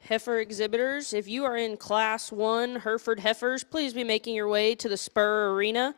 Heifer exhibitors, if you are in Class 1 Hereford Heifers, please be making your way to the Spur Arena.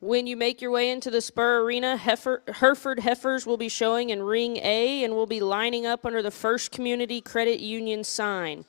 When you make your way into the Spur Arena, Hereford Heifers will be showing in Ring A and will be lining up under the First Community Credit Union sign.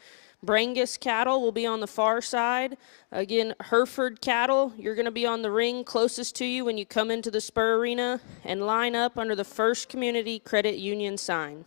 Brangus cattle will be on the far side. Again, Hereford cattle, you're going to be on the ring closest to you when you come into the Spur Arena and line up under the First Community Credit Union sign.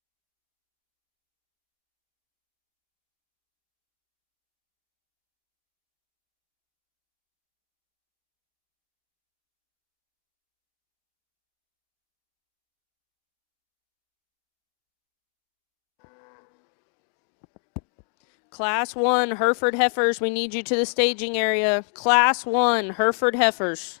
Class 1 Hereford Heifers, we need you to the staging area. Class 1 Hereford Heifers.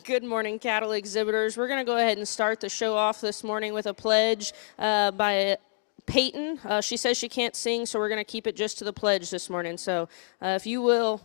Good morning, cattle exhibitors. We're going to go ahead and start the show off this morning with a pledge by Peyton. She says she can't sing, so we're going to keep it just to the pledge this morning. So if you will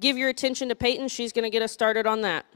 give your attention to Peyton, she's going to get us started on that.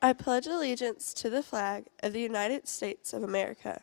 I pledge allegiance to the flag of the United States of America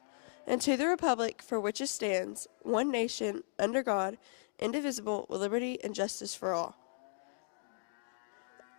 and to the republic for which it stands, one nation, under God, indivisible, with liberty and justice for all.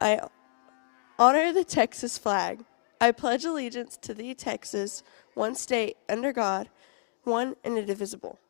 I honor the Texas flag. I pledge allegiance to the Texas, one state, under God, one and indivisible.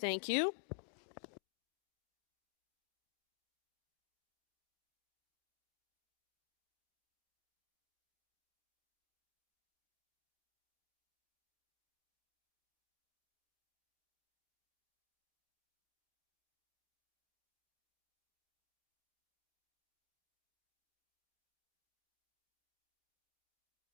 Thank you.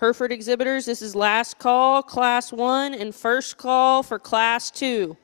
Hereford exhibitors, this is last call, Class 1, and first call for Class 2.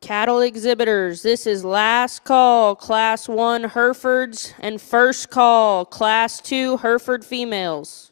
Cattle exhibitors, this is last call, Class 1 Herefords, and first call, Class 2 Hereford females.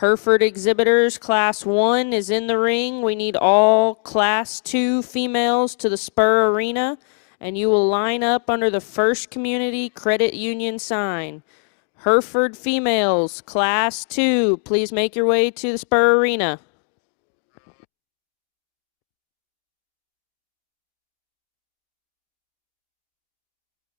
Hereford exhibitors, Class 1 is in the ring. We need all Class 2 females to the Spur Arena, and you will line up under the First Community Credit Union sign. Hereford females, Class 2, please make your way to the Spur Arena.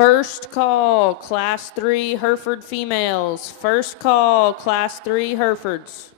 First call, Class 3 Hereford females. First call, Class 3 Herefords.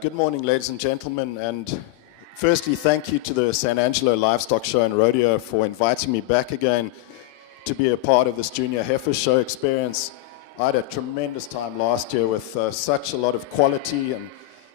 Good morning, ladies and gentlemen, and firstly, thank you to the San Angelo Livestock Show and Rodeo for inviting me back again to be a part of this Junior Heifer Show experience. I had a tremendous time last year with such a lot of quality, and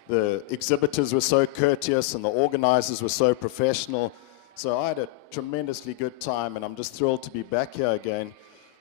the exhibitors were so courteous and the organizers were so professional. So I had a tremendously good time, and I'm just thrilled to be back here again.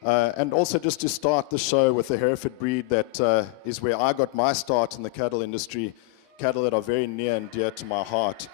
And also just to start the show with the Hereford breed that is where I got my start in the cattle industry, cattle that are very near and dear to my heart.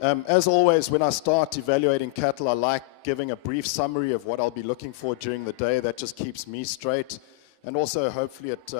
As always, when I start evaluating cattle, I like giving a brief summary of what I'll be looking for during the day. That just keeps me straight. And also, hopefully, it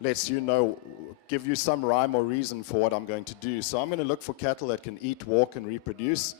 lets you know, give you some rhyme or reason for what I'm going to do. So I'm going to look for cattle that can eat, walk, and reproduce.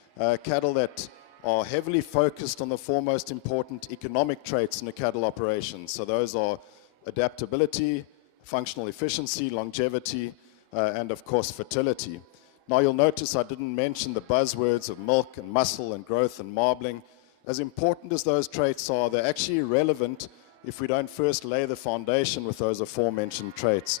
Cattle that are heavily focused on the four most important economic traits in a cattle operation. So those are adaptability, functional efficiency, longevity, and of course fertility. Now you'll notice I didn't mention the buzzwords of milk and muscle and growth and marbling. As important as those traits are, they're actually irrelevant if we don't first lay the foundation with those aforementioned traits.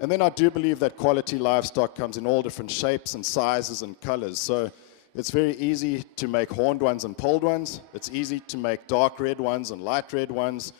And then I do believe that quality livestock comes in all different shapes and sizes and colors. So it's very easy to make horned ones and polled ones. It's easy to make dark red ones and light red ones.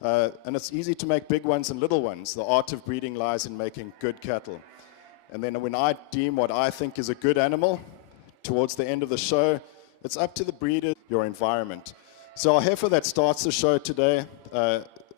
And it's easy to make big ones and little ones. The art of breeding lies in making good cattle. And then when I deem what I think is a good animal, towards the end of the show, it's up to the breeder, your environment. So our heifer that starts the show today,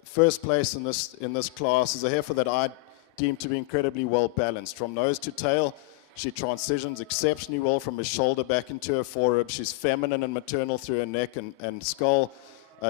first place in this class, is a heifer that I deem to be incredibly well balanced. From nose to tail, she transitions exceptionally well from her shoulder back into her forerib. She's feminine and maternal through her neck and skull.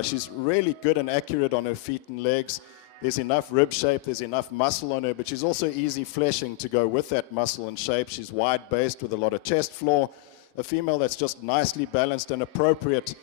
She's really good and accurate on her feet and legs. There's enough rib shape, there's enough muscle on her, but she's also easy fleshing to go with that muscle and shape. She's wide-based with a lot of chest floor, a female that's just nicely balanced and appropriate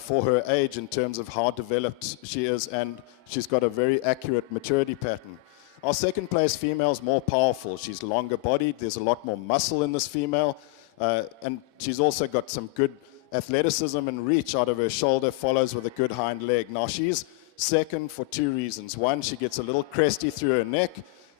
for her age in terms of how developed she is, and she's got a very accurate maturity pattern. Our second place female is more powerful. She's longer bodied, there's a lot more muscle in this female, and she's also got some good athleticism and reach out of her shoulder, follows with a good hind leg. Now she's second for two reasons. One, she gets a little cresty through her neck,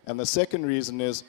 and the second reason is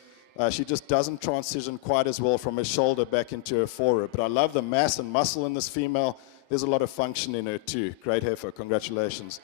she just doesn't transition quite as well from her shoulder back into her forerib. But I love the mass and muscle in this female. There's a lot of function in her too. Great heifer, congratulations.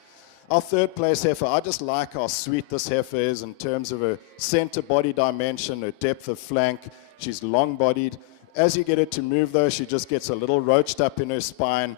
Our third place heifer, I just like how sweet this heifer is in terms of her center body dimension, her depth of flank. She's long-bodied. As you get her to move though, she just gets a little roached up in her spine,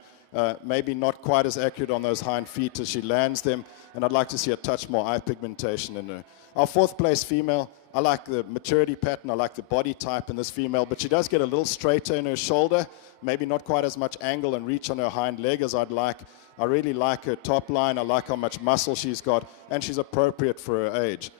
maybe not quite as accurate on those hind feet as she lands them, and I'd like to see a touch more eye pigmentation in her. Our fourth place female, I like the maturity pattern, I like the body type in this female, but she does get a little straighter in her shoulder, maybe not quite as much angle and reach on her hind leg as I'd like. I really like her top line, I like how much muscle she's got, and she's appropriate for her age.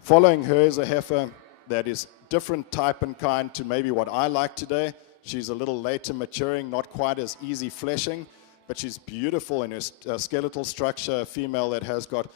Following her is a heifer that is different type and kind to maybe what I like today. She's a little later maturing, not quite as easy fleshing, but she's beautiful in her skeletal structure, a female that has got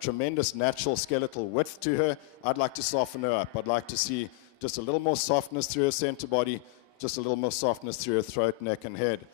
tremendous natural skeletal width to her. I'd like to soften her up. I'd like to see just a little more softness through her center body, just a little more softness through her throat, neck, and head.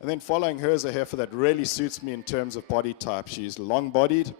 And then following her is a heifer that really suits me in terms of body type. She's long-bodied.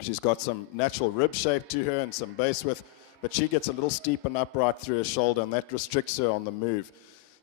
She's got some natural rib shape to her and some base width, but she gets a little steep and upright through her shoulder, and that restricts her on the move.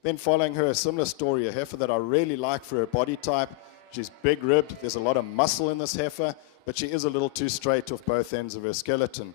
Then following her, a similar story, a heifer that I really like for her body type. She's big-ribbed. There's a lot of muscle in this heifer, but she is a little too straight off both ends of her skeleton.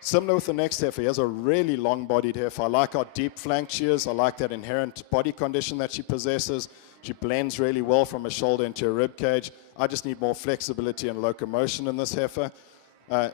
Similar with the next heifer, he has a really long-bodied heifer. I like how deep-flanked she is. I like that inherent body condition that she possesses. She blends really well from her shoulder into her rib cage. I just need more flexibility and locomotion in this heifer.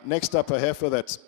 Next up, a heifer that's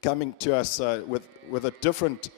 coming to us with a different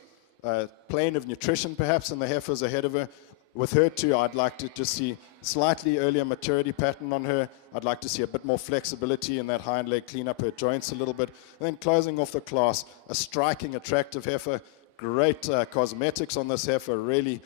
plane of nutrition perhaps than the heifers ahead of her. With her too, I'd like to just see slightly earlier maturity pattern on her. I'd like to see a bit more flexibility in that hind leg, clean up her joints a little bit. And then closing off the class, a striking, attractive heifer. Great cosmetics on this heifer, really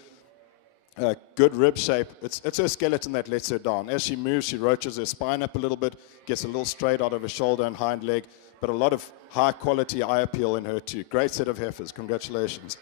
good rib shape. It's her skeleton that lets her down. As she moves, she roaches her spine up a little bit, gets a little straight out of her shoulder and hind leg, but a lot of high quality eye appeal in her too. Great set of heifers. Congratulations.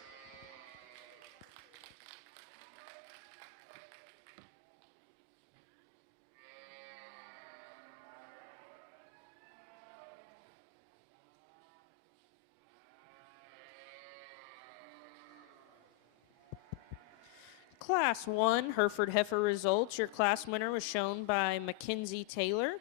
Class 1 Hereford Heifer results. Your class winner was shown by Mackenzie Taylor.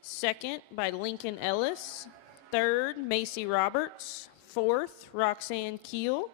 Second by Lincoln Ellis. Third, Macy Roberts. Fourth, Roxanne Keel.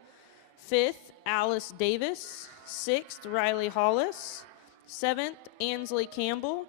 Fifth, Alice Davis. Sixth, Riley Hollis. Seventh, Ansley Campbell.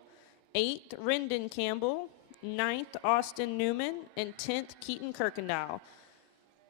Eighth, Rendon Campbell. Ninth, Austin Newman. And 10th, Keaton Kirkendall.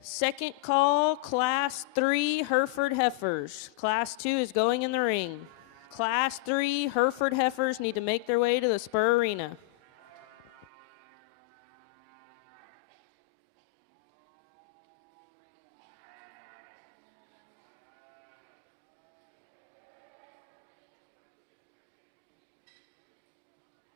Second call, Class 3 Hereford Heifers. Class 2 is going in the ring. Class 3 Hereford Heifers need to make their way to the Spur Arena.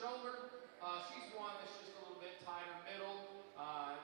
shoulder. She's one that's just a little bit tighter middle,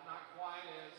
not quite as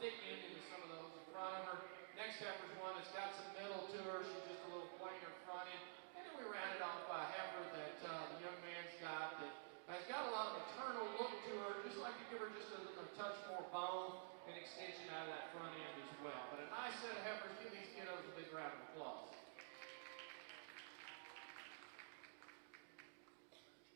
thick ended as some of those in front of her. Next heifer's one that's got some middle to her. She's just a little plainer front end. And then we rounded off by a heifer that the young man's got that has got a lot of maternal look to her, just like to give her just a touch more bone and extension out of that front end as well. But a nice set of heifers. Give these kiddos a big round of applause.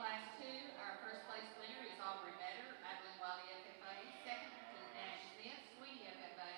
Class 2, our first place winner is Aubrey Metter, Madeline Wiley FFA. Second is Nash Smith, Sweetie FFA.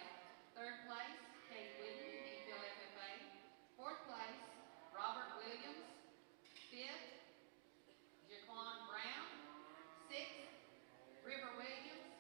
Third place, Katie Whitten, Deepville FFA. Fourth place, Robert Williams. Fifth, Jaquan Brown. Sixth, River Williams.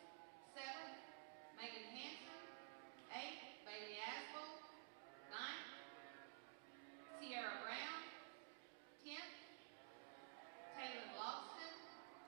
Seventh, Megan Hanson. Eighth, Bailey Aswell. Ninth, Sierra Brown. 10th, Taylor Logston,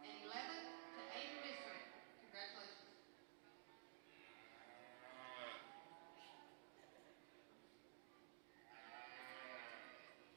and 11th to Ada Visser. Congratulations.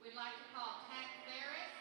We'd like to call Tack Ferris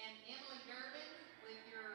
and Emily Durbin with your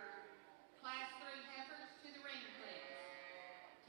Class 3 heifers to the ring, please.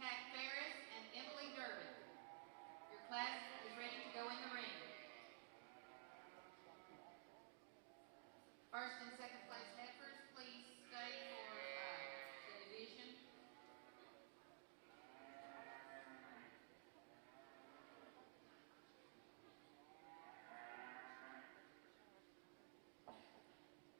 Tack Ferris and Emily Durbin. Your class is ready to go in the ring. First and second place heifers, please stay for the division.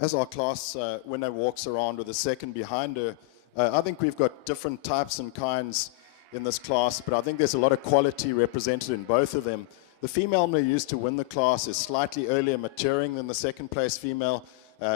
As our class winner walks around with a second behind her, I think we've got different types and kinds in this class, but I think there's a lot of quality represented in both of them. The female we used to win the class is slightly earlier maturing than the second place female.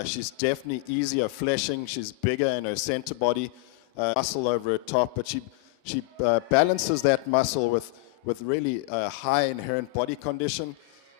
She's definitely easier fleshing. She's bigger in her center body. muscle over her top, but she balances that muscle with really high inherent body condition.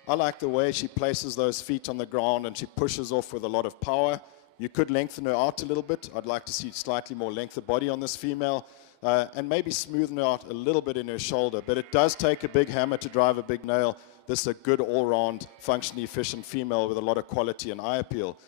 I like the way she places those feet on the ground and she pushes off with a lot of power. You could lengthen her out a little bit. I'd like to see slightly more length of body on this female, and maybe smoothen her out a little bit in her shoulder. But it does take a big hammer to drive a big nail. This is a good all-round, functionally efficient female with a lot of quality and eye appeal.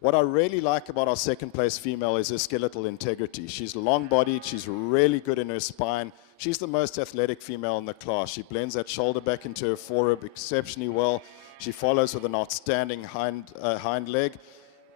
What I really like about our second place female is her skeletal integrity. She's long-bodied, she's really good in her spine. She's the most athletic female in the class. She blends that shoulder back into her forerib exceptionally well. She follows with an outstanding hind leg.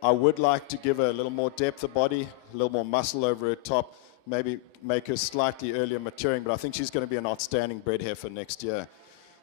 I would like to give her a little more depth of body, a little more muscle over her top, maybe make her slightly earlier maturing, but I think she's going to be an outstanding bred heifer next year.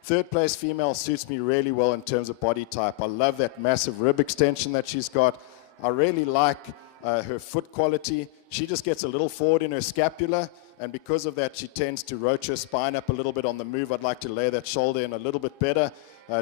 Third place female suits me really well in terms of body type. I love that massive rib extension that she's got. I really like her foot quality. She just gets a little forward in her scapula, and because of that, she tends to roach her spine up a little bit on the move. I'd like to lay that shoulder in a little bit better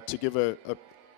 to give her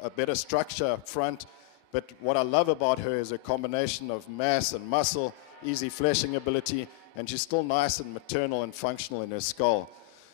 a better structure up front. But what I love about her is a combination of mass and muscle, easy fleshing ability, and she's still nice and maternal and functional in her skull.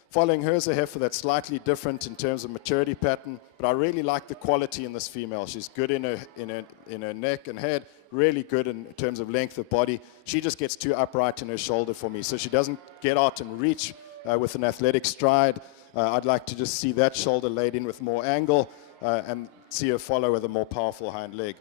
Following her is a heifer that's slightly different in terms of maturity pattern, but I really like the quality in this female. She's good in her neck and head, really good in terms of length of body. She just gets too upright in her shoulder for me, so she doesn't get out and reach with an athletic stride. I'd like to just see that shoulder laid in with more angle and see her follow with a more powerful hind leg.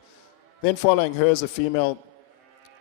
Then following her is a female.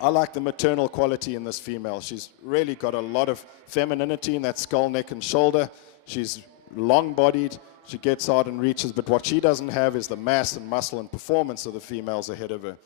I like the maternal quality in this female. She's really got a lot of femininity in that skull, neck, and shoulder. She's long-bodied. She gets out and reaches, but what she doesn't have is the mass and muscle and performance of the females ahead of her.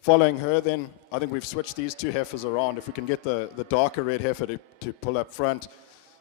Following her, then, I think we've switched these two heifers around. If we can get the darker red heifer to pull up front.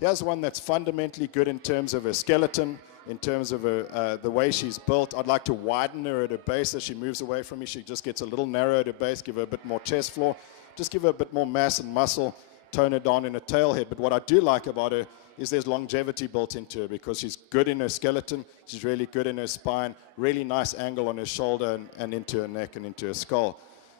Here's one that's fundamentally good in terms of her skeleton, in terms of her, the way she's built. I'd like to widen her at her base as she moves away from me. She just gets a little narrow at her base, give her a bit more chest floor, just give her a bit more mass and muscle, tone her down in her tail head. But what I do like about her is there's longevity built into her because she's good in her skeleton, she's really good in her spine, really nice angle on her shoulder and into her neck and into her skull.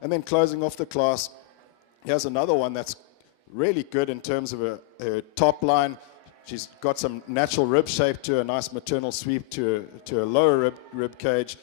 And then closing off the class, here's another one that's really good in terms of her top line. She's got some natural rib shape to a nice maternal sweep to a lower rib cage.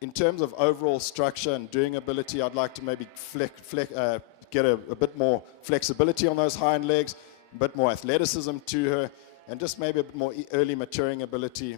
In terms of overall structure and doing ability, I'd like to maybe get a bit more flexibility on those hind legs, a bit more athleticism to her, and just maybe a bit more early maturing ability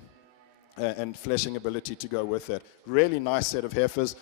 and fleshing ability to go with that. Really nice set of heifers.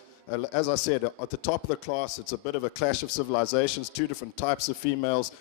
As I said, at the top of the class, it's a bit of a clash of civilizations, two different types of females,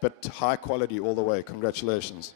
but high quality all the way. Congratulations.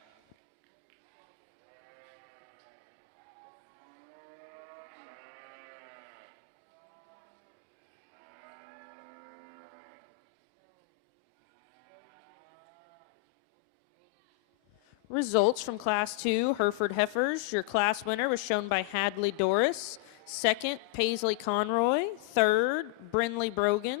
Results from Class 2 Hereford Heifers. Your class winner was shown by Hadley Doris. Second, Paisley Conroy. Third, Brinley Brogan.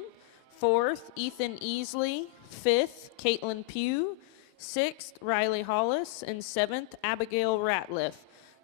Fourth, Ethan Easley. Fifth, Caitlin Pugh. Sixth, Riley Hollis. And seventh, Abigail Ratliff.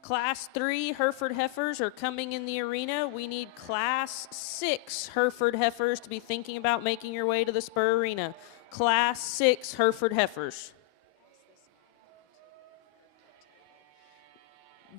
Class 3 Hereford Heifers are coming in the arena. We need Class 6 Hereford Heifers to be thinking about making your way to the Spur Arena. Class 6 Hereford Heifers.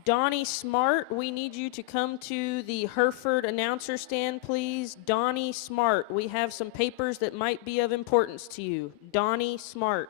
Donnie Smart, we need you to come to the Hereford announcer stand, please. Donnie Smart, we have some papers that might be of importance to you. Donnie Smart.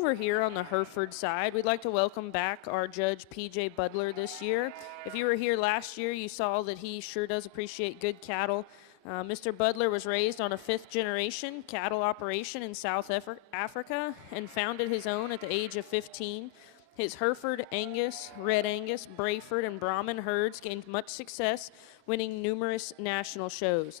over here on the Hereford side, we'd like to welcome back our judge, PJ Budler, this year. If you were here last year, you saw that he sure does appreciate good cattle. Mr. Budler was raised on a fifth-generation cattle operation in South Africa and founded his own at the age of 15. His Hereford, Angus, Red Angus, Brayford, and Brahman herds gained much success, winning numerous national shows.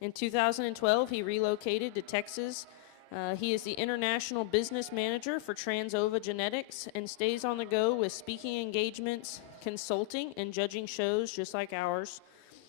In 2012, he relocated to Texas. He is the international business manager for Transova Genetics and stays on the go with speaking engagements, consulting, and judging shows just like ours.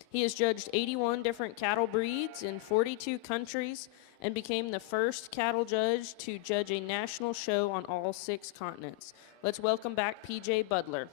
He has judged 81 different cattle breeds in 42 countries and became the first cattle judge to judge a national show on all 6 continents. Let's welcome back PJ Budler.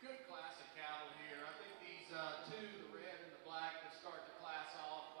Good class of cattle here. I think these two, the red and the black that start the class off,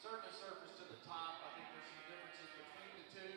certainly surface to the top. I think there's some differences between the two.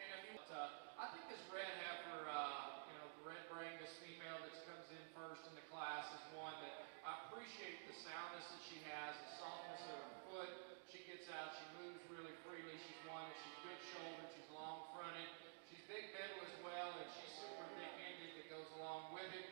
And if you want, I think this red heifer, the red Brangus female that comes in first in the class is one that I appreciate the soundness that she has, the softness of her foot. She gets out, she moves really freely. She's one that she's good shouldered, she's long fronted. She's big middle as well, and she's super thick-ended that goes along with it.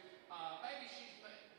Maybe she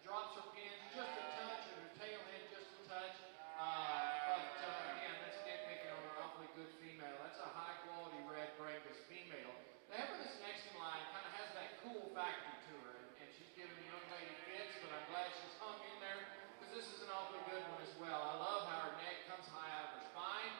drops her pins just a touch or her tail head just a touch. Again, that's nitpicking on an awfully good female. That's a high-quality red Brangus female. The heifer that's next in line kind of has that cool factor to her, and she's giving the young lady fits, but I'm glad she's hung in there because this is an awfully good one as well. I love how her neck comes high out of her spine.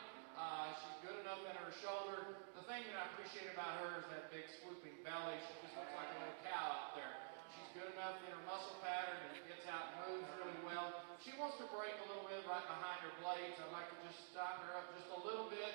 She's good enough in her shoulder. The thing that I appreciate about her is that big swooping belly. She just looks like a little cow out there. She's good enough in her muscle pattern and gets out and moves really well. She wants to break a little bit right behind her blades. I'd like to just stock her up just a little bit,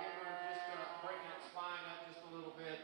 give her just bring that spine up just a little bit.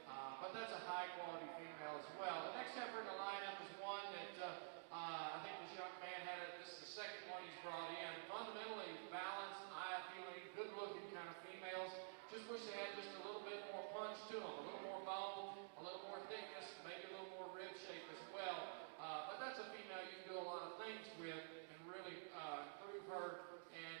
But that's a high quality female as well. The next heifer in the lineup is one that I think this young man this is the second one he's brought in. Fundamentally balanced, eye appealing, good looking kind of females. Just wish they had just a little bit more punch to them, a little more bone, a little more thickness, maybe a little more rib shape as well. But that's a female you can do a lot of things with and really improve her and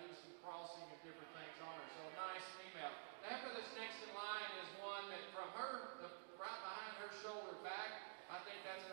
do some crossing and different things on her. So a nice female. The heifer that's next in line is one that from her, right behind her shoulder back, I think that's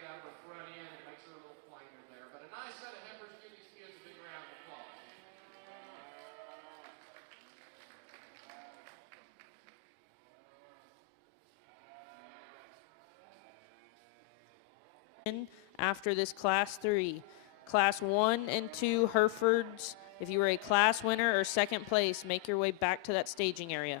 after this Class 3. Class 1 and 2 Herefords, if you were a class winner or second place, make your way back to that staging area.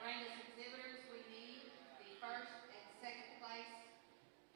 Brangus exhibitors, we need the first and second place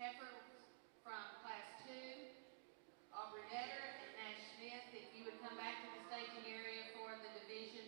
heifers from Class 2, Aubrey Vetter and Nash Smith. If you would come back to the staging area for the division.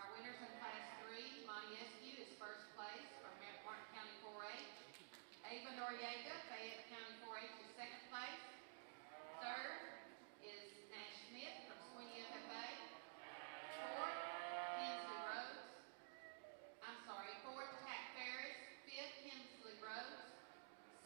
Our winners in Class 3, Monty Eskew is first place from Martin County 4-H. Ava Noriega, Fayette County 4-H is second place. Third is Nash Smith from Sweeney FFA. Fourth, Kinsley Rhodes. I'm sorry, fourth, Tack Ferris. Fifth, Kinsley Rhodes.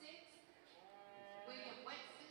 Sixth, William Wetson.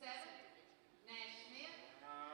Seventh, Nash Smith.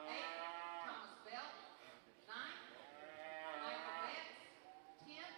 Eighth, Thomas Belt. Ninth, Michael Betts. 10th,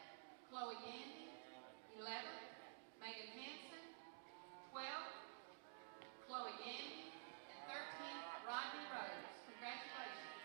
Chloe Yandy. 11th, Megan Hanson. 12th, Chloe Yandy. And 13th, Rodney Rhodes. Congratulations.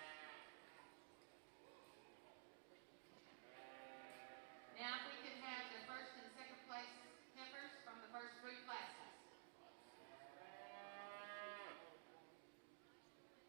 Now if we could have the first and second place heifers from the first 3 classes.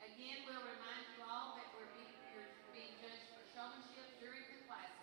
Again, we'll remind you all that you're being judged for showmanship during the classes.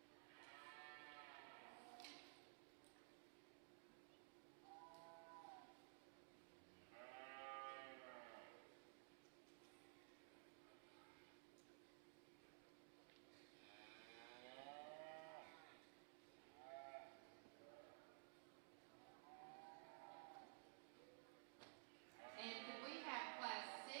And could we have class 6,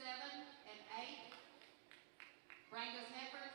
7, and 8 Brangus heifers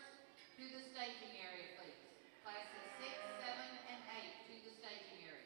to the staging area, please? Classes 6, 7, and 8 to the staging area.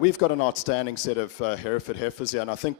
We've got an outstanding set of Hereford heifers here, and I think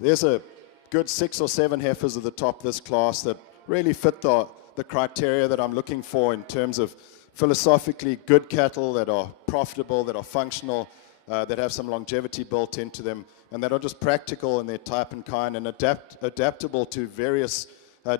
there's a good 6 or 7 heifers at the top of this class that really fit the criteria that I'm looking for in terms of philosophically good cattle that are profitable, that are functional, that have some longevity built into them, and that are just practical in their type and kind and adaptable to various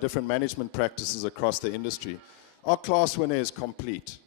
different management practices across the industry. Our class winner is complete.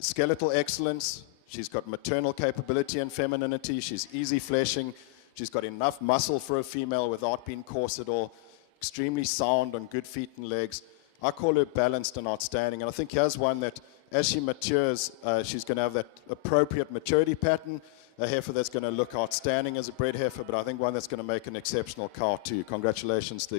Skeletal excellence. She's got maternal capability and femininity. She's easy fleshing. She's got enough muscle for a female without being coarse at all. Extremely sound on good feet and legs. I call her balanced and outstanding. And I think here's one that, as she matures, she's going to have that appropriate maturity pattern. A heifer that's going to look outstanding as a bred heifer, but I think one that's going to make an exceptional cow too. Congratulations to the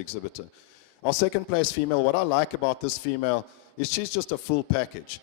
exhibitor. Our second place female, what I like about this female is she's just a full package.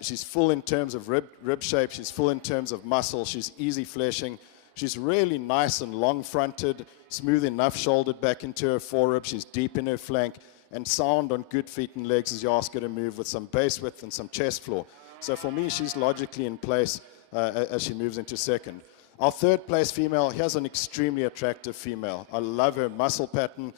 She's full in terms of rib shape. She's full in terms of muscle. She's easy fleshing. She's really nice and long-fronted, smooth enough shouldered back into her forerib. She's deep in her flank and sound on good feet and legs as you ask her to move with some base width and some chest floor. So for me, she's logically in place as she moves into second. Our third place female, here's an extremely attractive female. I love her muscle pattern.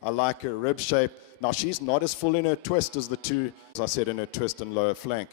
I like her rib shape. Now, she's not as full in her twist as the two, as I said, in her twist and lower flank.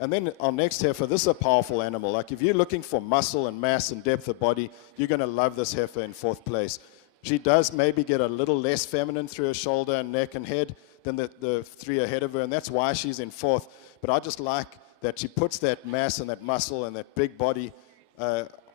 And then our next heifer, this is a powerful animal. Like if you're looking for muscle and mass and depth of body, you're going to love this heifer in fourth place. She does maybe get a little less feminine through her shoulder and neck and head than the three ahead of her, and that's why she's in fourth. But I just like that she puts that mass and that muscle and that big body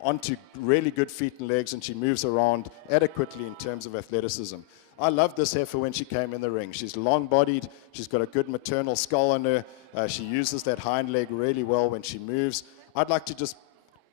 onto really good feet and legs, and she moves around adequately in terms of athleticism. I loved this heifer when she came in the ring. She's long-bodied. She's got a good maternal skull on her. She uses that hind leg really well when she moves. I'd like to just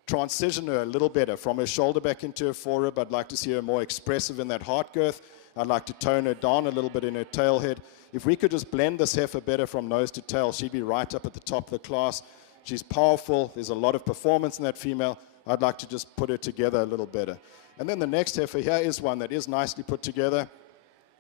transition her a little better from her shoulder back into her forerib. I'd like to see her more expressive in that heart girth. I'd like to tone her down a little bit in her tail head. If we could just blend this heifer better from nose to tail, she'd be right up at the top of the class. She's powerful. There's a lot of performance in that female. I'd like to just put her together a little better. And then the next heifer here is one that is nicely put together.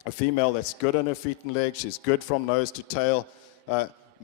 A female that's good on her feet and legs. She's good from nose to tail.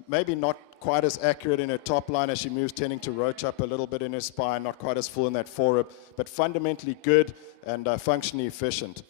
Maybe not quite as accurate in her top line as she moves, tending to roach up a little bit in her spine, not quite as full in that forerib, but fundamentally good and functionally efficient.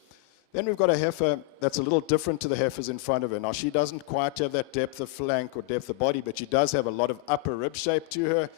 Then we've got a heifer that's a little different to the heifers in front of her. Now, she doesn't quite have that depth of flank or depth of body, but she does have a lot of upper rib shape to her.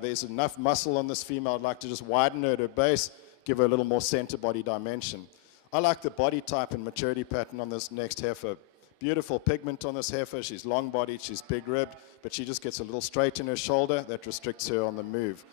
There's enough muscle on this female. I'd like to just widen her at her base, give her a little more center body dimension. I like the body type and maturity pattern on this next heifer. Beautiful pigment on this heifer. She's long-bodied, she's big-ribbed, but she just gets a little straight in her shoulder. That restricts her on the move.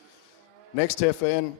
Next heifer in,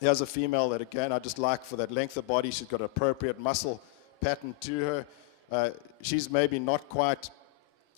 here's a female that, again, I just like for that length of body. She's got an appropriate muscle pattern to her. She's maybe not quite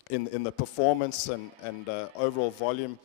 in the performance and overall volume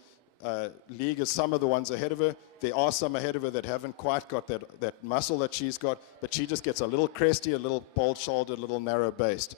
league as some of the ones ahead of her. There are some ahead of her that haven't quite got that muscle that she's got, but she just gets a little cresty, a little bold-shouldered, a little narrow-based.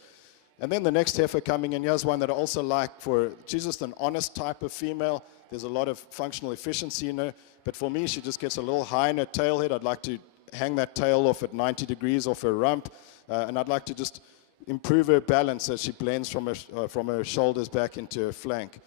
And then the next heifer coming in, here's one that I also like for, she's just an honest type of female. There's a lot of functional efficiency in her, but for me, she just gets a little high in her tail head. I'd like to hang that tail off at 90 degrees off her rump, and I'd like to just improve her balance as she blends from her shoulders back into her flank.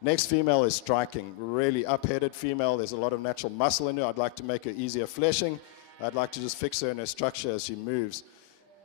Next female is striking, really up-headed female. There's a lot of natural muscle in her. I'd like to make her easier fleshing. I'd like to just fix her in her structure as she moves.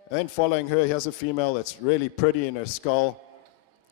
And then following her, here's a female that's really pretty in her skull,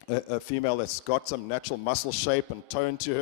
a female that's got some natural muscle shape and tone to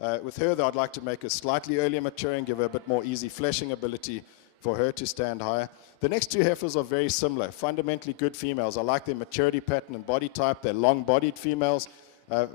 her. With her, though, I'd like to make her slightly earlier maturing, give her a bit more easy fleshing ability for her to stand higher. The next two heifers are very similar, fundamentally good females. I like their maturity pattern and body type. They're long-bodied females.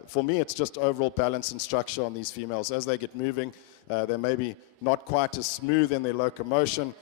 For me, it's just overall balance and structure on these females. As they get moving, they're maybe not quite as smooth in their locomotion,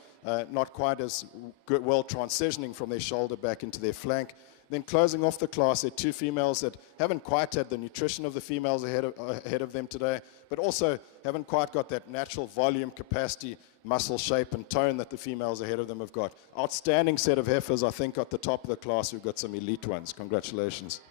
not quite as good, well transitioning from their shoulder back into their flank. Then closing off the class, there are two females that haven't quite had the nutrition of the females ahead of them today, but also haven't quite got that natural volume, capacity, muscle shape, and tone that the females ahead of them have got. Outstanding set of heifers, I think, at the top of the class. We've got some elite ones. Congratulations.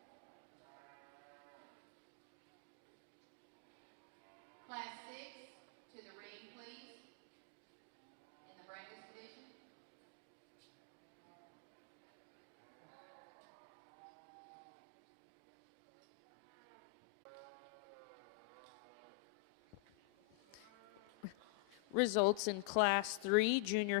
Results in Class 3 Junior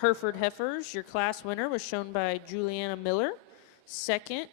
Hereford Heifers. Your class winner was shown by Juliana Miller. Second,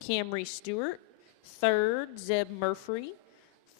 Camry Stewart. Third, Zeb Murphy.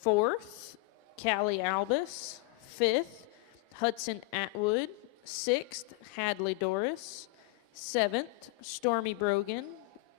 Fourth, Callie Albus. Fifth, Hudson Atwood. Sixth, Hadley Doris. Seventh, Stormy Brogan.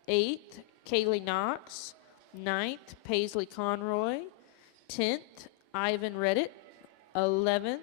Eighth, Kaylee Knox. Ninth, Paisley Conroy. 10th, Ivan Reddit. 11th,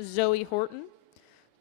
Zoe Horton.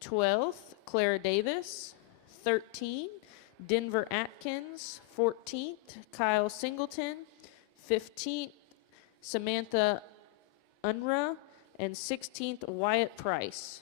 12th, Clara Davis. 13, Denver Atkins. 14th, Kyle Singleton. 15th, Samantha Unruh. And 16th, Wyatt Price.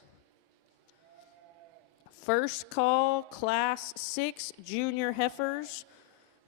First call, Class 6 Junior Heifers.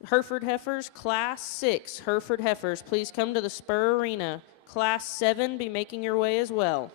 Hereford Heifers, Class 6 Hereford Heifers. Please come to the Spur Arena. Class 7, be making your way as well.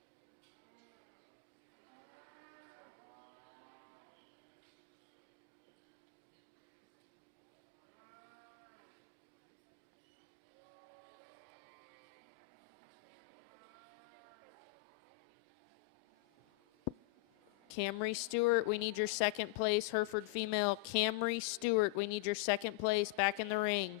Camry Stewart, we need your second place. Hereford female, Camry Stewart, we need your second place back in the ring.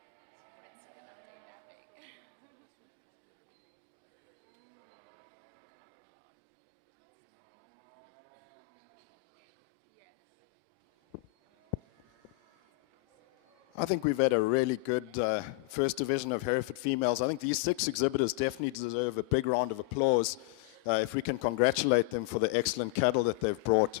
I think we've had a really good first division of Hereford females. I think these 6 exhibitors definitely deserve a big round of applause if we can congratulate them for the excellent cattle that they've brought.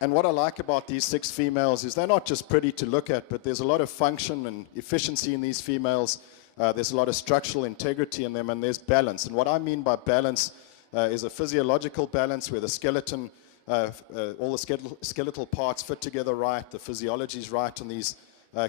And what I like about these 6 females is they're not just pretty to look at, but there's a lot of function and efficiency in these females. There's a lot of structural integrity in them, and there's balance. And what I mean by balance is a physiological balance where the skeleton, all the skeletal parts fit together right, the physiology is right on these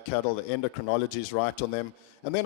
cattle. The endocrinology is right on them. And then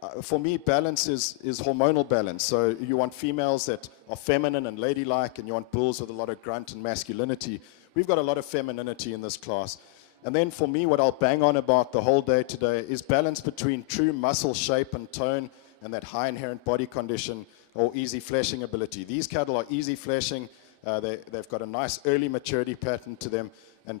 for me, balance is hormonal balance. So you want females that are feminine and ladylike, and you want bulls with a lot of grunt and masculinity. We've got a lot of femininity in this class. And then for me, what I'll bang on about the whole day today is balance between true muscle shape and tone and that high inherent body condition or easy fleshing ability. These cattle are easy fleshing. They've got a nice early maturity pattern to them and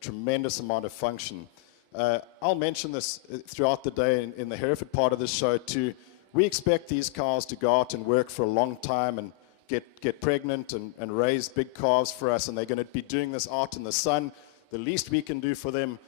tremendous amount of function. I'll mention this throughout the day in the Hereford part of this show too. We expect these cows to go out and work for a long time and get pregnant and raise big calves for us, and they're going to be doing this out in the sun. The least we can do for them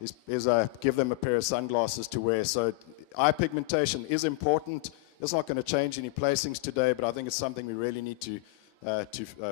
is give them a pair of sunglasses to wear. So eye pigmentation is important. It's not going to change any placings today, but I think it's something we really need to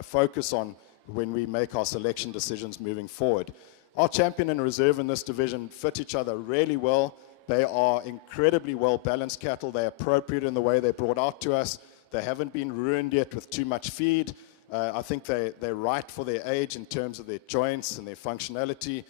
focus on when we make our selection decisions moving forward. Our champion and reserve in this division fit each other really well. They are incredibly well-balanced cattle. They're appropriate in the way they're brought out to us. They haven't been ruined yet with too much feed. I think they're right for their age in terms of their joints and their functionality.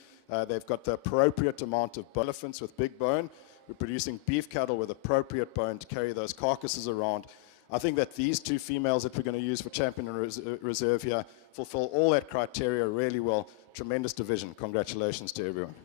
They've got the appropriate amount of elephants with big bone. We're producing beef cattle with appropriate bone to carry those carcasses around. I think that these two females that we're going to use for champion and reserve here fulfill all that criteria really well. Tremendous division. Congratulations to everyone.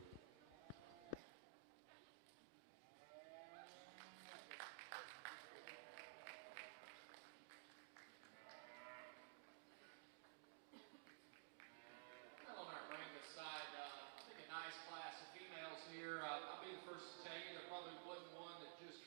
Well, on our Brangus side, I think a nice class of females here. I'll be the first to tell you there probably wasn't one that just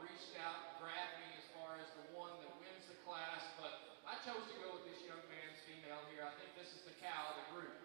reached out and grabbed me as far as the one that wins the class, but I chose to go with this young man's female here. I think this is the cow of the group.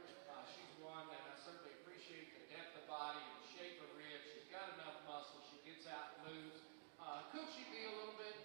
She's one that I certainly appreciate the depth of body and the shape of ribs. She's got enough muscle. She gets out and moves. Could she be a little bit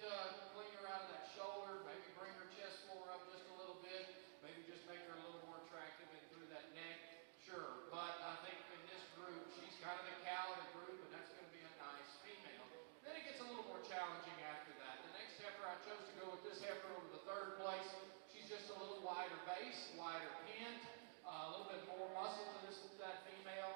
cleaner out of that shoulder? Maybe bring her chest floor up just a little bit. Maybe just make her a little more attractive and through that neck. Sure, but I think in this group, she's kind of the cow of the group, and that's going to be a nice female. Then it gets a little more challenging after that. The next heifer, I chose to go with this heifer over the third place. She's just a little wider base, wider pant, a little bit more muscle to that female.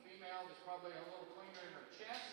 Female is probably a little cleaner in her chest.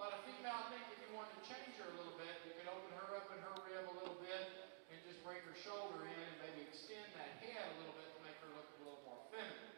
But a female, I think if you wanted to change her a little bit, you could open her up in her rib a little bit and just bring her shoulder in and maybe extend that head a little bit to make her look a little more feminine.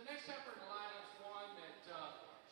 The next heifer in the lineup is one that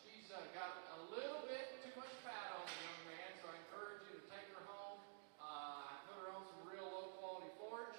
she's got a little bit too much fat on the young man, so I encourage you to take her home, put her on some real low-quality forage,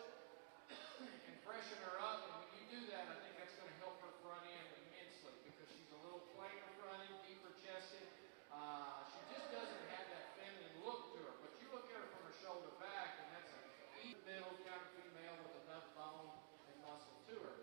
and freshen her up. And when you do that, I think that's going to help her front end immensely because she's a little plainer fronted, deeper chested. She just doesn't have that feminine look to her. But you look at her from her shoulder back, and that's a even middle kind of female with enough bone and muscle to her.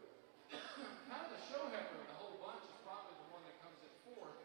Kind of the show heifer of the whole bunch is probably the one that comes in fourth.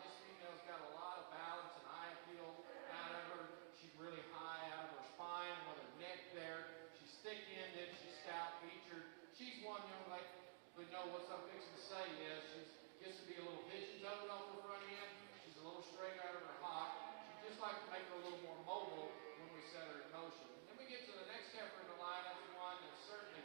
This female's got a lot of balance and eye appeal out of her. She's really high out of her spine with her neck there. She's thick-ended. She's stout-featured. She's one young lady would know what I'm fixing to say is she gets to be a little pigeon-toed off her front end. She's a little straight out of her hock. She'd just like to make her a little more mobile when we set her in motion. And then we get to the next heifer in the lineup, one that's certainly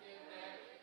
thin-necked,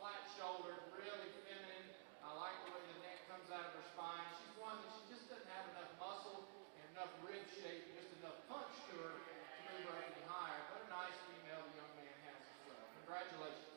flat-shouldered, really feminine. I like the way the neck comes out of her spine. She's one that she just doesn't have enough muscle and enough rib shape, just enough punch to her to move her up any higher. But a nice female the young man has as well. Congratulations.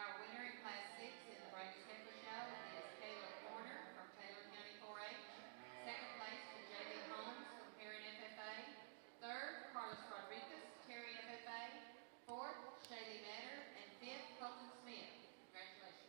Our winner in Class 6 in the Brangus Heifer Show is Caleb Horner from Taylor County 4-H. Second place to J.B. Holmes from Perrin FFA. Third, Carlos Rodriguez, Terry FFA. Fourth, Shaylee Metter. And fifth, Colton Smith. Congratulations.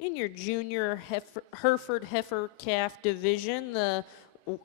In your junior Hereford heifer calf division, the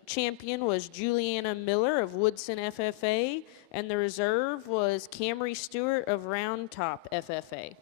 champion was Juliana Miller of Woodson FFA, and the reserve was Camry Stewart of Round Top FFA.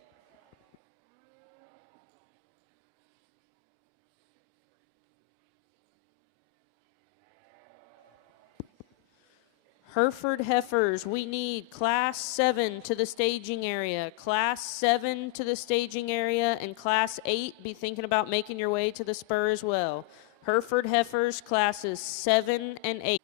Hereford Heifers, we need Class 7 to the staging area. Class 7 to the staging area, and Class 8, be thinking about making your way to the spur as well. Hereford Heifers, Classes 7 and 8.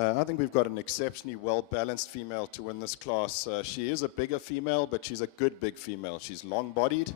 I think we've got an exceptionally well-balanced female to win this class. She is a bigger female, but she's a good big female. She's long-bodied.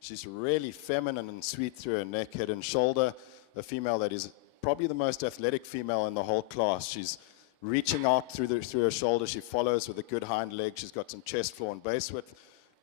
She's really feminine and sweet through her neck, head, and shoulder. A female that is probably the most athletic female in the whole class. She's reaching out through her shoulder. She follows with a good hind leg. She's got some chest, floor, and base width.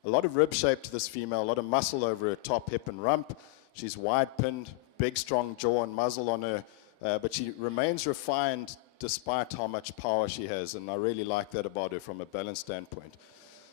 A lot of rib shape to this female, a lot of muscle over her top, hip, and rump. She's wide-pinned, big, strong jaw and muzzle on her, but she remains refined despite how much power she has, and I really like that about her from a balance standpoint.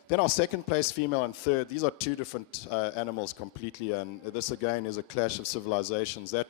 Then our second place female and third, these are two different animals completely, and this again is a clash of civilizations. That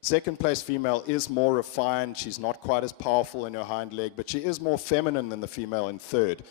second place female is more refined. She's not quite as powerful in her hind leg, but she is more feminine than the female in third.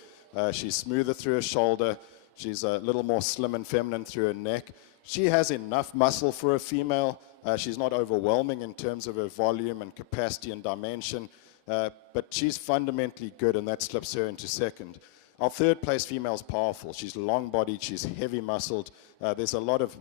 She's smoother through her shoulder. She's a little more slim and feminine through her neck. She has enough muscle for a female. She's not overwhelming in terms of her volume and capacity and dimension. But she's fundamentally good, and that slips her into second. Our third place female is powerful. She's long-bodied, she's heavy-muscled. There's a lot of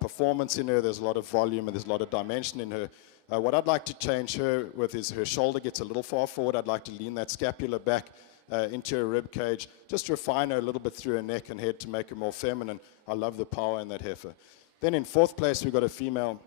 performance in her, there's a lot of volume, and there's a lot of dimension in her. What I'd like to change her with is her shoulder gets a little far forward. I'd like to lean that scapula back into her rib cage, just to refine her a little bit through her neck and head to make her more feminine. I love the power in that heifer. Then in fourth place, we've got a female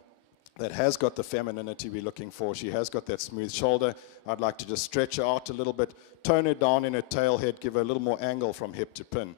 that has got the femininity we're looking for. She has got that smooth shoulder. I'd like to just stretch her out a little bit, tone her down in her tail head, give her a little more angle from hip to pin.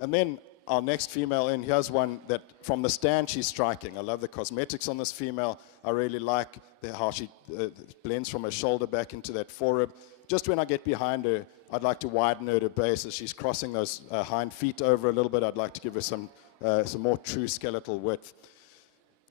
And then our next female in, here's one that from the stand she's striking. I love the cosmetics on this female. I really like how she blends from her shoulder back into that forerib. Just when I get behind her, I'd like to widen her to base as she's crossing those hind feet over a little bit. I'd like to give her some more true skeletal width.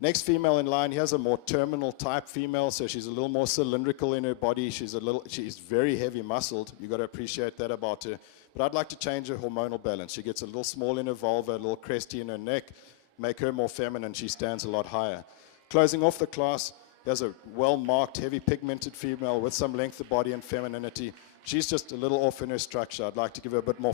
Next female in line, here's a more terminal type female, so she's a little more cylindrical in her body. She's very heavy muscled. You've got to appreciate that about her. But I'd like to change her hormonal balance. She gets a little small in her vulva, a little cresty in her neck, make her more feminine. She stands a lot higher. Closing off the class, here's a well-marked, heavy pigmented female with some length of body and femininity. She's just a little off in her structure. I'd like to give her a bit more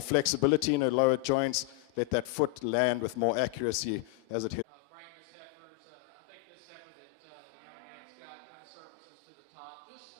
flexibility in her lower joints, let that foot land with more accuracy as it hits. Frameless heifers. I think this heifer that the young man's got kind of surfaces to the top. Just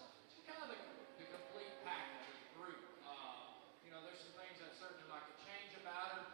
kind of the complete package of the group. There's some things I'd certainly like to change about her,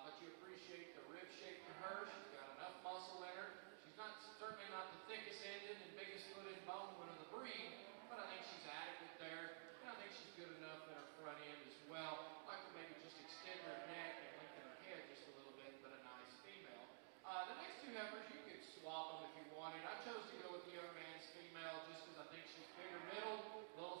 but you appreciate the rib shape to her. She's got enough muscle in her. She's certainly not the thickest ended and biggest footed bone one of the breed, but I think she's adequate there, and I think she's good enough in her front end as well. I'd like to maybe just extend her neck and lengthen her head just a little bit, but a nice female. The next two heifers, you could swap them if you wanted. I chose to go with the young man's female just because I think she's bigger middle, a little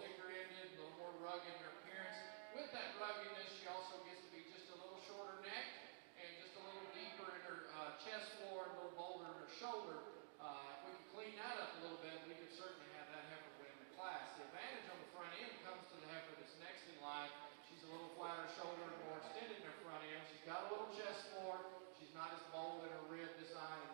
thicker ended, a little more rugged in her appearance. With that ruggedness, she also gets to be just a little shorter necked and just a little deeper in her chest floor and a little bolder in her shoulder. If we could clean that up a little bit, we could certainly have that heifer win the class. The advantage on the front end comes to the heifer that's next in line. She's a little flatter shoulder and more extended in her front end. She's got a little chest floor. She's not as bold in her rib design and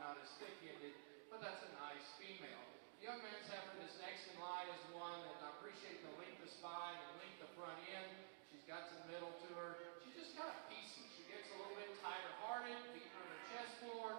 not as thick-ended, but that's a nice female. The young man's heifer that's next in line is one that I appreciate the length of spine and length of front end. She's got some middle to her. She's just kind of piecey. She gets a little bit tighter-hearted, deeper in her chest floor.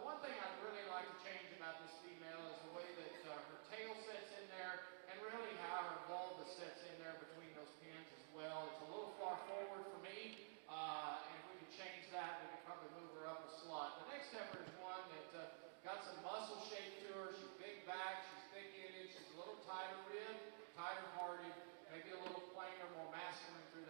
One thing I'd really like to change about this female is the way that her tail sets in there and really how her vulva sets in there between those pins as well. It's a little far forward for me, and if we could change that, we could probably move her up a slot. The next heifer is one that got some muscle shape to her. She's big back, she's thick-ended, she's a little tighter ribbed, tighter hearted, maybe a little plainer, more masculine through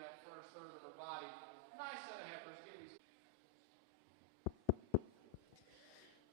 that first third of her body. Nice set of heifers. Give these.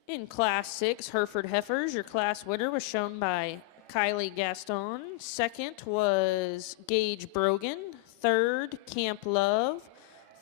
In Class 6, Hereford Heifers, your class winner was shown by Kylie Gaston. Second was Gage Brogan. Third, Camp Love.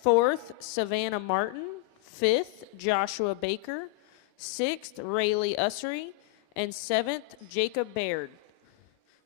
Fourth, Savannah Martin. Fifth, Joshua Baker. Sixth, Rayleigh Ussery. And seventh, Jacob Baird.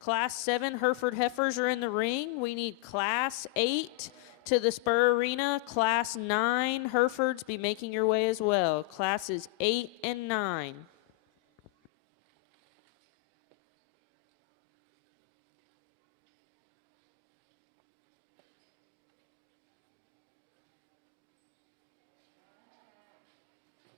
Class 7 Hereford Heifers are in the ring. We need Class 8 to the Spur Arena. Class 9 Herefords be making your way as well. Classes 8 and 9.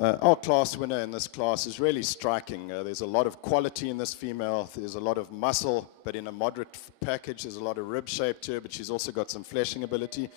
Our class winner in this class is really striking. There's a lot of quality in this female. There's a lot of muscle, but in a moderate package. There's a lot of rib shape to her, but she's also got some fleshing ability.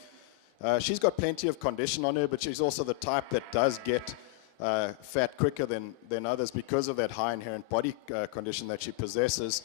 She's got plenty of condition on her, but she's also the type that does get fat quicker than others because of that high inherent body condition that she possesses.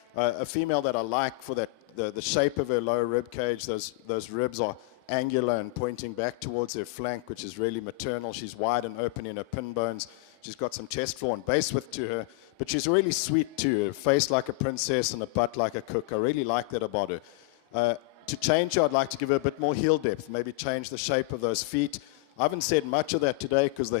A female that I like for that the shape of her lower rib cage, those ribs are angular and pointing back towards her flank, which is really maternal. She's wide and open in her pin bones. She's got some chest floor and base width to her, but she's really sweet too. Her face like a princess and a butt like a cook. I really like that about her. To change her, I'd like to give her a bit more heel depth, maybe change the shape of those feet. I haven't said much of that today because the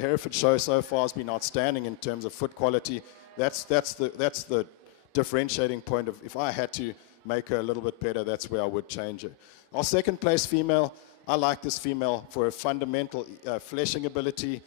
Hereford show so far has been outstanding in terms of foot quality. That's the differentiating point of if I had to make her a little bit better, that's where I would change her. Our second place female, I like this female for her fundamental fleshing ability,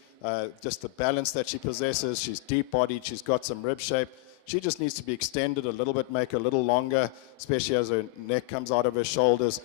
just the balance that she possesses. She's deep-bodied, she's got some rib shape. She just needs to be extended a little bit, make her a little longer, especially as her neck comes out of her shoulders.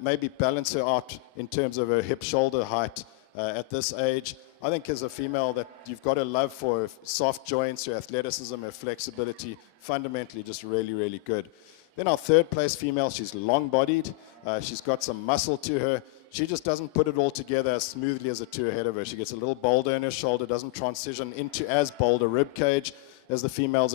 Maybe balance her out in terms of her hip-shoulder height at this age. I think as a female that you've got to love for her soft joints, her athleticism, her flexibility, fundamentally just really, really good. Then our third place female, she's long-bodied. She's got some muscle to her. She just doesn't put it all together as smoothly as the two ahead of her. She gets a little bolder in her shoulder, doesn't transition into as bold a rib cage as the females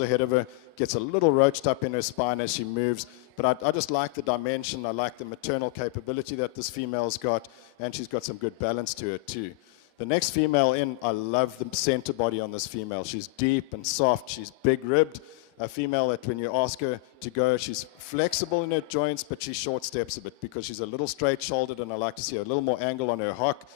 ahead of her, gets a little roached up in her spine as she moves. But I just like the dimension. I like the maternal capability that this female's got, and she's got some good balance to her too. The next female in, I love the center body on this female. She's deep and soft. She's big-ribbed. A female that when you ask her to go, she's flexible in her joints, but she short steps a bit because she's a little straight-shouldered, and I like to see a little more angle on her hock.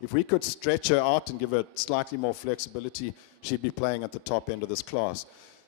If we could stretch her out and give her slightly more flexibility, she'd be playing at the top end of this class.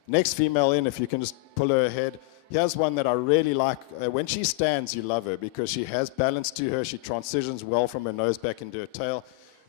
Next female in, if you can just pull her ahead. Here's one that I really like. When she stands, you love her because she has balance to her. She transitions well from her nose back into her tail.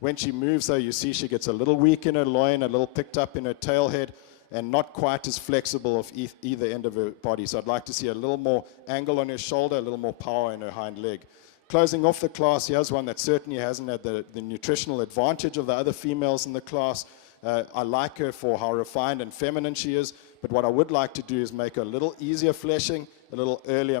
When she moves, though, you see she gets a little weak in her loin, a little picked up in her tail head, and not quite as flexible of either end of her body. So I'd like to see a little more angle on her shoulder, a little more power in her hind leg. Closing off the class, here's one that certainly hasn't had the nutritional advantage of the other females in the class. I like her for how refined and feminine she is, but what I would like to do is make her a little easier fleshing, a little earlier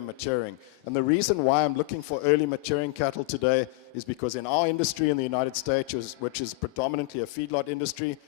maturing. And the reason why I'm looking for early maturing cattle today is because in our industry in the United States, which is predominantly a feedlot industry,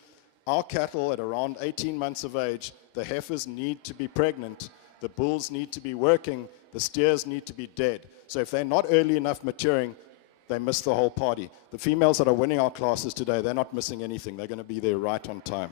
our cattle at around 18 months of age, the heifers need to be pregnant, the bulls need to be working, the steers need to be dead. So if they're not early enough maturing, they miss the whole party. The females that are winning our classes today, they're not missing anything. They're going to be there right on time.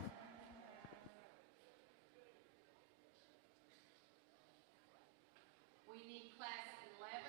We need class 11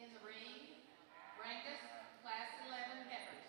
in the ring. Rangus, class 11 Heifers.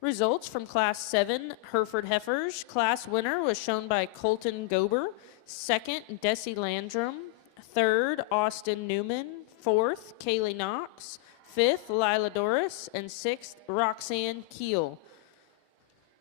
Results from Class 7 Hereford Heifers. Class winner was shown by Colton Gober. Second, Desi Landrum. Third, Austin Newman. Fourth, Kaylee Knox. Fifth, Lila Doris. And sixth, Roxanne Keel.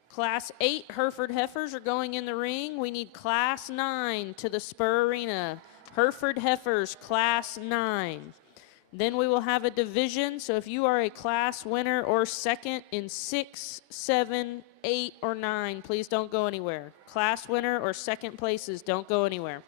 Class 8 Hereford Heifers are going in the ring. We need Class 9 to the Spur Arena. Hereford Heifers, Class 9. Then we will have a division, so if you are a class winner or second in 6, 7, 8, or 9, please don't go anywhere. Class winner or second places, don't go anywhere.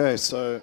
Okay, so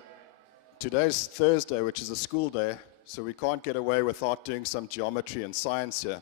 today's Thursday, which is a school day, so we can't get away without doing some geometry and science here.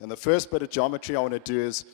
And the first bit of geometry I want to do is,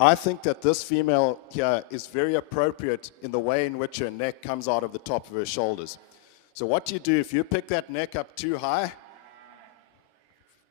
I think that this female here is very appropriate in the way in which her neck comes out of the top of her shoulders. So what you do, if you pick that neck up too high,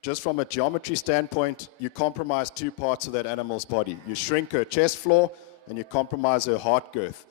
just from a geometry standpoint, you compromise two parts of that animal's body. You shrink her chest floor and you compromise her heart girth.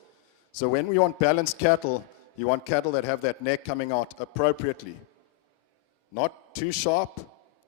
So when we want balanced cattle, you want cattle that have that neck coming out appropriately. Not too sharp,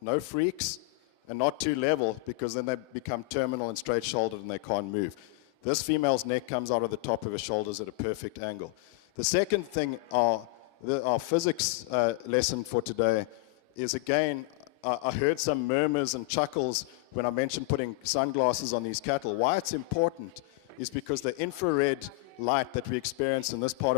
no freaks, and not too level, because then they become terminal and straight-shouldered and they can't move. This female's neck comes out of the top of her shoulders at a perfect angle. The second thing, our physics lesson for today is, again, I heard some murmurs and chuckles when I mentioned putting sunglasses on these cattle. Why it's important is because the infrared light that we experience in this part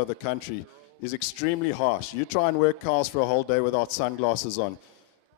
of the country is extremely harsh. You try and work cows for a whole day without sunglasses on.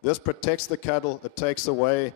This protects the cattle. It takes away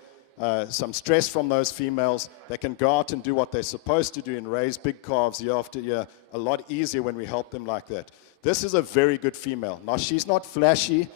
some stress from those females. They can go out and do what they're supposed to do and raise big calves year after year a lot easier when we help them like that. This is a very good female. Now, she's not flashy.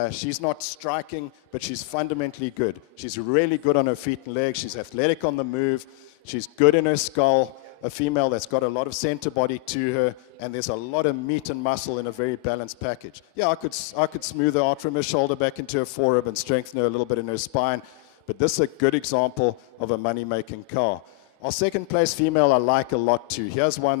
She's not striking, but she's fundamentally good. She's really good on her feet and legs. She's athletic on the move. She's good in her skull. A female that's got a lot of center body to her, and there's a lot of meat and muscle in a very balanced package. Yeah, I could smooth her out from her shoulder back into her forearm and strengthen her a little bit in her spine, but this is a good example of a money-making cow. Our second place female I like a lot too. Here's one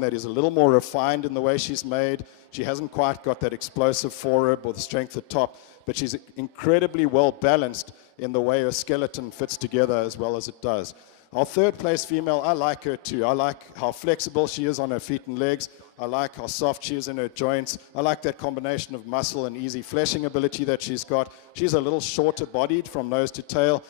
that is a little more refined in the way she's made. She hasn't quite got that explosive forearm or the strength at top, but she's incredibly well balanced in the way her skeleton fits together as well as it does. Our third place female, I like her too. I like how flexible she is on her feet and legs. I like how soft she is in her joints. I like that combination of muscle and easy fleshing ability that she's got. She's a little shorter bodied from nose to tail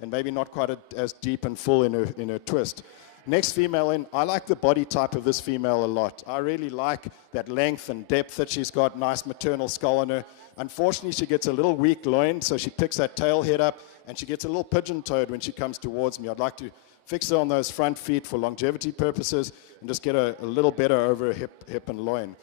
and maybe not quite as deep and full in her twist. Next female in, I like the body type of this female a lot. I really like that length and depth that she's got, nice maternal skull on her. Unfortunately, she gets a little weak loin, so she picks that tail head up, and she gets a little pigeon-toed when she comes towards me. I'd like to fix her on those front feet for longevity purposes and just get her a little better over her hip and loin.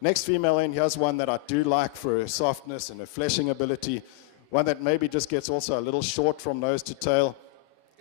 Next female in, here's one that I do like for her softness and her fleshing ability. One that maybe just gets also a little short from nose to tail,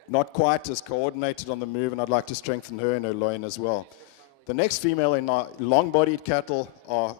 not quite as coordinated on the move, and I'd like to strengthen her in her loin as well. The next female in our long-bodied cattle are,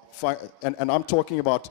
and I'm talking about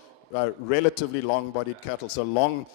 relatively long-bodied cattle, so long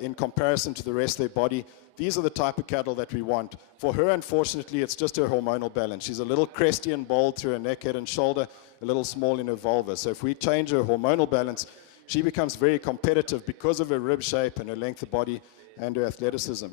in comparison to the rest of their body. These are the type of cattle that we want. For her, unfortunately, it's just her hormonal balance. She's a little cresty and bold through her neck, head, and shoulder, a little small in her vulva. So if we change her hormonal balance, she becomes very competitive because of her rib shape and her length of body and her athleticism.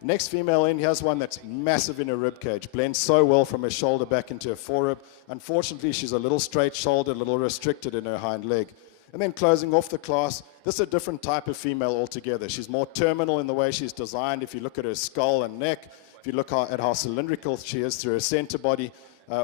Next female in, here's one that's massive in her rib cage, blends so well from her shoulder back into her forerib. Unfortunately, she's a little straight-shouldered, a little restricted in her hind leg. And then closing off the class, this is a different type of female altogether. She's more terminal in the way she's designed. If you look at her skull and neck, if you look at how cylindrical she is through her center body,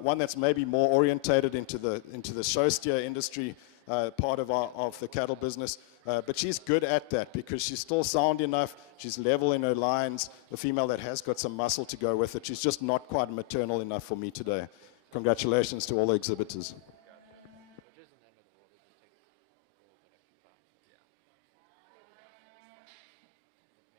one that's maybe more orientated into the show steer industry part of the cattle business. But she's good at that because she's still sound enough. She's level in her lines. A female that has got some muscle to go with it. She's just not quite maternal enough for me today. Congratulations to all the exhibitors.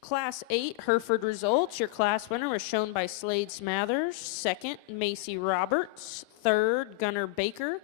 Class 8 Hereford results. Your class winner was shown by Slade Smathers. Second, Macy Roberts. Third, Gunnar Baker.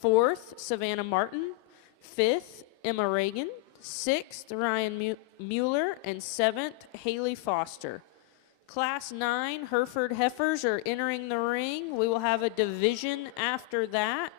Fourth, Savannah Martin. Fifth, Emma Reagan. Sixth, Ryan Mueller. And seventh, Haley Foster. Class 9 Hereford Heifers are entering the ring. We will have a division after that.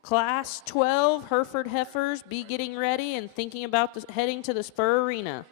Class 12 Hereford Heifers, be getting ready and thinking about heading to the Spur Arena. A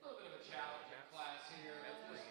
little bit of a challenging class here. Just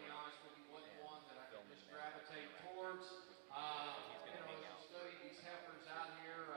be honest with you, wasn't one that I could just gravitate towards. As you study these heifers out here,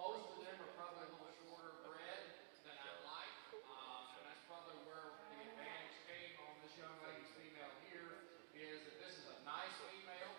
most of them are probably a little shorter bred than I'd like. And that's probably where the advantage came on this young lady's female here, is that this is a nice female.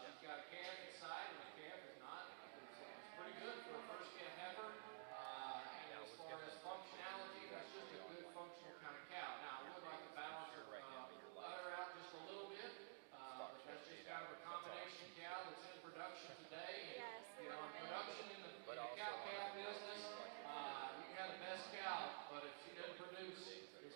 She's got a calf inside.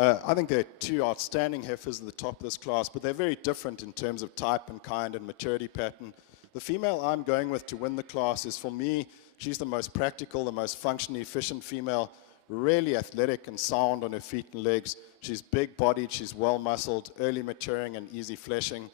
I think they're two outstanding heifers at the top of this class, but they're very different in terms of type and kind and maturity pattern. The female I'm going with to win the class is, for me, she's the most practical, the most functionally efficient female, really athletic and sound on her feet and legs. She's big-bodied, she's well-muscled, early maturing and easy fleshing.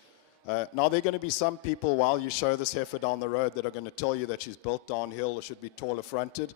Now, there are going to be some people, while you show this heifer down the road, that are going to tell you that she's built downhill or should be taller fronted.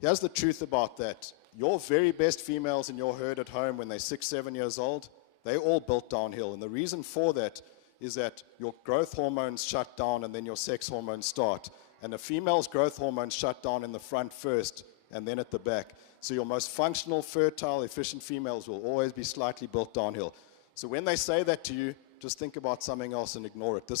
Here's the truth about that. Your very best females in your herd at home when they're 6, 7 years old, they're all built downhill. And the reason for that is that your growth hormones shut down and then your sex hormones start. And the female's growth hormones shut down in the front first and then at the back. So your most functional, fertile, efficient females will always be slightly built downhill. So when they say that to you, just think about something else and ignore it. This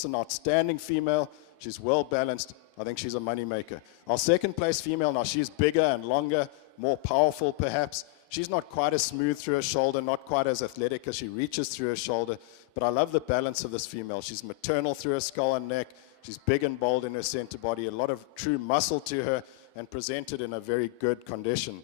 is an outstanding female. She's well balanced. I think she's a money maker. Our second place female, now she's bigger and longer, more powerful perhaps. She's not quite as smooth through her shoulder, not quite as athletic as she reaches through her shoulder, but I love the balance of this female. She's maternal through her skull and neck. She's big and bold in her center body, a lot of true muscle to her, and presented in a very good condition.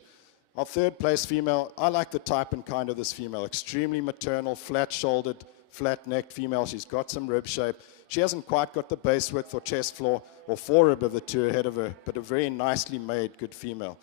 Our third place female, I like the type and kind of this female. Extremely maternal, flat-shouldered, flat-necked female. She's got some rib shape. She hasn't quite got the base width or chest floor or forerib of the two ahead of her, but a very nicely made good female.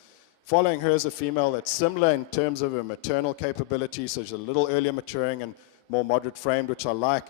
Following her is a female that's similar in terms of her maternal capability, so she's a little earlier maturing and more moderate framed, which I like.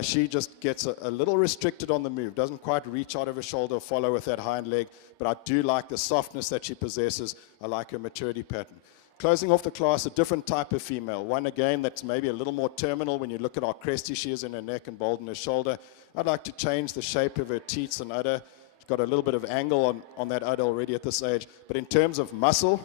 She just gets a little restricted on the move, doesn't quite reach out of her shoulder or follow with that hind leg, but I do like the softness that she possesses. I like her maturity pattern. Closing off the class, a different type of female. One, again, that's maybe a little more terminal when you look at how cresty she is in her neck and bold in her shoulder. I'd like to change the shape of her teats and udder. She's got a little bit of angle on that udder already at this age. But in terms of muscle,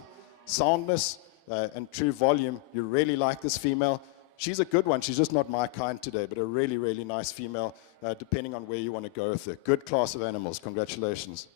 soundness, and true volume, you really like this female. She's a good one. She's just not my kind today, but a really, really nice female, depending on where you want to go with her. Good class of animals. Congratulations.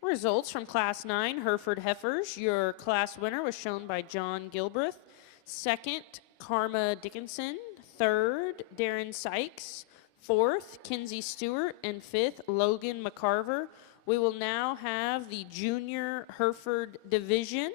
Results from Class 9 Hereford Heifers. Your class winner was shown by John Gilbreth. Second, Karma Dickinson. Third, Darren Sykes. Fourth, Kinsey Stewart. And fifth, Logan McCarver. We will now have the Junior Hereford Division.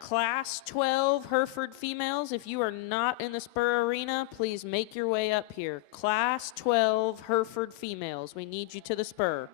Class 12 Hereford females. If you are not in the spur arena, please make your way up here. Class 12 Hereford females. We need you to the spur.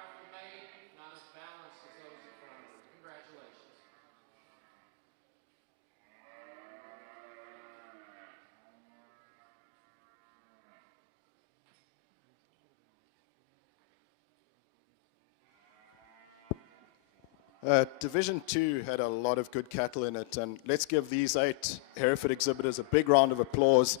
Division 2 had a lot of good cattle in it, and let's give these 8 Hereford exhibitors a big round of applause.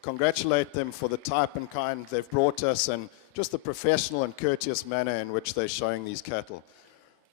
Congratulate them for the type and kind they've brought us and just the professional and courteous manner in which they're showing these cattle.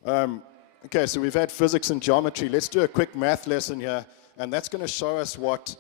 Okay, so we've had physics and geometry. Let's do a quick math lesson here, and that's going to show us what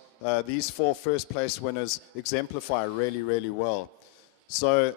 these 4 first place winners exemplify really, really well. So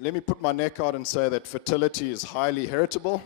let me put my neck out and say that fertility is highly heritable.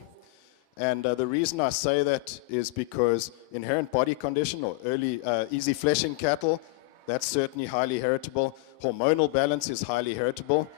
And the reason I say that is because inherent body condition or early easy fleshing cattle, that's certainly highly heritable. Hormonal balance is highly heritable.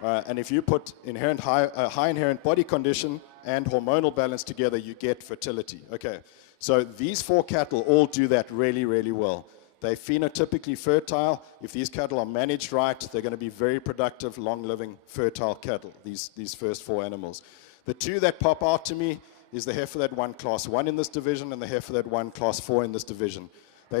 And if you put high inherent body condition and hormonal balance together, you get fertility. Okay, so these 4 cattle all do that really, really well. They're phenotypically fertile. If these cattle are managed right, they're going to be very productive, long-living, fertile cattle, these first 4 animals. The 2 that pop out to me is the heifer that won Class 1 in this division and the heifer that won Class 4 in this division. They're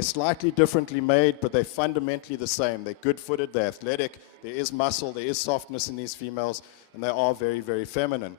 slightly differently made, but they're fundamentally the same. They're good-footed, they're athletic, there is muscle, there is softness in these females, and they are very, very feminine.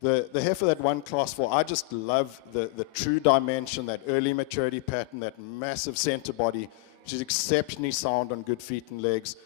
The heifer that won Class 4, I just love the true dimension, that early maturity pattern, that massive center body. She's exceptionally sound on good feet and legs.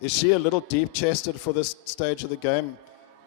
Is she a little deep-chested for this stage of the game?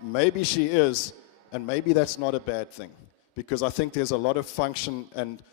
Maybe she is, and maybe that's not a bad thing, because I think there's a lot of function, and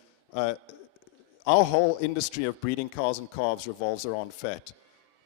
our whole industry of breeding cows and calves revolves around fat.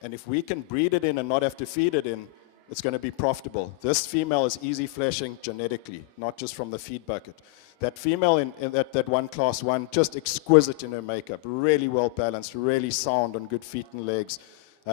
And if we can breed it in and not have to feed it in, it's going to be profitable. This female is easy fleshing genetically, not just from the feed bucket. That female in that won Class 1, just exquisite in her makeup, really well balanced, really sound on good feet and legs.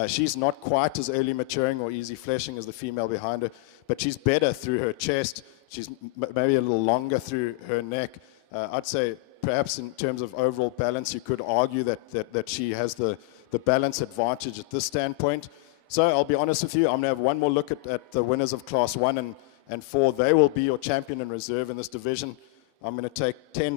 She's not quite as early maturing or easy fleshing as the female behind her, but she's better through her chest. She's maybe a little longer through her neck. I'd say perhaps in terms of overall balance, you could argue that she has the balance advantage at this standpoint. So I'll be honest with you, I'm going to have one more look at the winners of Class 1 and 4. They will be your champion and reserve in this division. I'm going to take 10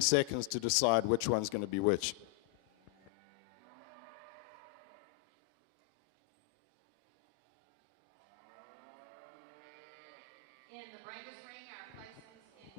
seconds to decide which one's going to be which. In the bravest ring, our places in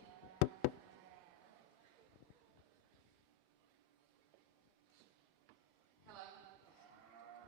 hello.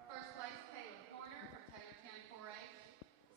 First place, Caleb Horner from Taylor County 4-H.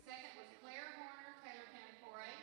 Second was Claire Horner, Taylor County 4-H.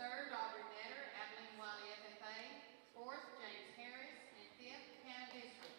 Third, Aubrey Metter, Abilene Wiley FFA. Fourth, James Harris, and fifth, Hannah District.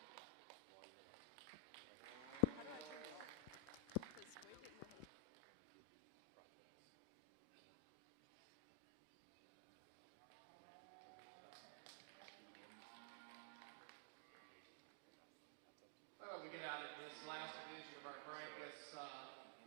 Well, we get out in this last division of our Brangus.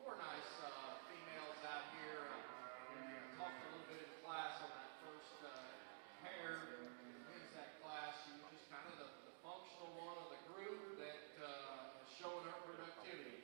4 nice females out here. We talked a little bit in class on that first pair that wins that class. She was just kind of the functional one of the group that is showing her productivity.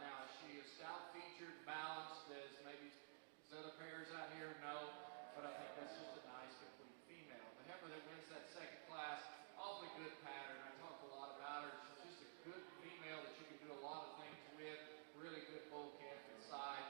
Now, is she as stout-featured, balanced as maybe these other pairs out here? No, but I think that's just a nice, complete female. The heifer that wins that second class, awfully good pattern. I talked a lot about her. She's just a good female that you can do a lot of things with. Really good bull calf inside.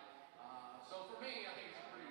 So for me, I think it's a pretty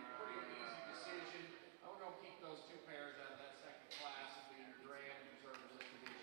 easy decision. We're going to keep those 2 pairs out of that second class and be your grand and reserve of this division.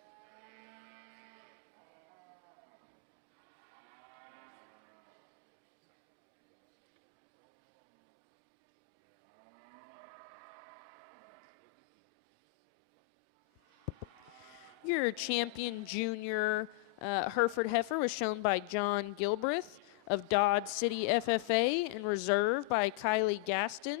Your champion junior Hereford heifer was shown by John Gilbreth of Dodge City FFA and reserved by Kylie Gaston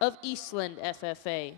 of Eastland FFA.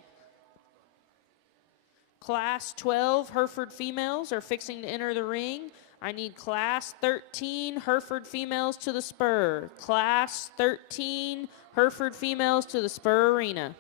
Class 12 Hereford females are fixing to enter the ring. I need Class 13 Hereford females to the spur. Class 13 Hereford females to the spur arena.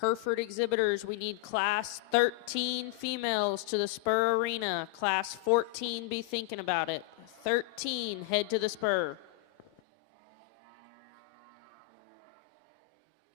Hereford exhibitors, we need class 13 females to the Spur Arena. Class 14, be thinking about it. 13, head to the Spur.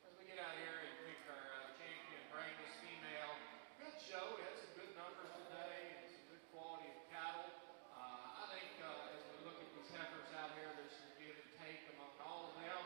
As we get out here and pick our champion, bring this female. Good show. We had some good numbers today and some good quality of cattle. I think as we look at these heifers out here, there's some give and take among all of them.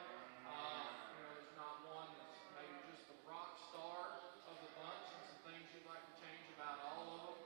There's not one that's maybe just the rock star of the bunch, and some things you'd like to change about all of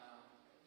them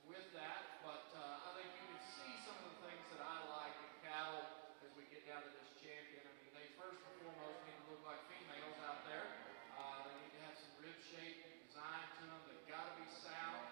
with that. But I think you can see some of the things that I like in cattle as we get down to this champion. I mean, they first and foremost need to look like females out there. They need to have some rib shape and design to them. They've got to be sound,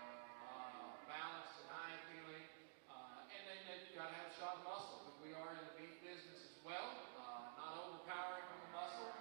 balanced and eye appealing. And then they've got to have shot muscle, because we are in the beef business as well, not overpowering with the muscle.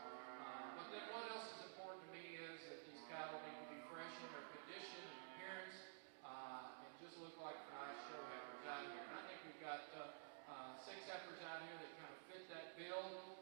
But then what else is important to me is that these cattle need to be fresh in their condition and appearance, and just look like nice show heifers out here. And I think we've got 6 heifers out here that kind of fit that bill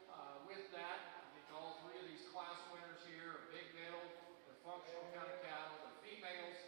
with that. I think all 3 of these class winners here are big middle, they're functional kind of cattle, they're females,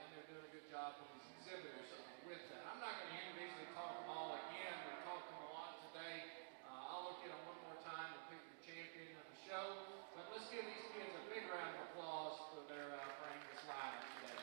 and they're doing a good job for these exhibitors with that. I'm not going to individually talk them all again. We've talked them a lot today. I'll look at them one more time and pick the champion of the show. But let's give these kids a big round of applause for their bringing this lineup today.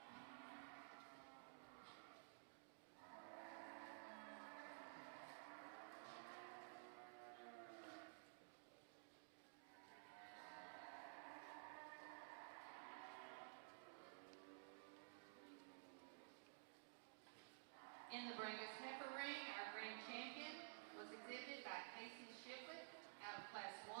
In the Bringus Heifer Ring, our grand champion was exhibited by Casey Shiplett out of Class 1,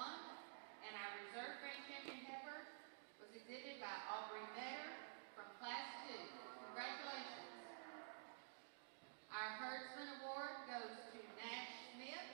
and our reserve grand champion heifer was exhibited by Aubrey Vetter from Class 2. Congratulations. Our Herdsman Award goes to Nash Smith,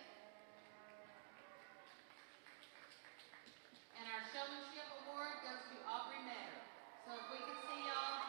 and our Showmanship Award goes to Aubrey Vetter. So if we can see y'all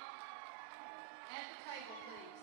at the table, please.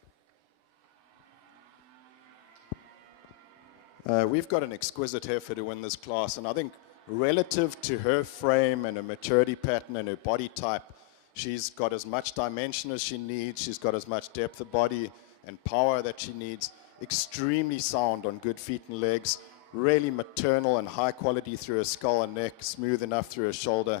We've got an exquisite heifer to win this class, and I think relative to her frame and her maturity pattern and her body type, she's got as much dimension as she needs, she's got as much depth of body and power that she needs, extremely sound on good feet and legs, really maternal and high quality through her skull and neck, smooth enough through her shoulder.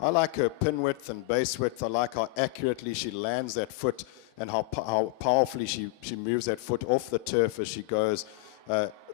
I like her pin width and base width. I like how accurately she lands that foot and how powerfully she moves that foot off the turf as she goes.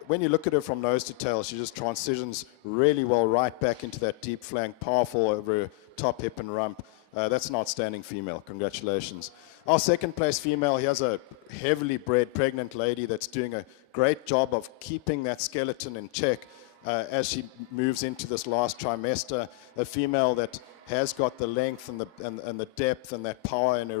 When you look at her from nose to tail, she just transitions really well right back into that deep flank, powerful over her top hip and rump. That's an outstanding female. Congratulations. Our second place female, here's a heavily bred pregnant lady that's doing a great job of keeping that skeleton in check as she moves into this last trimester. A female that has got the length and the depth and that power in her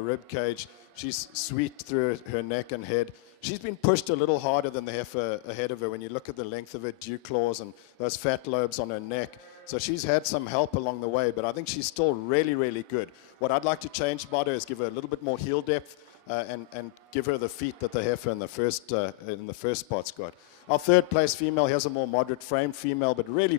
rib cage. She's sweet through her neck and head. She's been pushed a little harder than the heifer ahead of her when you look at the length of her dew claws and those fat lobes on her neck. So she's had some help along the way, but I think she's still really, really good. What I'd like to change about her is give her a little bit more heel depth and give her the feet that the heifer in the first spot's got. Our third place female, here's a more moderate frame female, but really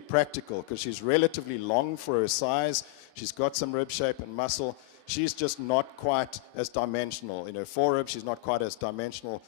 practical because she's relatively long for her size. She's got some rib shape and muscle. She's just not quite as dimensional. In her forerib, she's not quite as dimensional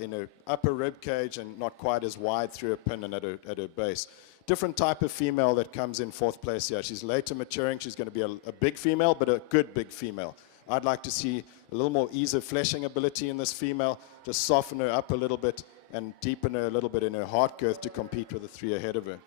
in her upper rib cage and not quite as wide through her pin and at her base. Different type of female that comes in fourth place here. She's later maturing. She's going to be a big female, but a good big female. I'd like to see a little more ease of fleshing ability in this female, just soften her up a little bit and deepen her a little bit in her heart girth to compete with the three ahead of her.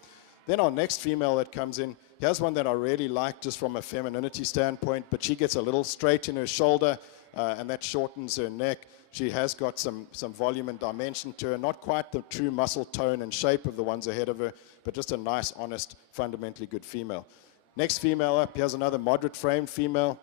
Then our next female that comes in, here's one that I really like just from a femininity standpoint, but she gets a little straight in her shoulder, and that shortens her neck. She has got some volume and dimension to her, not quite the true muscle tone and shape of the ones ahead of her, but just a nice, honest, fundamentally good female. Next female up, here's another moderate frame female,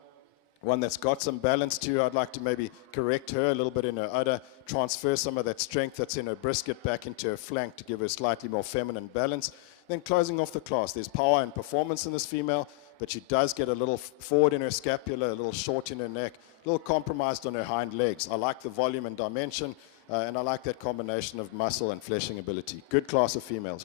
one that's got some balance to her. I'd like to maybe correct her a little bit in her udder, transfer some of that strength that's in her brisket back into her flank to give her slightly more feminine balance. Then closing off the class, there's power and performance in this female, but she does get a little forward in her scapula, a little short in her neck, a little compromised on her hind legs. I like the volume and dimension, and I like that combination of muscle and fleshing ability. Good class of females.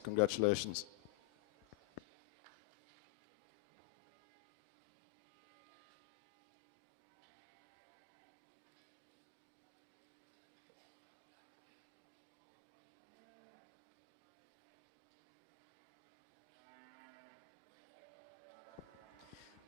Congratulations.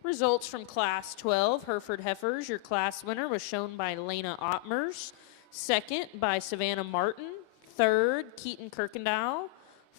Results from Class 12, Hereford Heifers. Your class winner was shown by Lena Ottmers. Second by Savannah Martin. Third, Keaton Kirkendall.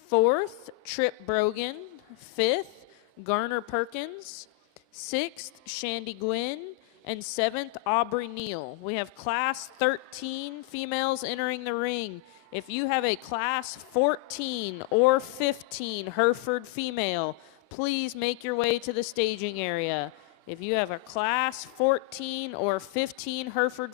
Fourth, Trip Brogan. Fifth, Garner Perkins. Sixth, Shandy Gwynn. And seventh, Aubrey Neal. We have Class 13 females entering the ring. If you have a Class 14 or 15 Hereford female, please make your way to the staging area. If you have a Class 14 or 15 Hereford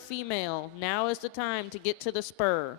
female, now is the time to get to the spur.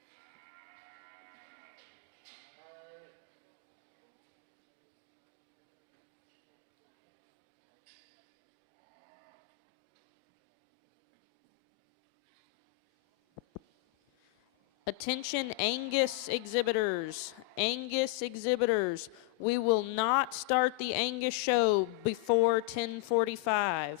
Attention Angus exhibitors. Angus exhibitors. We will not start the Angus show before 10:45.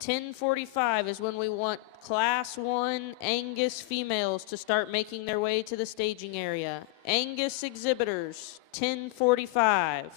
10:45 is when we want Class 1 Angus females to start making their way to the staging area. Angus exhibitors, 10:45.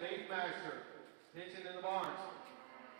Dave Master, pitching in the barns.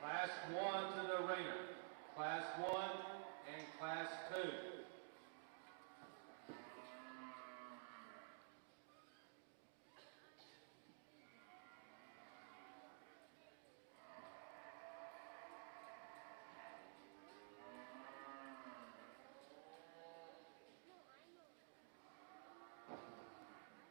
Class 1 to the arena. Class 1 and Class 2.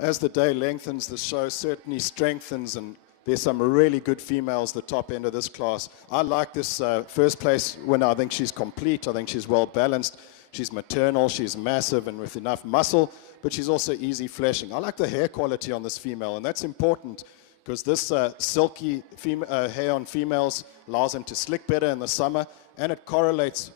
As the day lengthens, the show certainly strengthens, and there's some really good females, the top end of this class. I like this first place winner. I think she's complete. I think she's well balanced. She's maternal, she's massive and with enough muscle, but she's also easy fleshing. I like the hair quality on this female, and that's important because this silky hair on females allows them to slick better in the summer, and it correlates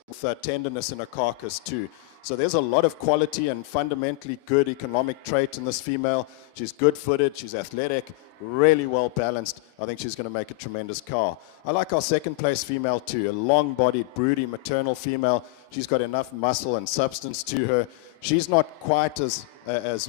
with tenderness in a carcass too. So there's a lot of quality and fundamentally good economic trait in this female. She's good-footed, she's athletic, really well balanced. I think she's going to make a tremendous cow. I like our second place female too, a long-bodied, broody, maternal female. She's got enough muscle and substance to her. She's not quite as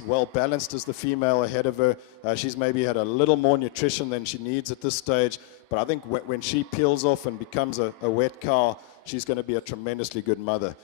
well balanced as the female ahead of her. She's maybe had a little more nutrition than she needs at this stage, but I think when she peels off and becomes a wet cow, she's going to be a tremendously good mother.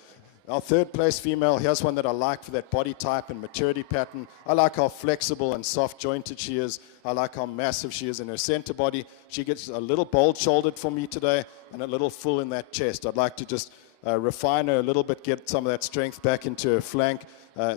Our third place female, here's one that I like for that body type and maturity pattern. I like how flexible and soft jointed she is. I like how massive she is in her center body. She gets a little bold shouldered for me today and a little full in that chest. I'd like to just refine her a little bit, get some of that strength back into her flank.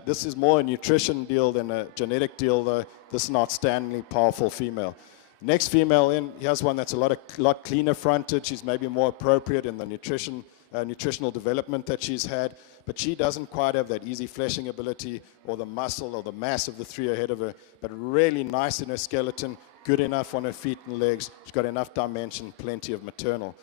This is more a nutrition deal than a genetic deal, though. This is an outstandingly powerful female. Next female in, here's one that's a lot cleaner fronted. She's maybe more appropriate in the nutritional development that she's had, but she doesn't quite have that easy fleshing ability or the muscle or the mass of the three ahead of her, but really nice in her skeleton, good enough on her feet and legs. She's got enough dimension, plenty of maternal.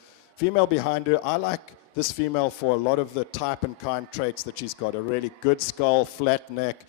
Female behind her, I like this female for a lot of the type and kind traits that she's got. A really good skull, flat neck.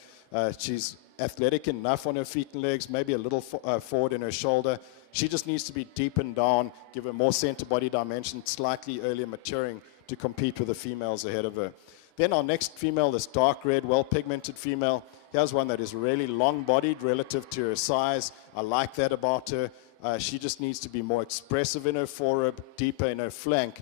She's athletic enough on her feet and legs, maybe a little forward in her shoulder. She just needs to be deepened down, give her more center body dimension, slightly earlier maturing to compete with the females ahead of her. Then our next female, this dark red, well-pigmented female, here's one that is really long-bodied relative to her size. I like that about her. She just needs to be more expressive in her forerib, deeper in her flank,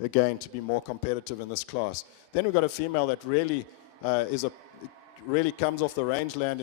again, to be more competitive in this class. Then we've got a female that really really comes off the rangeland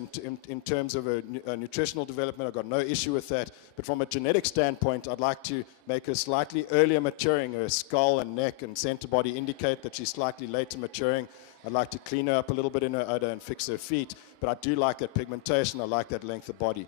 in terms of a nutritional development. I've got no issue with that. But from a genetic standpoint, I'd like to make her slightly earlier maturing. Her skull and neck and center body indicate that she's slightly later maturing. I'd like to clean her up a little bit in her udder and fix her feet. But I do like that pigmentation. I like that length of body.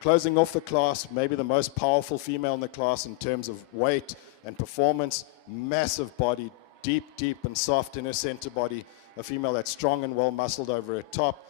Closing off the class, maybe the most powerful female in the class in terms of weight and performance, massive body, deep and soft in her center body, a female that's strong and well muscled over her top.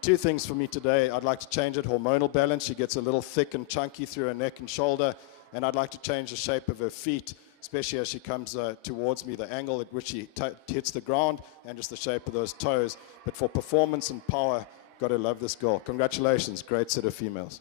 Two things for me today. I'd like to change it, hormonal balance. She gets a little thick and chunky through her neck and shoulder, and I'd like to change the shape of her feet, especially as she comes towards me, the angle at which she hits the ground, and just the shape of those toes. But for performance and power, got to love this girl. Congratulations, great set of females.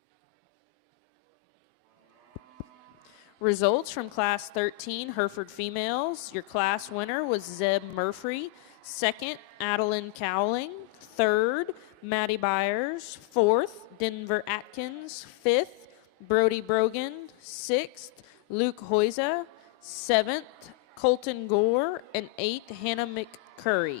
Results from Class 13 Hereford females. Your class winner was Zeb Murphy. Second, Adeline Cowling. Third, Maddie Byers. Fourth, Denver Atkins. Fifth, Brody Brogan. Sixth, Luke Hoyza. Seventh, Colton Gore. And eighth, Hannah McCurry.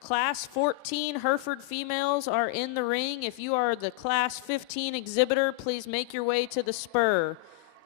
Class 14 Hereford females are in the ring. If you are the Class 15 exhibitor, please make your way to the spur.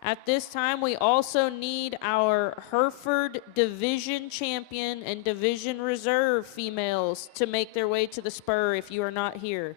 At this time, we also need our Hereford Division Champion and Division Reserve females to make their way to the spur if you are not here.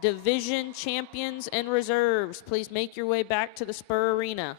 Division Champions and Reserves, please make your way back to the spur arena.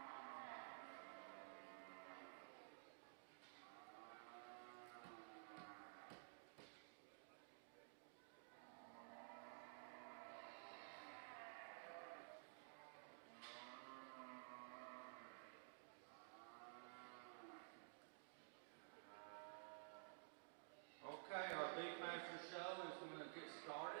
Okay, our Beefmaster show is going to get started.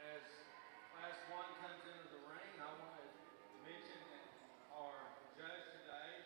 As Class 1 comes into the ring, I want to mention that our judge today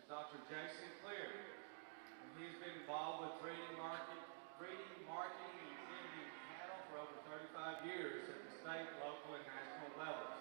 is Dr. Jason Clear. And he's been involved with breeding, marketing, and exhibiting cattle for over 35 years at the state, local, and national levels.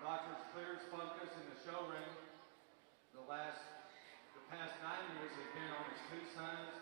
Dr. Clear's focus in the show ring the past 9 years has been on his two sons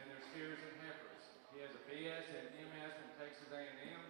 and their steers and heifers. He has a BS and MS from Texas A&M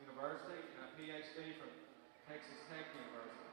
University and a PhD from Texas Tech University.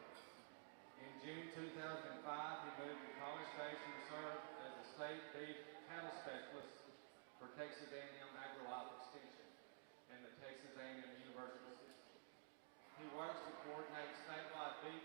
In June 2005, he moved to College Station to serve as a state beef cattle specialist for Texas A&M Agri-Life Extension and the Texas A&M University system. He works to coordinate statewide beef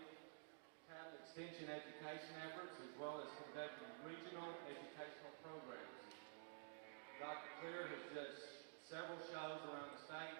cattle extension education efforts as well as conducting regional educational programs. Dr. Clear has judged several shows around the state,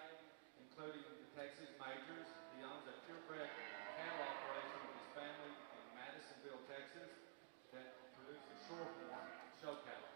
including the Texas Majors. He owns a purebred cattle operation with his family in Madisonville, Texas, that produces shorthorn show cattle.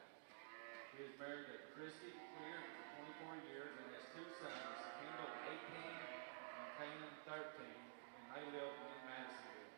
He is married to Christy Clear for 24 years and has two sons, Kendall 18 and Canaan 13, and they live in Madisonville.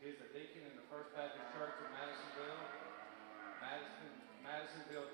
He is a deacon in the First Baptist Church in Madisonville, Madisonville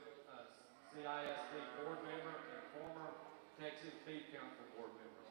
CISD board member, and former Texas Beef Council board member.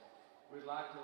We'd like to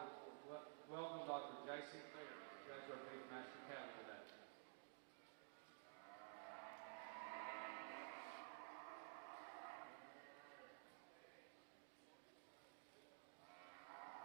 welcome Dr. Jason Clear, judge our Beefmaster cattle today.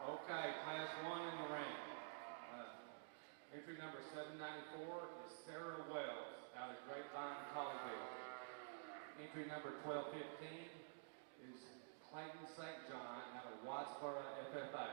Okay, Class 1 in the ring. Entry number 794 is Sarah Wells out of Grapevine, Colorado. Entry number 1215 is Clayton St. John out of Wattsboro FFA.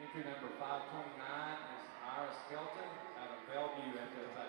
Entry number 529 is Iris Kelton out of Bellevue FFA.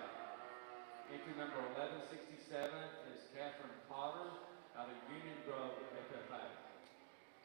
Entry number 1167 is Catherine Potter out of Union Grove FFA.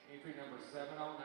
Entry number 709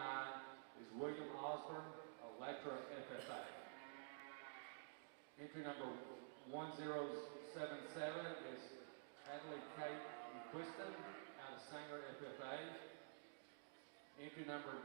is William Osborne, Electra FFA. Entry number 1077 is Adley Kate Quiston out of Sanger FFA. Entry number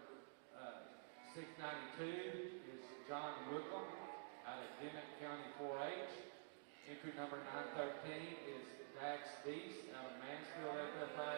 692 is John Wickham out of Dimmitt County 4-H. Entry number 913 is Dax Deese out of Mansfield FFA.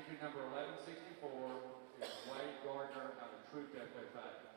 Entry number 1164 is Wade Gardner out of Troop FFA.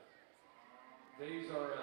These are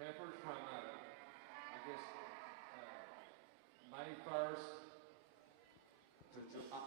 heifers from, May 1st to July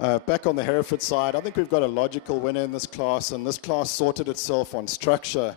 3rd. Back on the Hereford side, I think we've got a logical winner in this class, and this class sorted itself on structure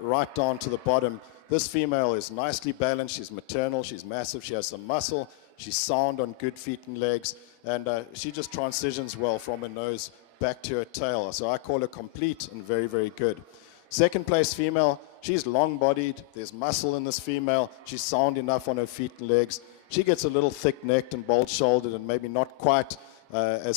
right down to the bottom. This female is nicely balanced, she's maternal, she's massive, she has some muscle, she's sound on good feet and legs, and she just transitions well from her nose back to her tail. So I call her complete and very, very good. Second place female, she's long-bodied, there's muscle in this female, she's sound enough on her feet and legs. She gets a little thick-necked and bold-shouldered and maybe not quite as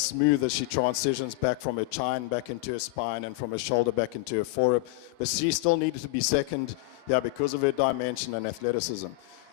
smooth as she transitions back from her chine back into her spine and from her shoulder back into her forearm. But she still needed to be second here because of her dimension and athleticism.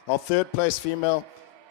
Our third place female,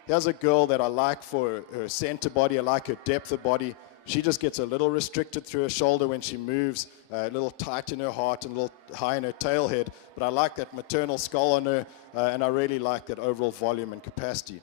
here's a girl that I like for her center body. I like her depth of body. She just gets a little restricted through her shoulder when she moves, a little tight in her heart and a little high in her tail head. But I like that maternal skull on her, and I really like that overall volume and capacity.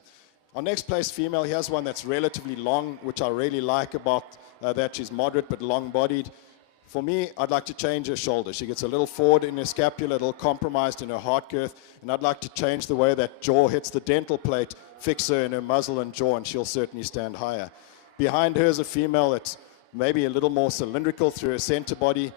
Our next place female, here's one that's relatively long, which I really like about that. She's moderate but long-bodied. For me, I'd like to change her shoulder. She gets a little forward in her scapula, a little compromised in her heart girth, and I'd like to change the way that jaw hits the dental plate, fix her in her muzzle and jaw, and she'll certainly stand higher. Behind her is a female that's maybe a little more cylindrical through her center body,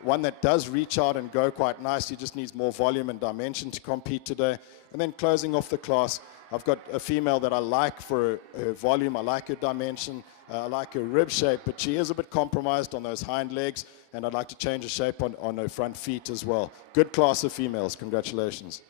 one that does reach out and go quite nicely, just needs more volume and dimension to compete today. And then closing off the class, I've got a female that I like for her volume, I like her dimension, I like her rib shape, but she is a bit compromised on those hind legs, and I'd like to change the shape on her front feet as well. Good class of females, congratulations.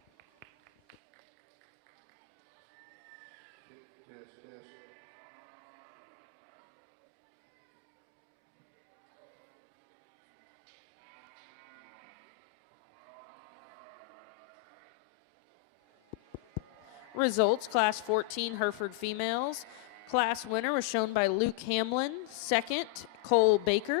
Results, Class 14 Hereford females. Class winner was shown by Luke Hamlin. Second, Cole Baker.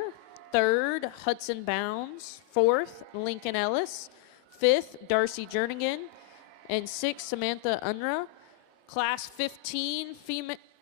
Third, Hudson Bounds. Fourth, Lincoln Ellis. Fifth, Darcy Jernigan. And sixth, Samantha Unruh. Class 15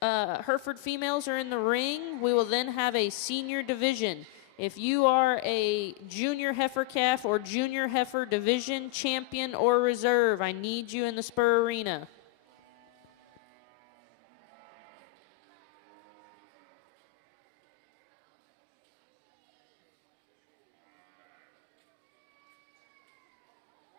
Hereford females are in the ring. We will then have a senior division. If you are a junior heifer calf or junior heifer division champion or reserve, I need you in the spur arena.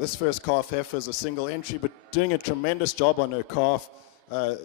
This first calf heifer is a single entry, but doing a tremendous job on her calf. A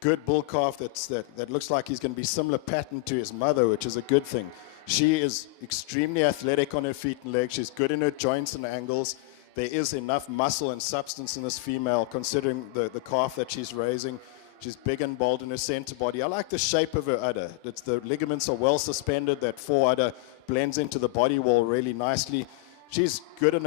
good bull calf that looks like he's going to be similar pattern to his mother, which is a good thing. She is extremely athletic on her feet and legs. She's good in her joints and angles. There is enough muscle and substance in this female, considering the calf that she's raising. She's big and bold in her center body. I like the shape of her udder. The ligaments are well suspended. That fore udder blends into the body wall really nicely. She's good and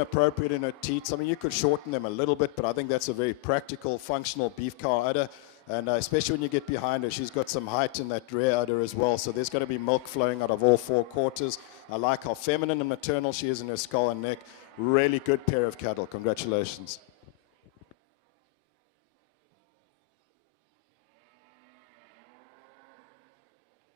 appropriate in her teats. I mean, you could shorten them a little bit, but I think that's a very practical, functional beef cow udder. And especially when you get behind her, she's got some height in that rear udder as well. So there's going to be milk flowing out of all four quarters. I like how feminine and maternal she is in her skull and neck. Really good pair of cattle. Congratulations.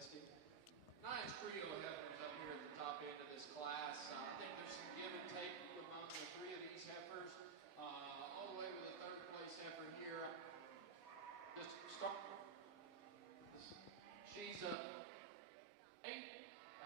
Nice trio of heifers up here at the top end of this class. I think there's some give and take among the three of these heifers, all the way with the third place heifer here. Just start. She's a eight.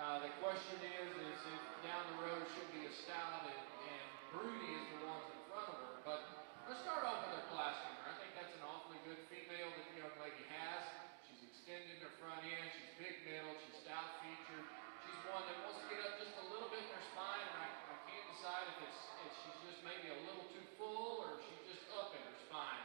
The question is if down the road she'll be a stout and Broody is the ones in front of her. But let's start off with her class winner. I think that's an awfully good female that the young lady has. She's extended her front end. She's big middle. She's stout featured. She's one that wants to get up just a little bit in her spine, and I can't decide if she's just maybe a little too full or if she's just up in her spine.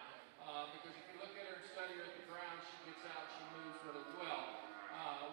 Because if you look at her and study her at the ground, she gets out, she moves really well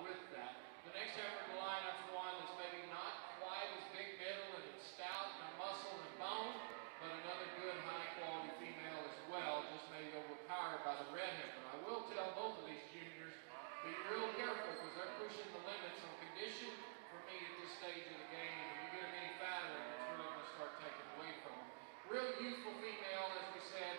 with that. The next heifer in the lineup's one that's maybe not quite as big middle and it's stout and muscle and bone, but another good high quality female as well, just maybe overpowered by the red heifer. I will tell both of these juniors, be real careful because they're pushing the limits on condition for me at this stage of the game. If you get them any fatter, it's really going to start taking away from them. Real youthful female, as we said,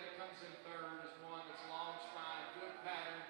that comes in third is one that's long spine, good pattern.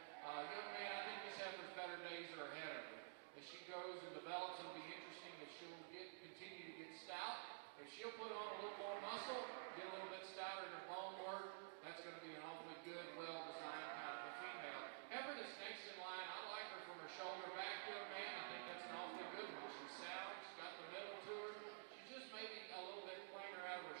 Young man, I think this heifer's better days are ahead of her. As she grows and develops, it'll be interesting if she'll continue to get stout. If she'll put on a little more muscle, get a little bit stouter in her bone work, that's going to be an awfully good, well-designed kind of a female. Heifer that's next in line, I like her from her shoulder back to her, man. I think that's an awfully good one. She's sound, she's got the middle to her. She's just maybe a little bit plainer out of her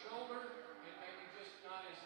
shoulder and maybe just not as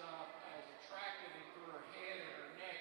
attractive through her head and her neck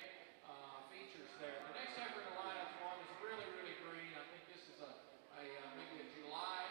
features there. The next heifer in the lineup one is really, really green. I think this is maybe a July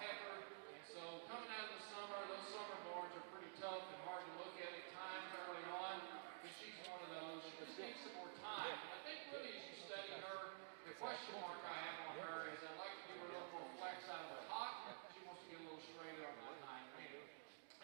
heifer. And so coming out of the summer, those summer boards are pretty tough and hard to look at times early on. But she's one of those. She just needs some more time. And I think really as you study her, the question mark I have on her is I'd like to give her a little more flex out of her hock. She wants to get a little straighter on that hind wing.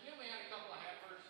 And then we had a couple of heifers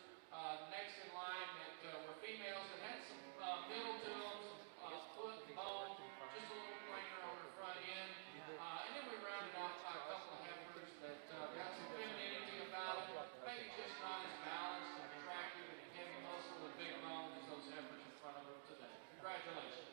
next in line that were females that had some middle to them, some foot and bone, just a little plainer on her front end. And then we rounded out by a couple of heifers that got some femininity about them, maybe just not as balanced and attractive and heavy muscle and big bones as those heifers in front of them today. Congratulations.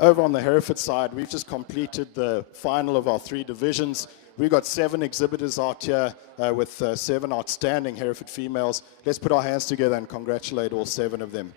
Over on the Hereford side, we've just completed the final of our three divisions. We've got 7 exhibitors out here with 7 outstanding Hereford females. Let's put our hands together and congratulate all 7 of them.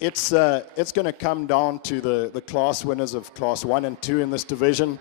It's going to come down to the class winners of Class 1 and 2 in this division.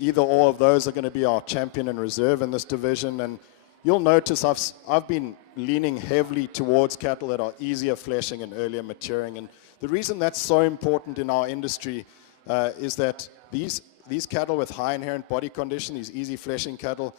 Either or of those are going to be our champion and reserve in this division. And you'll notice I've been leaning heavily towards cattle that are easier fleshing and earlier maturing. And the reason that's so important in our industry is that these cattle with high inherent body condition, these easy fleshing cattle,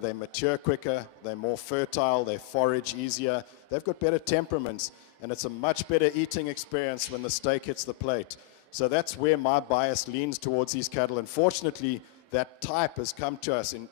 they mature quicker, they're more fertile, they forage easier, they've got better temperaments, and it's a much better eating experience when the steak hits the plate. So that's where my bias leans towards these cattle. And fortunately, that type has come to us in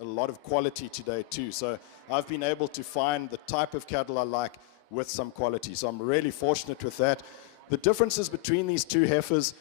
a lot of quality today too. So I've been able to find the type of cattle I like with some quality. So I'm really fortunate with that. The differences between these two heifers,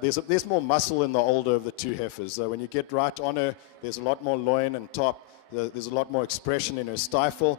there's more muscle in the older of the two heifers. When you get right on her, there's a lot more loin and top. There's a lot more expression in her stifle.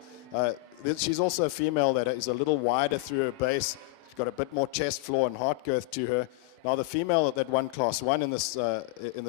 She's also a female that is a little wider through her base. She's got a bit more chest floor and heart girth to her. Now, the female that won Class 1 in this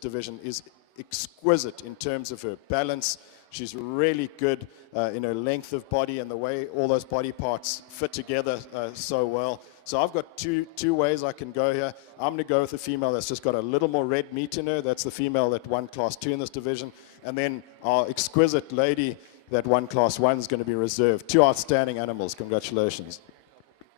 division is exquisite in terms of her balance. She's really good in her length of body and the way all those body parts fit together so well. So I've got two ways I can go here. I'm going to go with the female that's just got a little more red meat in her. That's the female that won Class 2 in this division. And then our exquisite lady that won Class 1 is going to be reserved. 2 outstanding animals. Congratulations.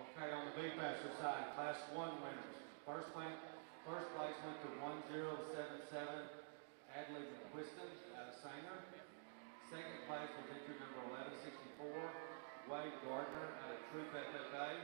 Okay, on the Beefmaster side, Class 1 winners. First place went to 1077, Adley McQuiston out of Sanger. Second place was entry number 1164, Wade Gardner out of Troop FFA.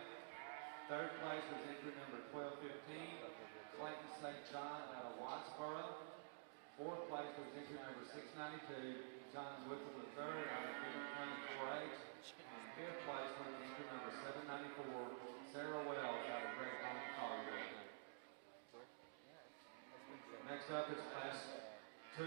Third place was entry number 1215, Clayton St. John out of Whitesboro. Fourth place was entry number 692, John Whipple III out of Benton County 4H. And fifth place went to entry number 794, Sarah Wells out of Red Bone, Colorado. Next up is Class 2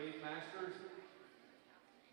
Beef Masters.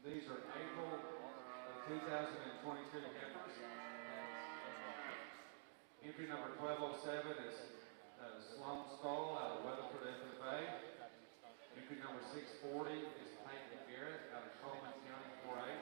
These are April of 2022 heifers. Entry number 1207 is Sloan Skull out of Weatherford FFA. Entry number 640 is Peyton Garrett out of Coleman County 4-H.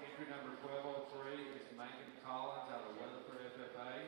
Entry number 1203 is Megan Collins out of Weatherford FFA.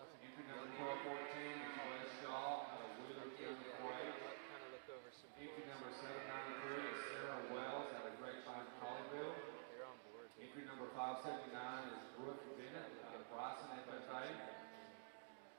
Entry number 1214 is Wes Shaw out of Wheeler County 4-H. Entry number 793 is Sarah Wells out of Grapevine Colleyville. Entry number 579 is Brooke Bennett out of Bryson FFA.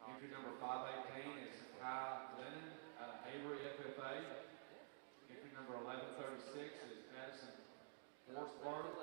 Entry number 518 is Kai Lennon out of Avery FFA. Entry number 1136 is Addison Forsberg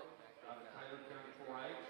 out of Taylor County 4-H.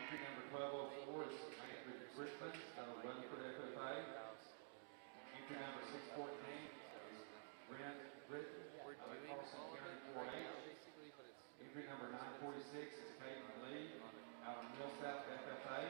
Entry number 1204 is Andrew Brickman out of Weatherford FFA. Entry number 614 is Brent Britton out of Carlson County 4-H. Entry number 946 is Caitlin Lee out of Millsap FFA.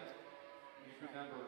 Entry number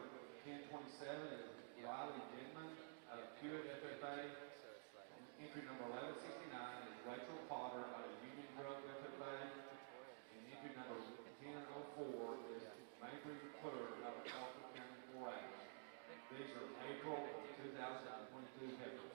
1027 is Riley Denman out of Hewitt FFA. Entry number 1169 is Rachel Potter out of Union Grove FFA. And entry number 1004 is Mabry Clerk out of Crawford County 4-H. These are April 2022 heifers.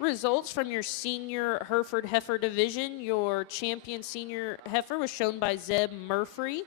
Results from your senior Hereford Heifer division. Your champion senior heifer was shown by Zeb Murphy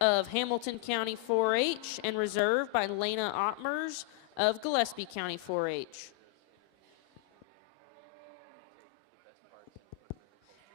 of Hamilton County 4-H and reserved by Lena Ottmers of Gillespie County 4-H.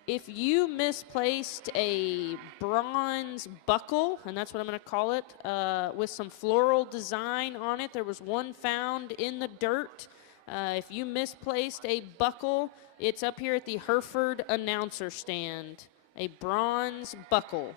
If you misplaced a bronze buckle, and that's what I'm going to call it, with some floral design on it, there was one found in the dirt. If you misplaced a buckle, it's up here at the Hereford announcer stand, a bronze buckle.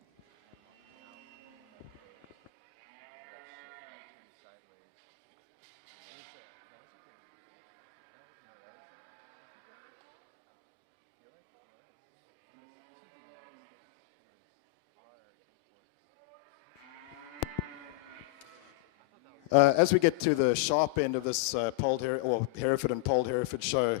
As we get to the sharp end of this Hereford and Polled Hereford show,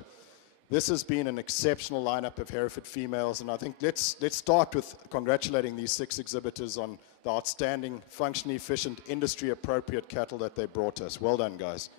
this has been an exceptional lineup of Hereford females, and I think let's start with congratulating these 6 exhibitors on the outstanding, functionally efficient, industry-appropriate cattle that they brought us. Well done, guys.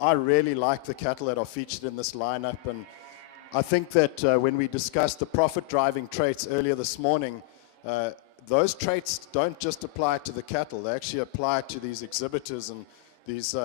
I really like the cattle that are featured in this lineup, and I think that when we discussed the profit-driving traits earlier this morning, those traits don't just apply to the cattle, they actually apply to these exhibitors and these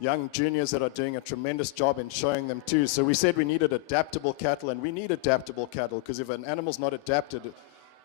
young juniors that are doing a tremendous job in showing them too. So we said we needed adaptable cattle, and we need adaptable cattle, because if an animal's not adapted,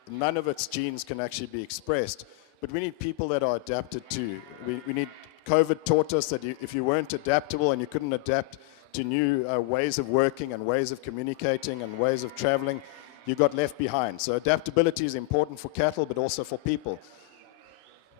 none of its genes can actually be expressed. But we need people that are adapted too. We need, COVID taught us that if you weren't adaptable and you couldn't adapt to new ways of working and ways of communicating and ways of traveling, you got left behind. So adaptability is important for cattle, but also for people.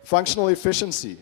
Functional efficiency,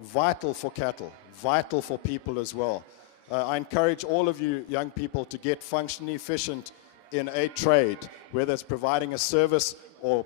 vital for cattle, vital for people as well. I encourage all of you young people to get functionally efficient in a trade, whether it's providing a service or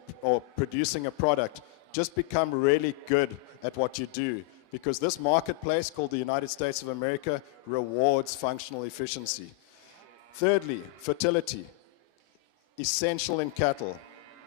producing a product. Just become really good at what you do, because this marketplace called the United States of America rewards functional efficiency. Thirdly, fertility. Essential in cattle,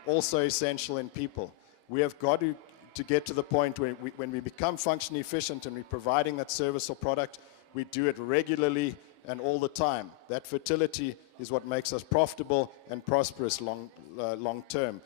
also essential in people. We have got to get to the point where when we become functionally efficient and we're providing that service or product, we do it regularly and all the time. That fertility is what makes us profitable and prosperous long term.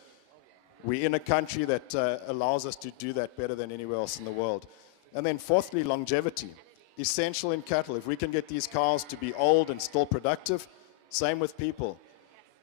We're in a country that allows us to do that better than anywhere else in the world. And then fourthly, longevity. Essential in cattle. If we can get these cows to be old and still productive, same with people.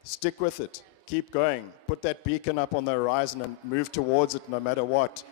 Stick with it. Keep going. Put that beacon up on the horizon and move towards it no matter what.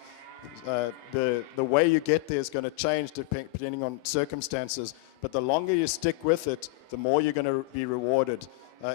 The way you get there is going to change depending on circumstances, but the longer you stick with it, the more you're going to be rewarded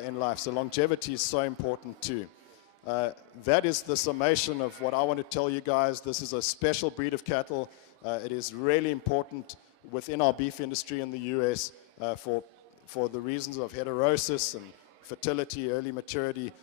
in life. So longevity is so important too. That is the summation of what I want to tell you guys. This is a special breed of cattle. It is really important within our beef industry in the US for the reasons of heterosis and fertility, early maturity.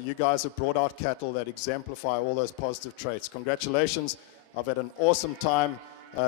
You guys have brought out cattle that exemplify all those positive traits. Congratulations. I've had an awesome time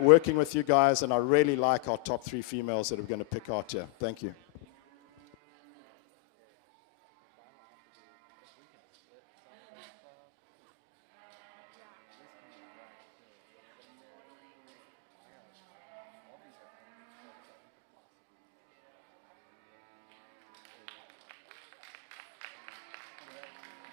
working with you guys, and I really like our top 3 females that we're going to pick out here. Thank you.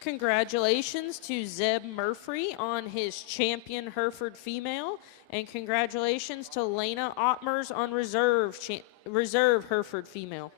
Congratulations to Zeb Murphy on his champion Hereford female, and congratulations to Lena Ottmers on reserve Hereford female.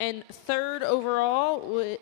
And third overall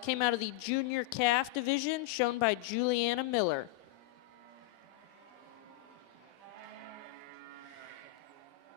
came out of the junior calf division, shown by Juliana Miller.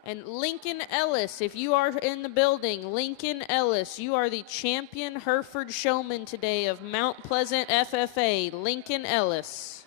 And Lincoln Ellis, if you are in the building, Lincoln Ellis, you are the champion Hereford showman today of Mount Pleasant FFA, Lincoln Ellis.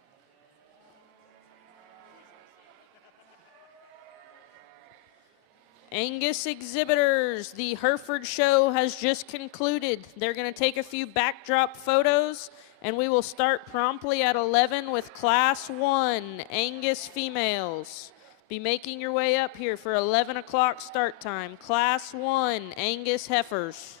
Angus exhibitors, the Hereford show has just concluded. They're going to take a few backdrop photos, and we will start promptly at 11 with Class 1, Angus females. Be making your way up here for 11 o'clock start time. Class 1, Angus heifers.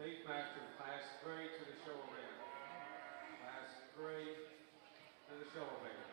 Beefmaster Class 3 to the show arena. Class 3 to the show arena.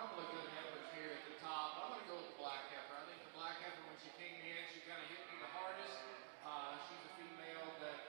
Couple of good heifers here at the top. I'm going to go with the black heifer. I think the black heifer, when she came in, she kind of hit me the hardest. She's a female that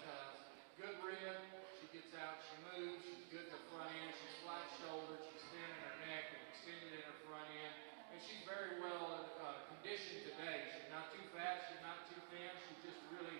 good rib. She gets out, she moves. She's good in the front end. She's flat-shouldered. She's thin in her neck and extended in her front end. And she's very well conditioned today. She's not too fat. She's not too thin. She's just really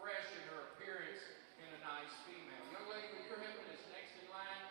fresh in her appearance and a nice female. Young lady with your heifer that's next in line,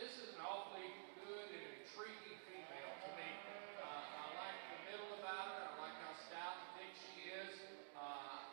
this is an awfully good and intriguing female to me. I like the middle about her. I like how stout and thick she is.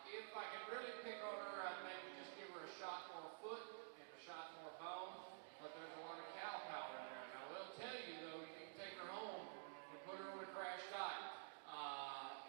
If I can really pick on her, I'd maybe just give her a shot more foot and a shot more bone. But there's a lot of cow power in there. Now, they'll tell you, though, you can take her home and put her on a crash diet.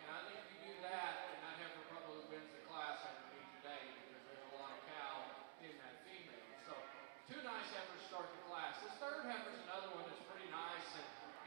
And I think if you do that, then that heifer probably wins the class under me today because there's a lot of cow in that female. So, two nice heifers start the class. This third heifer is another one that's pretty nice,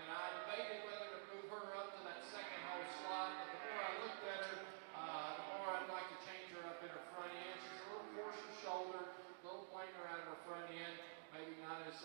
and I debated whether to move her up to that second hole slot, but the more I looked at her, the more I'd like to change her up in her front end. She's a little coarser shoulder, a little plainer out of her front end, maybe not as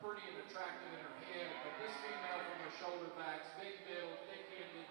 pretty and attractive in her head, but this female from her shoulder backs, big middle, thick-ended,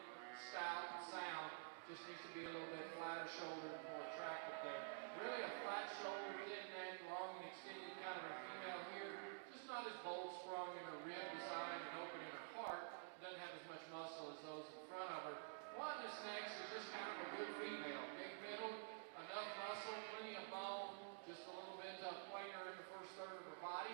stout, and sound, just needs to be a little bit flatter shouldered and more attractive there. Really a flat shoulder, thin neck, long and extended kind of a female here. Just not as bold sprung in her rib design and open in her heart. Doesn't have as much muscle as those in front of her. One that's next is just kind of a good female. Big middle, enough muscle, plenty of bone, just a little bit plainer in the first third of her body.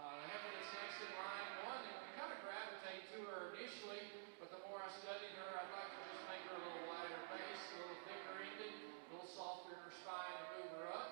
The heifer that's next in line, one that we kind of gravitate to her initially, but the more I studied her, I'd like to just make her a little wider base, a little thicker ended, a little softer in her spine to move her up.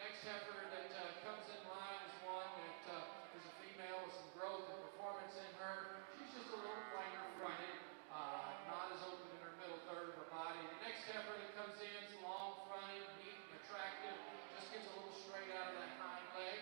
Next heifer that comes in line is one that is a female with some growth and performance in her. She's just a little plainer fronted, not as open in her middle third of her body. The next heifer that comes in is long fronted, neat and attractive, just gets a little straight out of that hind leg.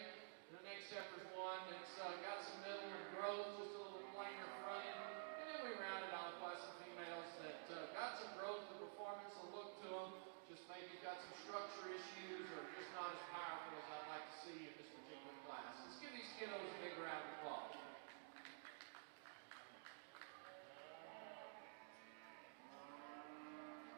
The next heifer is one that's got some middle and growth, just a little plainer fronted. And then we rounded off by some females that got some growth and performance, a look to them, just maybe got some structure issues or just not as powerful as I'd like to see in this particular class. Let's give these kiddos a big round of applause.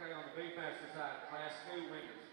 Okay, on the Beefmaster side, Class 2 winners.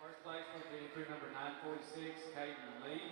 First place went to entry number 946, Caden Lee,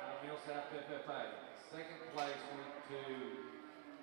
out of Mill South FFA. Second place went to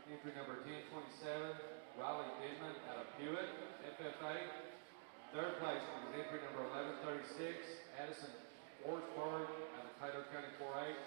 entry number 1027, Riley Denman, out of Hewitt FFA. Third place was entry number 1136, Addison Forsberg, out of Taylor County 4-H.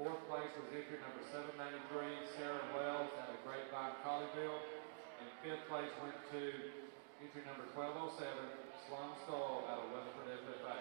Fourth place was entry number 793, Sarah Wells, out of Grapevine, Colleyville. And fifth place went to entry number 1207, Sloan Stoll, out of Weatherford FFA.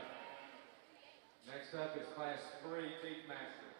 Next up is Class 3 Beefmasters.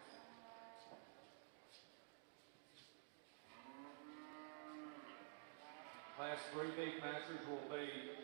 Class 3 Beefmasters will be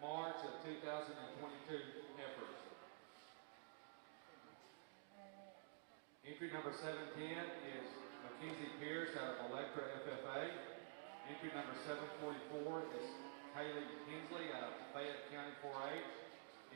March of 2022 heifers. Entry number 710 is Mackenzie Pierce out of Electra FFA. Entry number 744 is Kaylee Hensley out of Fayette County 4-H.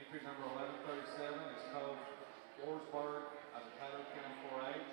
Entry number 1137 is Cole Forsberg out of Tyler County 4-H.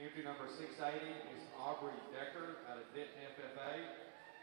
Entry number 680 is Aubrey Decker out of Denton FFA.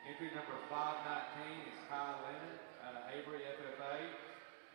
Entry number 519 is Kyle Lennon out of Avery FFA.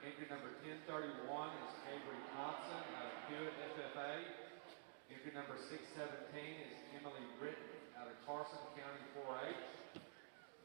Entry number 1031 is Avery Thompson out of Hewitt FFA. Entry number 617 is Emily Britton out of Carson County 4-H.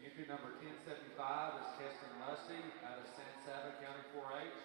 Entry number 1075 is Keston Lusty out of San Saba County 4-H.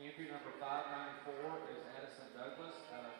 Entry number 594 is Addison Douglas out of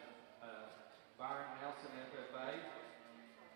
Byron Nelson FFA.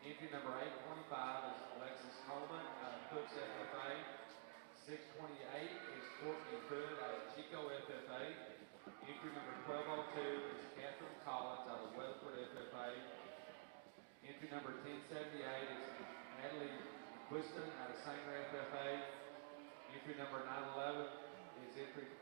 Entry number 825 is Alexis Coleman out of Cooks FFA. 628 is Courtney Hood out of Chico FFA. Entry number 1202 is Catherine Collins out of Weatherford FFA. Entry number 1078 is Natalie Quiston out of Sanger FFA. Entry number 911 is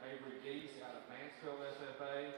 Avery Geese out of Mansfield FFA.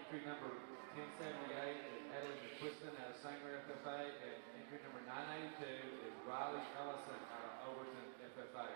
Entry number 1078 is Natalie Quiston out of Sanger FFA. And entry number 982 is Riley Ellison out of Overton FFA.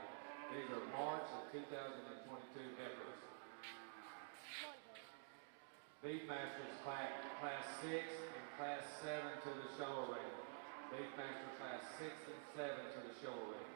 These are March of 2022 Heifers. Beefmasters class 6 and class 7 to the show arena. Beefmaster class 6 and 7 to the show arena.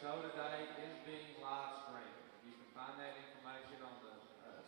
show today is being live streamed. You can find that information on the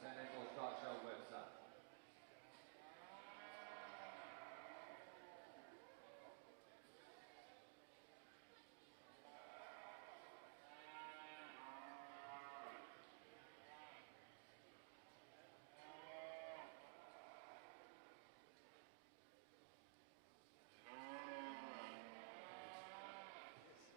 San Angelo Stock Show website.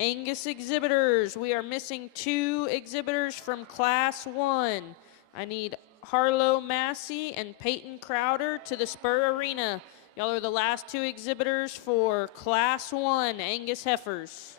Angus exhibitors, we are missing 2 exhibitors from Class 1. I need Harlow Massey and Peyton Crowder to the Spur Arena. Y'all are the last 2 exhibitors for Class 1 Angus Heifers.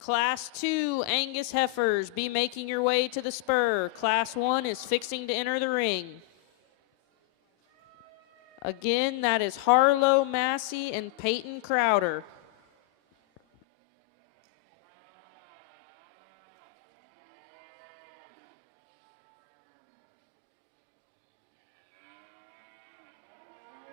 Class 2 Angus Heifers, be making your way to the Spur. Class 1 is fixing to enter the ring. Again, that is Harlow Massey and Peyton Crowder.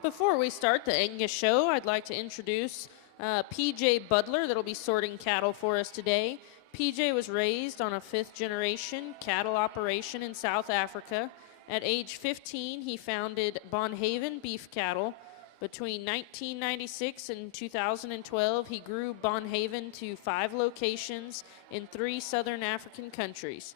Before we start the Angus show, I'd like to introduce PJ Budler that'll be sorting cattle for us today. PJ was raised on a 5th-generation cattle operation in South Africa. At age 15, he founded Bonhaven Beef Cattle. Between 1996 and 2012, he grew Bonhaven to 5 locations in 3 southern African countries.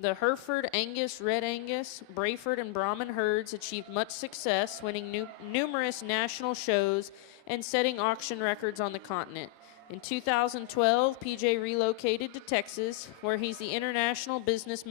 The Hereford, Angus, Red Angus, Brayford, and Brahman herds achieved much success, winning numerous national shows and setting auction records on the continent. In 2012, PJ relocated to Texas, where he's the international business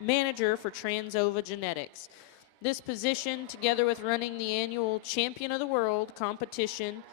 manager for Transova Genetics. This position, together with running the annual Champion of the World competition,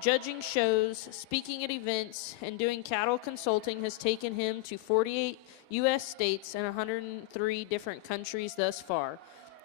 judging shows, speaking at events, and doing cattle consulting, has taken him to 48 U.S. states and 103 different countries thus far.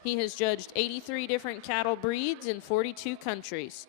He has judged 83 different cattle breeds in 42 countries.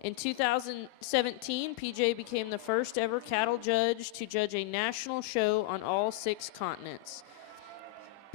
In 2017, PJ became the first ever cattle judge to judge a national show on all 6 continents.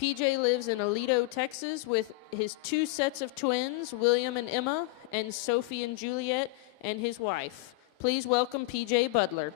PJ lives in Aledo, Texas, with his 2 sets of twins, William and Emma, and Sophie and Juliet, and his wife. Please welcome PJ Budler.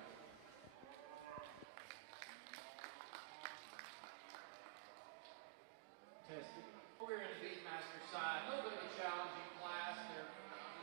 We're in the Beefmaster side. A little bit of a challenging class. There,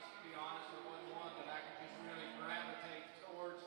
just to be honest, there wasn't one that I could just really gravitate towards.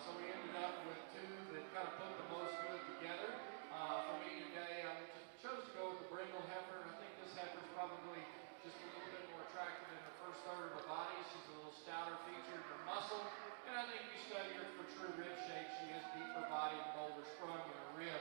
So we ended up with 2 that kind of put the most good together. For me today, I just chose to go with the brindle heifer. I think this heifer is probably just a little bit more attractive in her first third of her body. She's a little stouter featured in her muscle. And I think if you study her for true rib shape, she is deeper bodied and bolder sprung in her rib.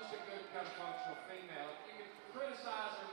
Just a good kind of functional female. You can criticize her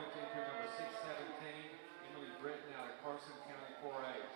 went to entry number 617, Emily Britton out of Carson County 4H.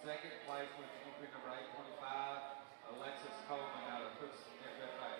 Second place went to entry number 825, Alexis Coleman out of Hooks FFA.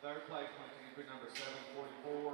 Third place went to entry number 744,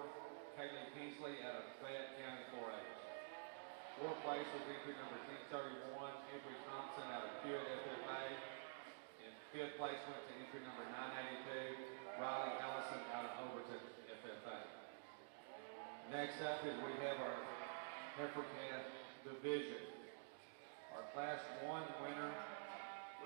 Kaylee Peasley out of Fayette County 4H. Fourth place was entry number 1031, Avery Thompson out of Hewitt FFA. And fifth place went to entry number 982, Riley Allison out of Overton FFA. Next up is we have our Heifer Calf division. Our Class 1 winner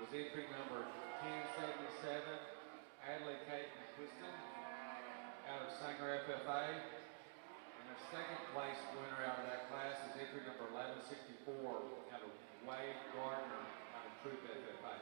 was entry number 1077, Adley Kate McQuiston out of Sanger FFA. And the second place winner out of that class is entry number 1164 out of Wade Gardner out of Troop FFA.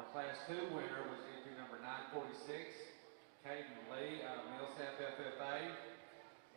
Our Class 2 winner was entry number 946, Caden Lee out of Millsap FFA.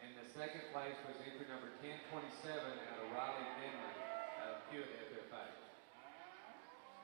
And the second place was entry number 1027 out of Riley Denley out of Hewitt FFA.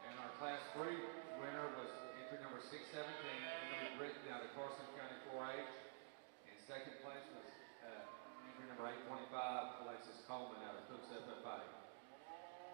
And our Class 3 winner was entry number 617, Emily Britton out of Carson County 4H. And second place was entry number 825, Alexis Coleman out of Hooks FFA.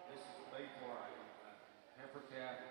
This is the lead for our Heifer Calf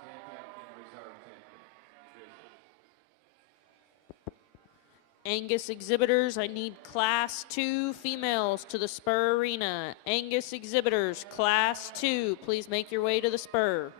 champion and reserve champion division. Angus exhibitors, I need Class 2 females to the Spur Arena. Angus exhibitors, Class 2, please make your way to the Spur.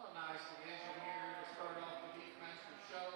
Oh, nice division here to start off the Beefmaster show.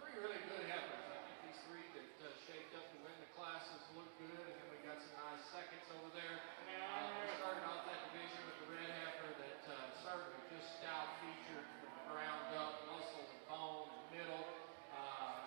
Three really good heifers. I think these three that shaped up to win the classes look good, and then we got some nice seconds over there. We started off that division with the red heifer that certainly just stout featured from the ground up, muscle and bone and middle.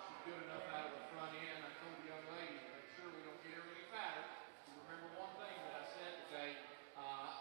She's good enough out of the front end. I told the young lady, make sure we don't get her any fatter. You remember one thing that I said today.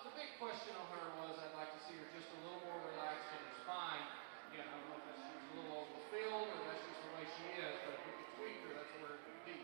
The big question on her was I'd like to see her just a little more relaxed in her spine. Yeah, I don't know if that's she's a little overfilled or that's just the way she is, but if we could tweak her, that's where it would be.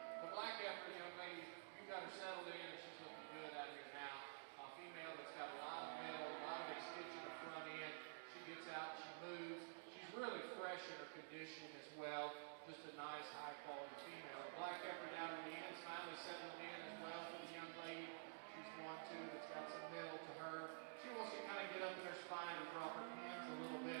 The black heifer, young lady, you got her settled in and she's looking good out here now. A female that's got a lot of middle, a lot of extension of front end. She gets out, she moves. She's really fresh in her condition as well. Just a nice, high quality female. The black heifer down in the end is finally settling in as well for the young lady. She's one, too, that's got some middle to her. She wants to kind of get up in her spine and drop her pins a little bit,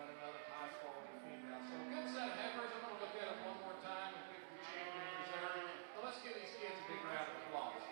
but another high quality female. So good set of heifers. I'm going to look at them one more time and pick the champion reserve. So let's give these kids a big round of applause.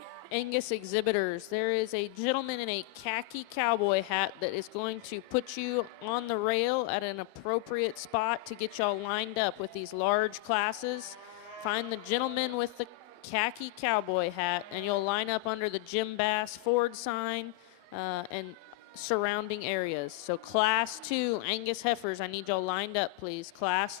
Angus exhibitors, there is a gentleman in a khaki cowboy hat that is going to put you on the rail at an appropriate spot to get y'all lined up with these large classes. Find the gentleman with the khaki cowboy hat and you'll line up under the Jim Bass Ford sign and surrounding areas. So Class 2 Angus heifers, I need y'all lined up, please. Class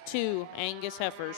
2 Angus heifers.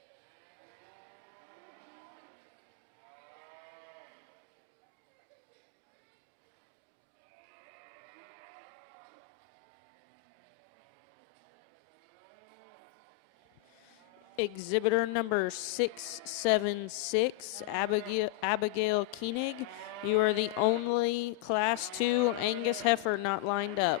Exhibitor number 676, Abigail Koenig. You are the only Class 2 Angus heifer not lined up.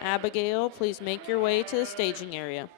Abigail, please make your way to the staging area.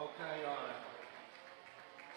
Okay, our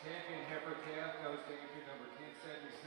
champion heifer calf goes to entry number 1077,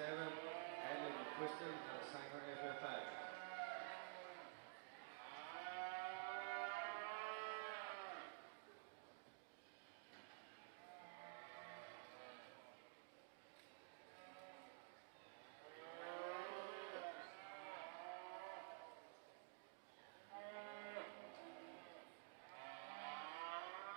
Adley McQuiston out of Sanger FFA.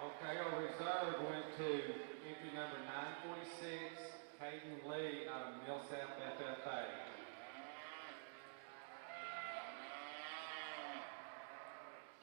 Okay, our reserve went to entry number 946, Caden Lee out of Millsap FFA.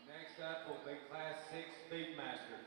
Next up will be Class 6 Speedmaster.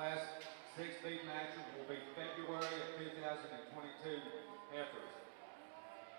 Class 6 Speedmaster will be February of 2022 Heifers.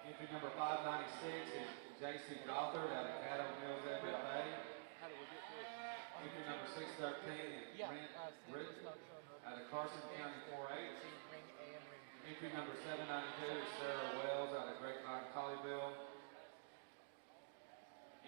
Entry number 596 is J.C. Gothard out of Caddo Mills FFA. Entry number 613 is Brent Britton out of Carson County 4-H. Entry number 792 is Sarah Wells out of Grapevine Colleyville.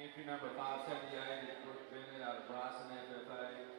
Entry number 578 is Brooke Bennett out of Bryson FFA.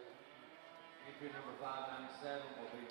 Entry number 597 will be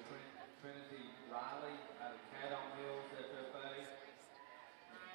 Trinity Riley out of Caddo Mills FFA.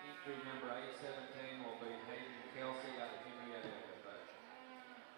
Entry number 817 will be Hayden Kelsey out of Henrietta FFA.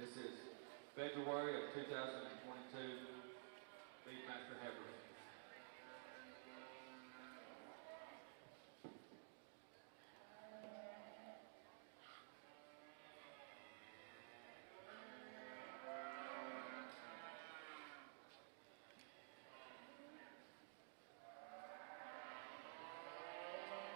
This is February of 2022 Beefmaster Heifers.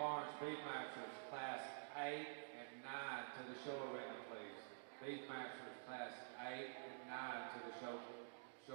Barnes Beef Masters, Class 8 and 9 to the show arena, please. Beef Masters, Class 8 and 9 to the show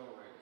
arena.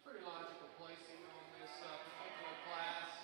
Pretty logical placing on this particular class.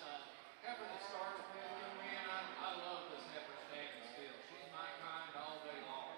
Heifer that starts with young man, I love this heifer standing still. She's my kind all day long.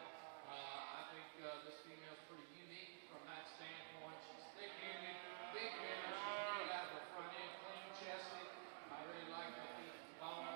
I think this female's pretty unique from that standpoint. She's thick-ended, big middle. She's neat out of her front end, clean-chested. I really like her feet and bone.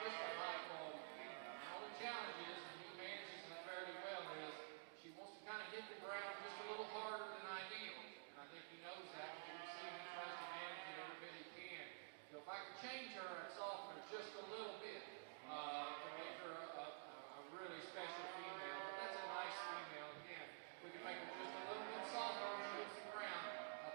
Just a high-quality female. The only challenge is, and he manages it fairly well, is she wants to kind of hit the ground just a little harder than ideal. And I think he knows that. You can see he tries to manage it every bit he can. So if I could change her and soften her just a little bit to make her a really special female, but that's a nice female. Again, we can make her just a little bit softer when she hits the ground. I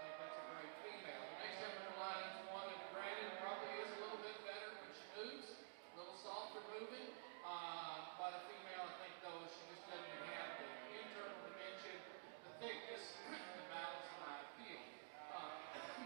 think that's a great female. The next heifer in the line is one that granted probably is a little bit better when she moves, a little softer moving. By the female, I think though she just doesn't have the internal dimension, the thickness, the balance, and eye feel.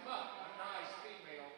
But a nice female,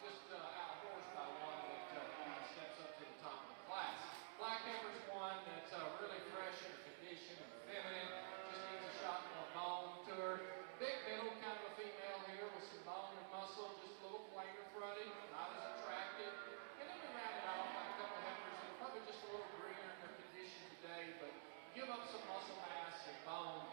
just out-horsed by one that kind of steps up to the top of the class. Black heifer's one that's really fresh in her condition and feminine, just needs a shot more bone to her. Big middle, kind of a female here with some bone and muscle, just a little plainer fronted, not as attractive. And then we round it off by a couple heifers that are probably just a little greener in their condition today, but give up some muscle mass and bone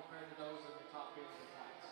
compared to those in the top end of the class.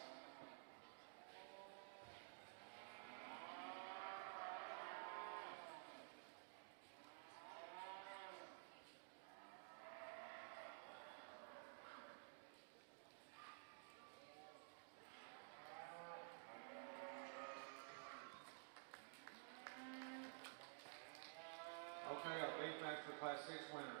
Okay, our Beef Master Class 6 winner.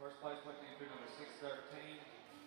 First place went to entry number 613,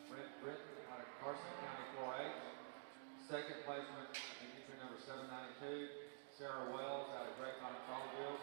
Brent Britton out of Carson County 4H. Second place went to entry number 792, Sarah Wells out of Grapevine Colville.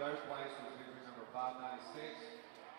Third place was entry number 596,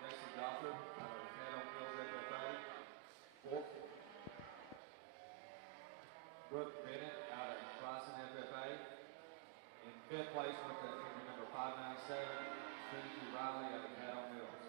Jason Gothard out of Caddo Mills FFA. Fourth, Brooke Bennett out of Bryson FFA. And fifth place went to entry number 597, Trinity Riley out of Caddo Mills.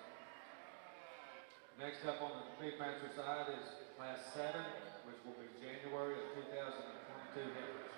Next up on the Beef Master side is Class 7, which will be January of 2022 heifers.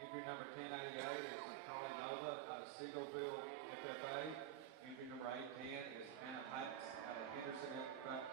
Entry number 1088 is Carly Nova out of Seagoville FFA. Entry number 810 is Hannah Heights out of Henderson FFA.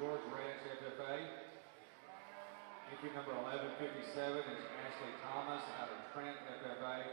George Ranch FFA. Entry number 1157 is Ashley Thomas out of Trent FFA.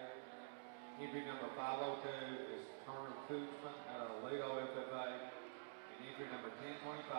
Entry number 502 is Turner Coochman out of Lido FFA. And entry number 1025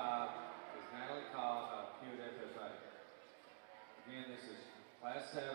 is Natalie Cobb out of Hewitt FFA. Again, this is Class 7,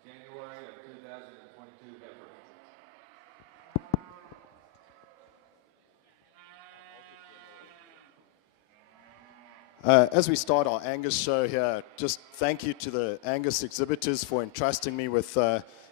January of 2022 heifer. As we start our Angus show here, just thank you to the Angus exhibitors for entrusting me with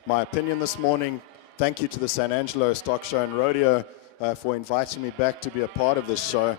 my opinion this morning. Thank you to the San Angelo Stock Show and Rodeo for inviting me back to be a part of this show.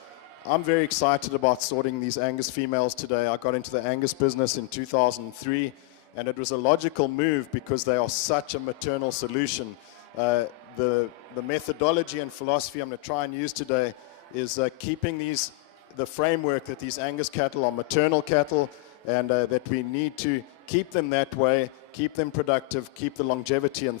I'm very excited about sorting these Angus females today. I got into the Angus business in 2003, and it was a logical move because they are such a maternal solution. The methodology and philosophy I'm going to try and use today is keeping the framework that these Angus cattle are maternal cattle, and that we need to keep them that way, keep them productive, keep the longevity and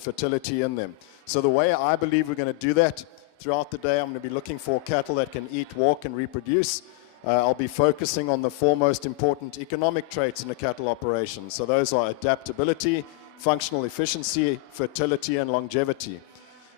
fertility in them. So the way I believe we're going to do that, throughout the day I'm going to be looking for cattle that can eat, walk, and reproduce. I'll be focusing on the four most important economic traits in a cattle operation. So those are adaptability, functional efficiency, fertility, and longevity.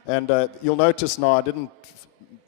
And you'll notice now I didn't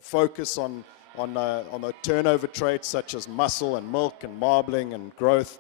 focus on the turnover traits such as muscle and milk and marbling and growth.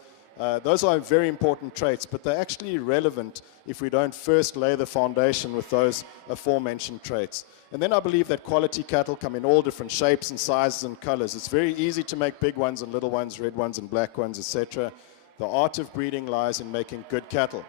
Those are very important traits, but they're actually irrelevant if we don't first lay the foundation with those aforementioned traits. And then I believe that quality cattle come in all different shapes and sizes and colors. It's very easy to make big ones and little ones, red ones and black ones, etc. The art of breeding lies in making good cattle.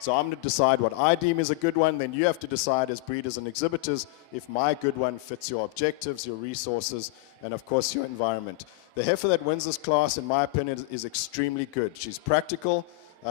So I'm going to decide what I deem is a good one, then you have to decide as breeders and exhibitors if my good one fits your objectives, your resources, and of course your environment. The heifer that wins this class, in my opinion, is extremely good. She's practical,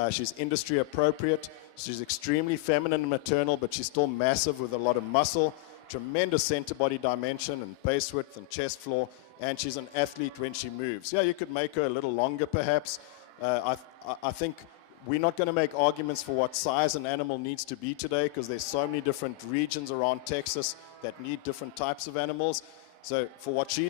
she's industry appropriate, she's extremely feminine and maternal, but she's still massive with a lot of muscle, tremendous center body dimension and base width and chest floor, and she's an athlete when she moves. Yeah, you could make her a little longer perhaps. I think we're not going to make arguments for what size an animal needs to be today because there's so many different regions around Texas that need different types of animals. So for what she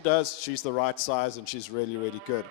does, she's the right size and she's really, really good.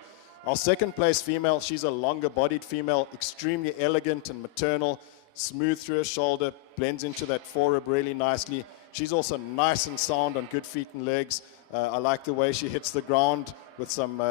Our second place female, she's a longer bodied female, extremely elegant and maternal, smooth through her shoulder, blends into that forerib really nicely. She's also nice and sound on good feet and legs. I like the way she hits the ground with some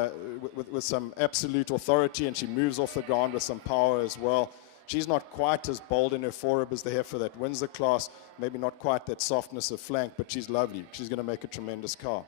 absolute authority, and she moves off the ground with some power as well. She's not quite as bold in her forerib as the heifer that wins the class, maybe not quite that softness of flank, but she's lovely. She's going to make a tremendous cow.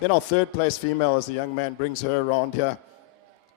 Then our third place female, as the young man brings her around here,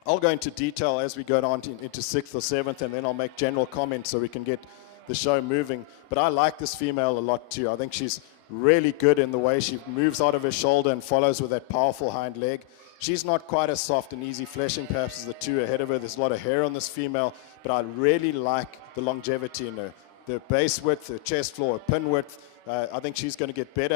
I'll go into detail as we go on into sixth or seventh, and then I'll make general comments so we can get the show moving. But I like this female a lot too. I think she's really good in the way she moves out of her shoulder and follows with that powerful hind leg. She's not quite as soft and easy fleshing perhaps as the two ahead of her. There's a lot of hair on this female, but I really like the longevity in her. The base width, her chest floor, her pin width. I think she's going to get better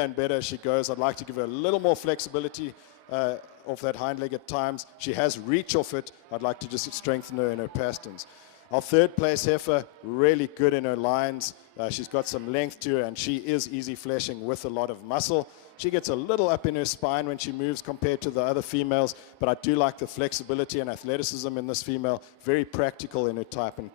and better as she goes. I'd like to give her a little more flexibility off that hind leg at times. She has reach off it. I'd like to just strengthen her in her pasterns. Our third place heifer, really good in her lines. She's got some length to her, and she is easy fleshing with a lot of muscle. She gets a little up in her spine when she moves compared to the other females, but I do like the flexibility and athleticism in this female. Very practical in her type and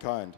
kind.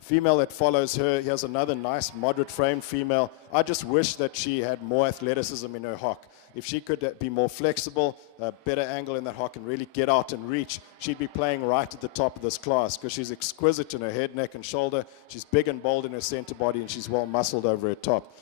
Female that follows her, here's another nice moderate frame female. I just wish that she had more athleticism in her hock. If she could be more flexible, a better angle in that hock and really get out and reach, she'd be playing right at the top of this class because she's exquisite in her head, neck, and shoulder. She's big and bold in her center body, and she's well muscled over her top.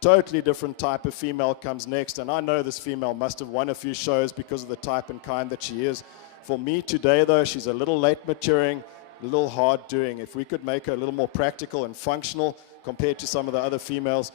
Totally different type of female comes next, and I know this female must have won a few shows because of the type and kind that she is. For me today, though, she's a little late maturing, a little hard doing. If we could make her a little more practical and functional compared to some of the other females,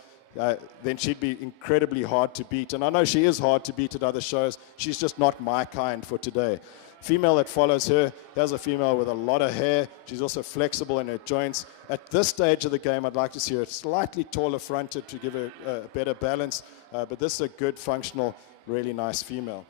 then she'd be incredibly hard to beat. And I know she is hard to beat at other shows. She's just not my kind for today. Female that follows her, here's a female with a lot of hair. She's also flexible in her joints. At this stage of the game, I'd like to see her slightly taller fronted to give her a better balance. But this is a good, functional, really nice female.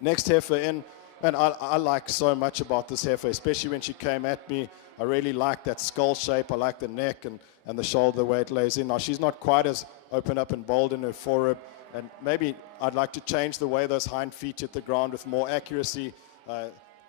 Next heifer in. And I like so much about this heifer, especially when she came at me. I really like that skull shape. I like the neck and the shoulder, the way it lays in. Now, she's not quite as open up and bold in her forerib. And maybe I'd like to change the way those hind feet hit the ground with more accuracy.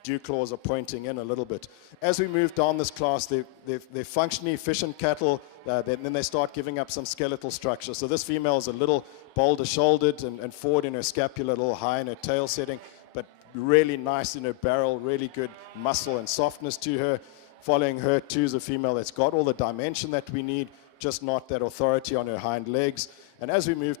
Dew claws are pointing in a little bit. As we move down this class, they're functionally efficient cattle. Then they start giving up some skeletal structure. So this female is a little bolder shouldered and forward in her scapula, a little high in her tail setting, but really nice in her barrel, really good muscle and softness to her. Following her too is a female that's got all the dimension that we need, just not that authority on her hind legs. And as we move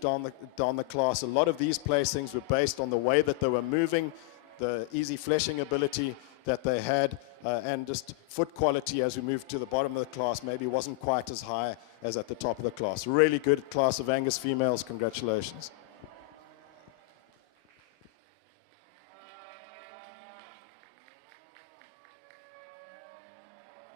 down the class, a lot of these placings were based on the way that they were moving, the easy fleshing ability that they had, and just foot quality as we moved to the bottom of the class maybe wasn't quite as high as at the top of the class. Really good class of Angus females. Congratulations.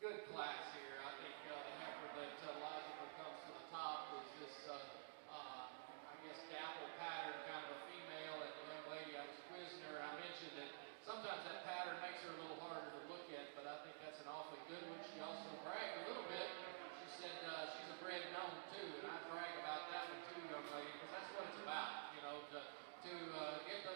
Good class here. I think the heifer that logically comes to the top is this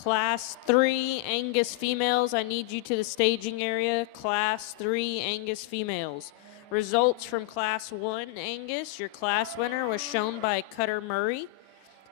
Class 3 Angus females, I need you to the staging area. Class 3 Angus females. Results from Class 1 Angus. Your class winner was shown by Cutter Murray.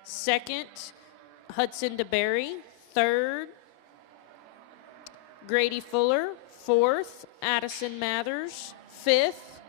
Second, Hudson DeBerry. Third, Grady Fuller. Fourth, Addison Mathers. Fifth,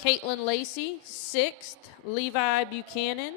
Caitlin Lacey. Sixth, Levi Buchanan.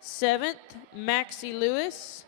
Seventh, Maxie Lewis.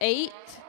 Eighth,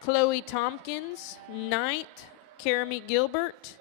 Chloe Tompkins. Ninth, Karami Gilbert.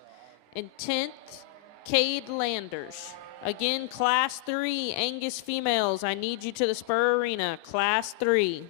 And 10th, Cade Landers. Again, Class 3 Angus females, I need you to the Spur Arena. Class 3.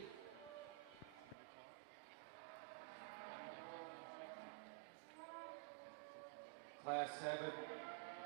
Class 7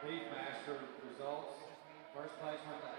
Beefmaster results. First place went to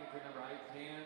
entry number 810,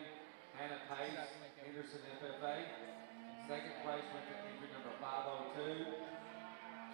Hannah Pace, Henderson FFA. Second place went to entry number 502,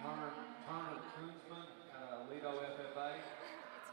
Turner Koonsman out of Lido FFA.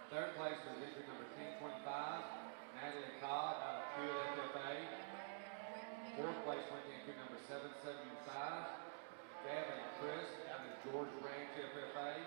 Third place was entry number 1025, Natalie Cobb out of Pure FFA. Fourth place went to entry number 775, Gavin Chris out of George Ranch FFA.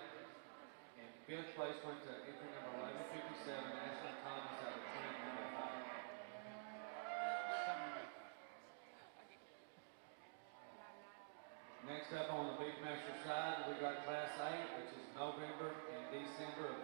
And fifth place went to entry number 1157, Ashley Thomas out of Trent FFA. Next up on the Beefmaster side, we got Class 8, which is November and December of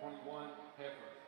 2021 heifers.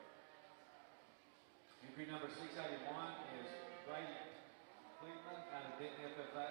Entry number 681 is Brady Cleveland out of Denton FFA.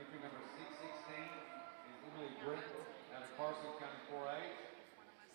Entry number 616 is Emily Britton out of Carson County 4-H.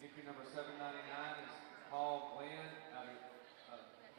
Entry number 799 is Paul Glenn out of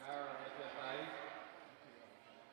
Gyra FFA.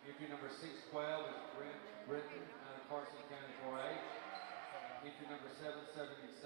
Entry number 612 is Brent Britton out of Carson County 4-H. Entry number 777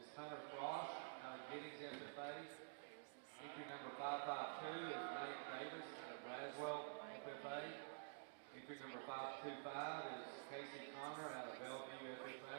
is Hunter Frost out of Giddings FFA. Entry number 552 is Nate Davis out of Braswell FFA. Entry number 525 is Casey Connor out of Bellevue FFA.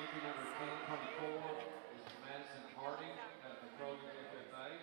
Entry number 1024 is Madison Harding out of Petroleum FFA.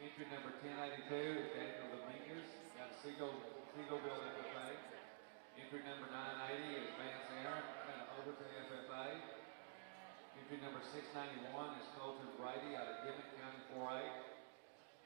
Entry number 1082 is Daniel Dominguez out of Seagoville FFA. Entry number 980 is Vance Aaron out of Overton FFA. Entry number 691 is Colton Brady out of Dimmitt County 4-H.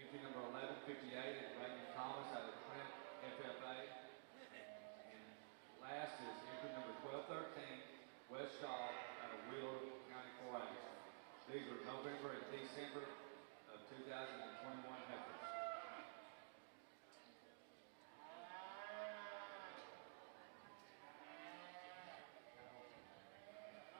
Entry number 1158 is Brandon Thomas out of Trent FFA. And last is entry number 1213, Wes Shaw out of Wheeler County 4-H. These are November and December of 2021 heifers.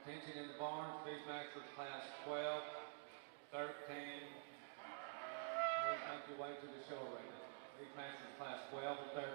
Attention in the barns, Beefmasters Class 12, 13. Please make your way to the show arena. Beefmasters Class 12 and 13.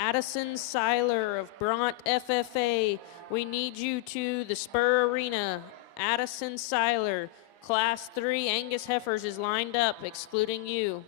Addison Seiler of Bront FFA. We need you to the Spur Arena. Addison Seiler, Class 3 Angus Heifers is lined up, excluding you.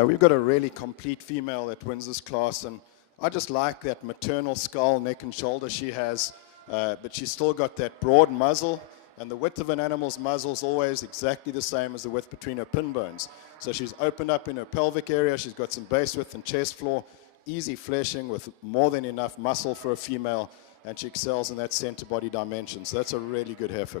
We've got a really complete female that wins this class, and I just like that maternal skull, neck, and shoulder she has, but she's still got that broad muzzle, and the width of an animal's muzzle is always exactly the same as the width between her pin bones. So she's opened up in her pelvic area, she's got some base width and chest floor, easy fleshing with more than enough muscle for a female, and she excels in that center body dimension. So that's a really good heifer.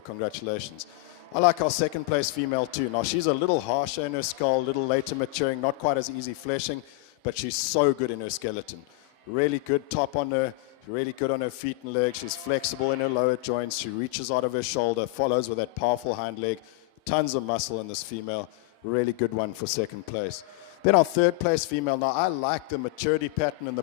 Congratulations. I like our second place female too. Now she's a little harsher in her skull, a little later maturing, not quite as easy fleshing, but she's so good in her skeleton. Really good top on her, really good on her feet and legs. She's flexible in her lower joints. She reaches out of her shoulder, follows with that powerful hind leg. Tons of muscle in this female. Really good one for second place. Then our third place female. Now I like the maturity pattern and the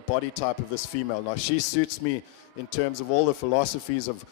body type of this female. Now she suits me in terms of all the philosophies of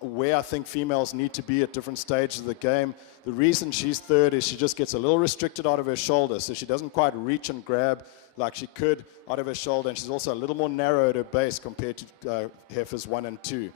where I think females need to be at different stages of the game. The reason she's third is she just gets a little restricted out of her shoulder, so she doesn't quite reach and grab like she could out of her shoulder, and she's also a little more narrow at her base compared to heifers 1 and 2.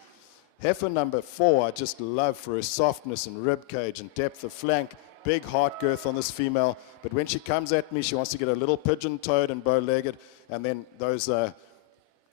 Heifer number 4 I just love for her softness and rib cage and depth of flank. Big heart girth on this female, but when she comes at me, she wants to get a little pigeon-toed and bow-legged, and then those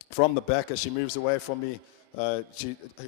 from the back as she moves away from me,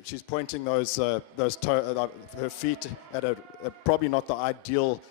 she's pointing her feet at a probably not the ideal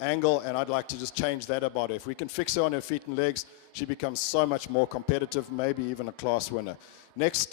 angle, and I'd like to just change that about her. If we can fix her on her feet and legs, she becomes so much more competitive, maybe even a class winner. Next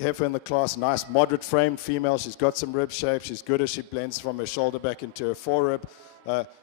heifer in the class, nice moderate framed female. She's got some rib shape. She's good as she blends from her shoulder back into her forerib.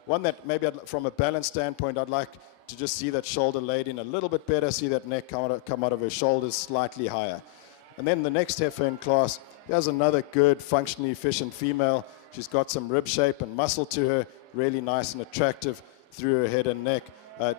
One that maybe from a balance standpoint, I'd like to just see that shoulder laid in a little bit better, see that neck come out of her shoulders slightly higher. And then the next heifer in class, here's another good, functionally efficient female. She's got some rib shape and muscle to her, really nice and attractive through her head and neck.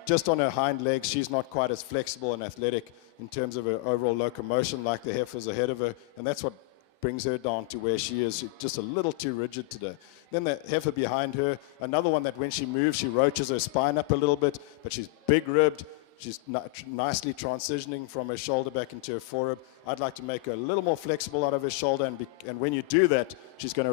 Just on her hind legs, she's not quite as flexible and athletic in terms of her overall locomotion like the heifers ahead of her, and that's what brings her down to where she is. She's just a little too rigid today. Then the heifer behind her, another one that when she moves, she roaches her spine up a little bit, but she's big-ribbed. She's nicely transitioning from her shoulder back into her forerib. I'd like to make her a little more flexible out of her shoulder, and when you do that, she's going to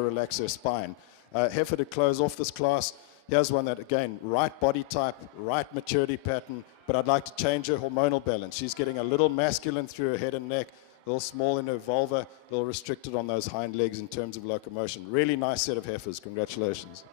relax her spine. Heifer to close off this class. Here's one that, again, right body type, right maturity pattern, but I'd like to change her hormonal balance. She's getting a little masculine through her head and neck, a little small in her vulva, a little restricted on those hind legs in terms of locomotion. Really nice set of heifers. Congratulations.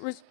Res-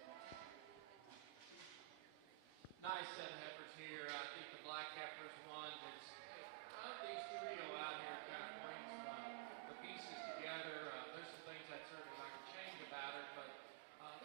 Nice set of heifers here. I think the black heifer's one that's of these trio out here kind of brings the pieces together. There's some things I'd certainly like to change about her, but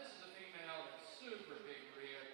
this is a female that's super big rib,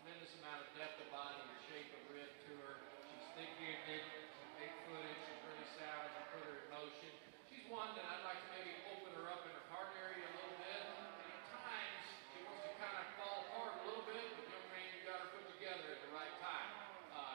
tremendous amount of depth of body and shape of rib to her. She's thick-ended, she's big-footed, she's really sound as you put her in motion. She's one that I'd like to maybe open her up in her heart area a little bit. And at times, she wants to kind of fall apart a little bit, but young man, you got her put together at the right time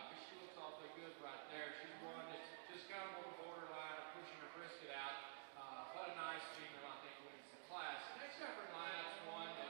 because she looks awfully good right there. She's one that's just kind of on the borderline of pushing her brisket out, but a nice female, I think, wins the class. The next heifer lineup's one that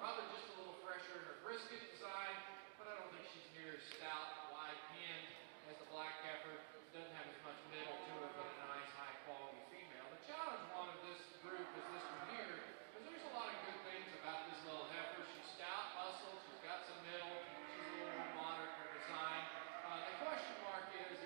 probably just a little fresher in her brisket design, but I don't think she's near as stout, wide-pinned as the black heifer. Doesn't have as much middle to her, but a nice, high-quality female. The challenge one of this group is this one here, because there's a lot of good things about this little heifer. She's stout, muscled, she's got some middle, she's a little more moderate in her design. The question mark is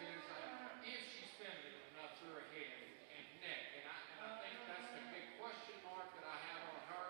if she's feminine enough through her head and neck, and I think that's the big question mark that I have on her.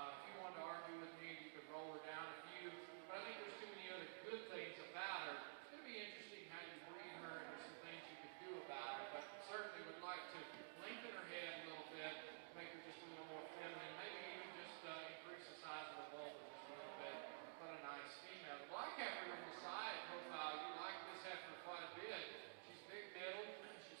If you wanted to argue with me, you could roll her down a few, but I think there's too many other good things about her. It's going to be interesting how you breed her, and there's some things you could do about her, but certainly would like to lengthen her head a little bit, make her just a little more feminine, maybe even just increase the size of her vulva just a little bit, but a nice female. The black heifer on the side profile, you like this heifer quite a bit. She's big middle, she's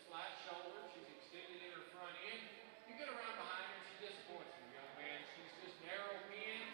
flat shouldered, she's extended in her front end. You get around behind her, she disappoints me, young man. She's just narrow pinned,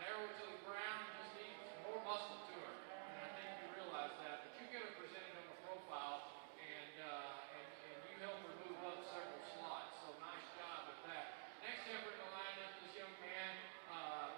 narrow to the ground, just needs more muscle to her. And I think you realize that. But you get her presented on the profile, and you help her move up several slots. So nice job with that. Next heifer in the lineup, this young man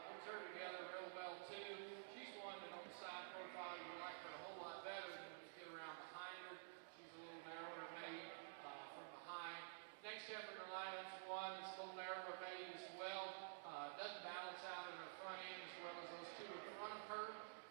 puts her together real well too. She's one that on the side profile you like her a whole lot better than when you get around behind her. She's a little narrower made from behind. Next heifer in the lineup's one that's a little narrower made as well. Doesn't balance out in her front end as well as those two in front of her.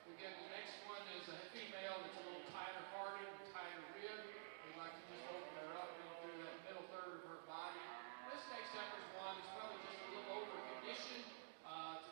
We get the next one is a female that's a little tighter hearted and tighter ribbed. We'd like to just open her up through that middle third of her body. This next heifer's one that's probably just a little over conditioned.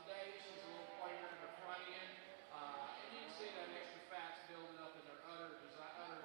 Today she's a little plainer in her front end. And you can see that extra fat's building up in their udder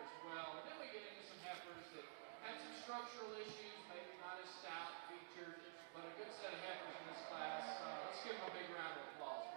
as well. And then we get into some heifers that had some structural issues, maybe not as stout featured, but a good set of heifers in this class. Let's give them a big round of applause.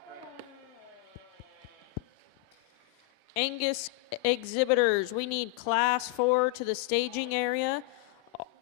Angus exhibitors, we need class 4 to the staging area.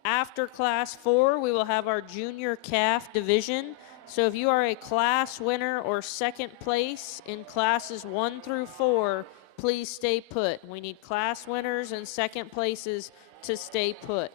After class 4, we will have our junior calf division. So if you are a class winner or second place in classes 1 through 4, please stay put. We need class winners and second places to stay put.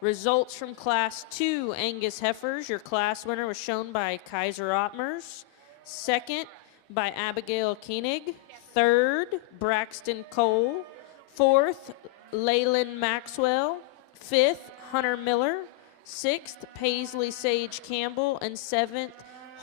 Results from class 2 Angus heifers. Your class winner was shown by Kaiser Ottmers. Second by Abigail Koenig. Third, Braxton Cole. Fourth, Leyland Maxwell. Fifth, Hunter Miller. Sixth, Paisley Sage Campbell. And seventh,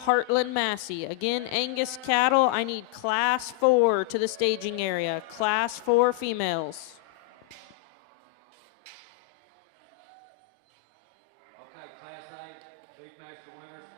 Heartland Massey. Again, Angus cattle, I need class 4 to the staging area. Class 4 females. Okay, Class A, Beefmaster winners.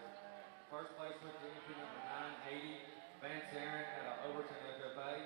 First place went to entry number 980, Vance Aaron out of Overton FFA.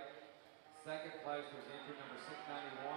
Second place was entry number 691,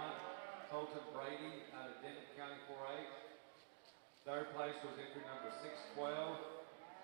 Colton Brady out of Denton County 4-H. Third place was entry number 612,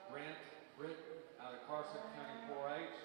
Brent Britton out of Carson County 4-H.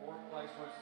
Fourth place was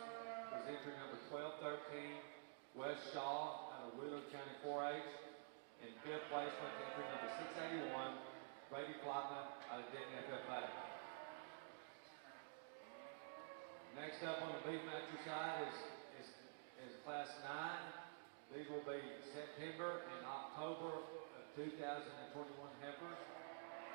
entry number 1213, Wes Shaw out of Wheeler County 4-H. And fifth place went to entry number 681, Brady Plotman out of Denton FFA. Next up on the Beefmaster side is Class 9. These will be September and October of 2021 heifers.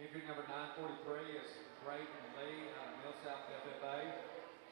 Entry number 943 is Brayton Lee out of Mill South FFA.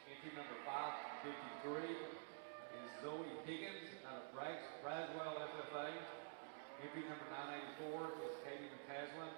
Entry number 553 is Zoe Higgins out of Braswell FFA. Entry number 984 is Katie McCaslin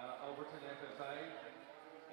out of Overton FFA.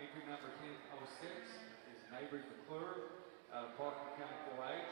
Entry number 1006 is Mabry McClure out of Parkland County 4-H.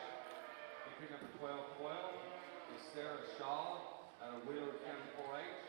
Entry number 1212 is Sarah Shaw out of Wheeler County 4-H.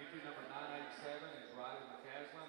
Entry number 987 is Riley McCaslin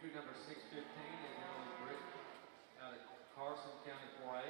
Entry number 615 is Emily Britton out of Carson County 4-H.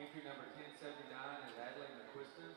Entry number 1079 is Adley McQuiston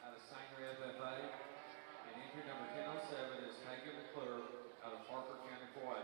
out of Sanger FFA. And entry number 1007 is Hagen McClure out of Harper County 4-H.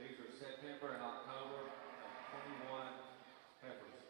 These are September and October of 21 heifers.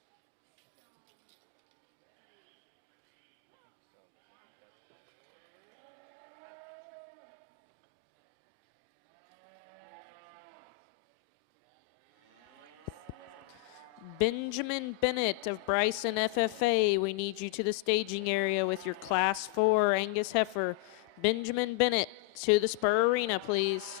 Benjamin Bennett of Bryson FFA, we need you to the staging area with your Class 4 Angus heifer. Benjamin Bennett to the Spur Arena, please.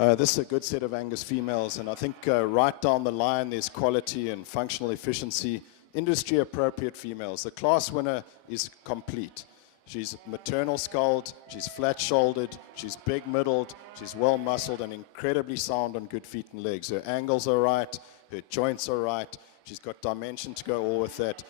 This is a good set of Angus females, and I think right down the line there's quality and functional efficiency, industry appropriate females. The class winner is complete. She's maternal skulled, she's flat shouldered, she's big middled, she's well muscled and incredibly sound on good feet and legs. Her angles are right, her joints are right, she's got dimension to go all with that.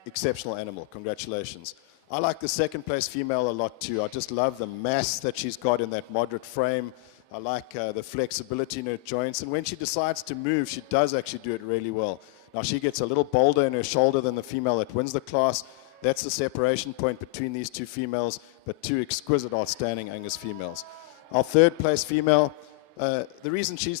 Exceptional animal, congratulations. I like the second place female a lot too. I just love the mass that she's got in that moderate frame. I like the flexibility in her joints, and when she decides to move, she does actually do it really well. Now she gets a little bolder in her shoulder than the female that wins the class. That's the separation point between these two females, but two exquisite, outstanding Angus females. Our third place female, the reason she's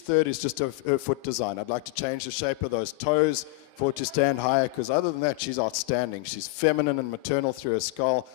third is just her foot design. I'd like to change the shape of those toes for her to stand higher, because other than that, she's outstanding. She's feminine and maternal through her skull.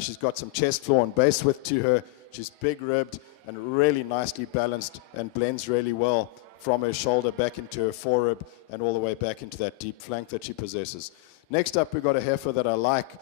She's got some chest floor and base width to her. She's big-ribbed and really nicely balanced and blends really well from her shoulder back into her forerib and all the way back into that deep flank that she possesses. Next up, we've got a heifer that I like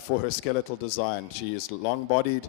for her skeletal design. She is long-bodied.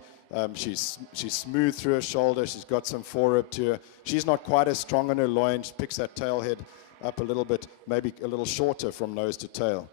She's smooth through her shoulder. She's got some forerib to her. She's not quite as strong on her loin. She picks that tail head up a little bit, maybe a little shorter from nose to tail.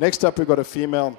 Next up, we've got a female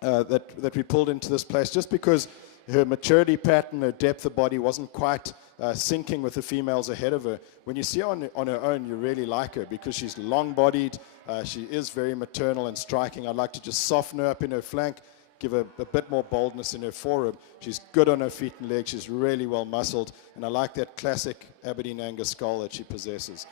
that we pulled into this place just because her maturity pattern, her depth of body wasn't quite syncing with the females ahead of her. When you see her on her own, you really like her because she's long-bodied. She is very maternal and striking. I'd like to just soften her up in her flank, give her a bit more boldness in her forerib. She's good on her feet and legs. She's really well muscled, and I like that classic Aberdeen Angus skull that she possesses.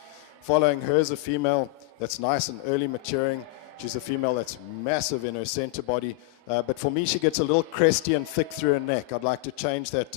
Following her is a female that's nice and early maturing. She's a female that's massive in her center body, but for me, she gets a little cresty and thick through her neck. I'd like to change that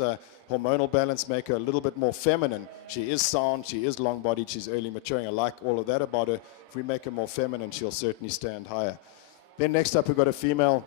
hormonal balance, make her a little bit more feminine. She is sound, she is long-bodied, she's early maturing. I like all of that about her. If we make her more feminine, she'll certainly stand higher. Then next up, we've got a female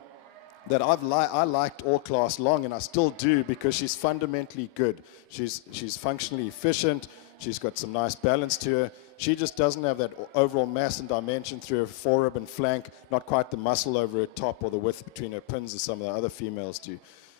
that I liked all class long, and I still do because she's fundamentally good. She's functionally efficient. She's got some nice balance to her. She just doesn't have that overall mass and dimension through her forerib and flank, not quite the muscle over her top or the width between her pins as some of the other females do.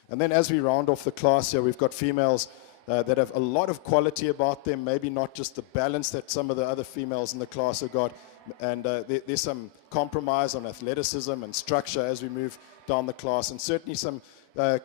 And then as we round off the class here, we've got females that have a lot of quality about them, maybe not just the balance that some of the other females in the class have got. And there's some compromise on athleticism and structure as we move down the class, and certainly some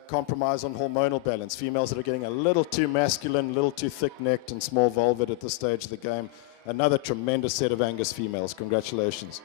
compromise on hormonal balance. Females that are getting a little too masculine, a little too thick-necked and small vulvad at this stage of the game. Another tremendous set of Angus females. Congratulations.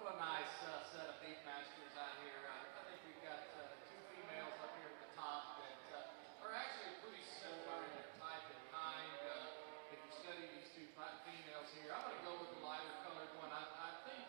Well, a nice set of beef masters out here. I think we've got two females up here at the top that are actually pretty similar in their type and kind. If you study these two females here, I'm going to go with the lighter colored one. I think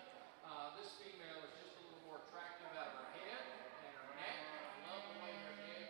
this female is just a little more attractive out of her head and her neck. I love the way her head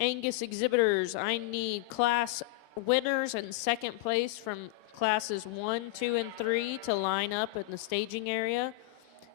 Angus exhibitors, I need class winners and second place from classes 1, 2, and 3 to line up in the staging area.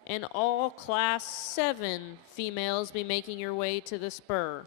And all class 7 females be making your way to the spur.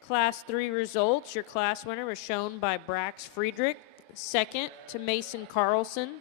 Class 3 results, your class winner was shown by Brax Friedrich, second to Mason Carlson,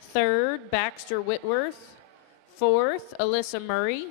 third Baxter Whitworth, fourth Alyssa Murray,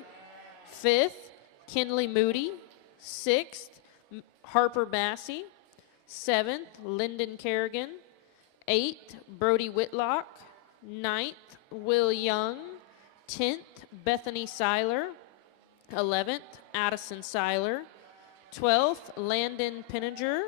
fifth Kinley Moody, sixth Harper Massey, seventh Lyndon Kerrigan, eighth Brody Whitlock, ninth Will Young, 10th Bethany Seiler, 11th Addison Seiler, 12th Landon Pinninger,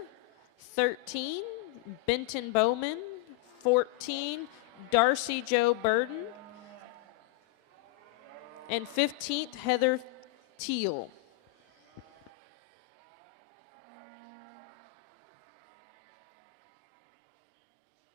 13 Benton Bowman, 14 Darcy Joe Burden, and 15th Heather Teal.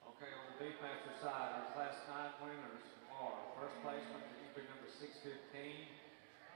Okay, on the Beefmaster side, our Class 9 winners are first place went to entry number 615,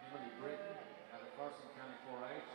Emily Britton out of Carson County 4-H.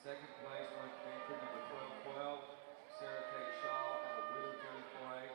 Second place went to entry number 1212, Sarah Kate Shaw out of Wheeler County 4-H.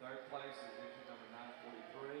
Third place is entry number 943,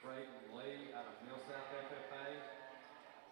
Braden Lee out of Millsouth FFA.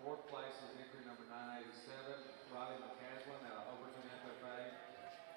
Fourth place is entry number 987, Riley McCaslin out of Overton FFA.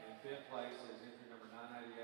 And fifth place is entry number 988,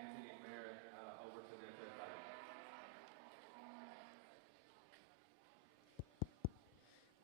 Anthony Merritt out of Overton FFA.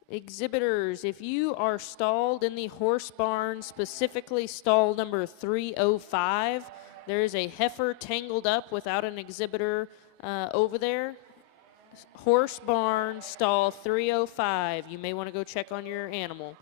Exhibitors, if you are stalled in the horse barn, specifically stall number 305, there is a heifer tangled up without an exhibitor over there. Horse barn, stall 305. You may want to go check on your animal.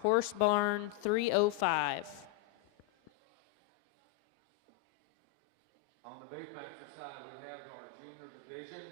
Horse barn 305. On the Beefmaster side, we have our junior division.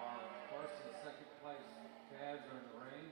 Our first and second place calves are in the ring.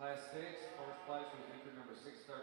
Class 6, first place was entry number 613,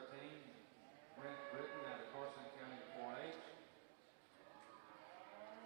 Brent Britton out of Carson County 4-H.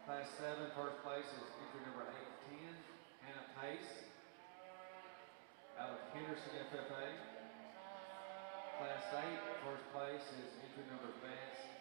Class 7, first place is entry number 810, Hannah Pace out of Henderson FFA. Class 8, first place is entry number 980,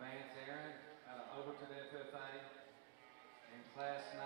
Vance Aaron out of Overton FFA. And Class 9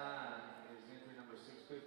is entry number 615,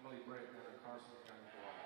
Emily Britton out of Carson County 4-H.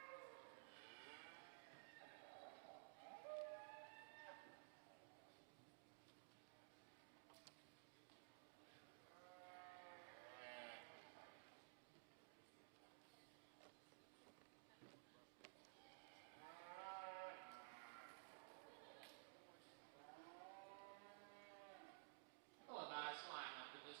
Well, a nice lineup in this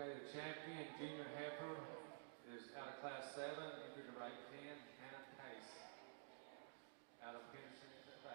Okay, the champion junior heifer is out of class 7, entry number 810, Hannah Pace, out of Henderson, FFA.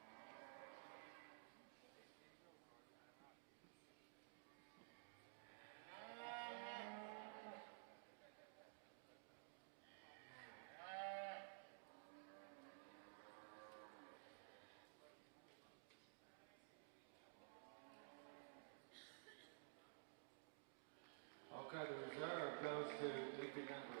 Okay, the reserve goes to entry number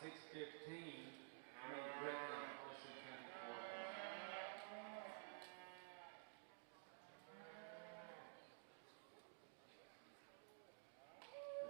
615, Brittany, Austin County, Florida.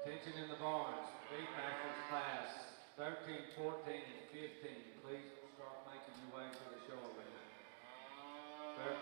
Attention in the barns, Beef Masters class 13, 14, and 15. Please start making your way to the show arena.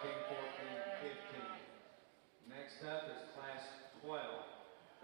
13, 14, and 15. Next up is class 12,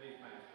Beef Masters.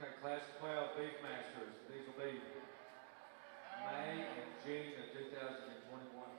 Okay, class 12 Beef Masters. These will be May and June of 2021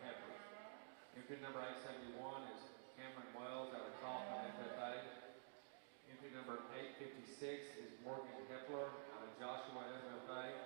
heifers. Entry number 871 is Cameron Wells out of Kaufman, FFA. Entry number 856 is Morgan Hepler out of Joshua, FFA.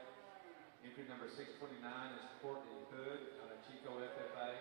Entry number 629 is Courtney Hood out of Chico, FFA.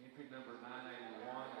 Entry number 981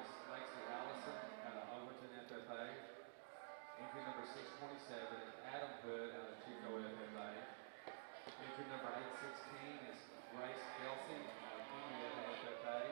is Lexi Allison out of Overton, FFA. Entry number 627 is Adam Hood out of Chico, FFA. Entry number 816 is Grace Kelsey out of Indiana, FFA.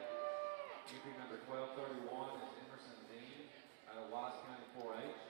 Entry number 1231 is Emerson Dean out of Wise County 4-H.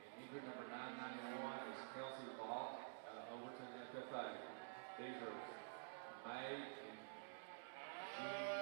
And entry number 991 is Kelsey Ball out of Overton, FFA. These are May and June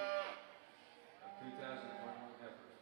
of 2021 heifers.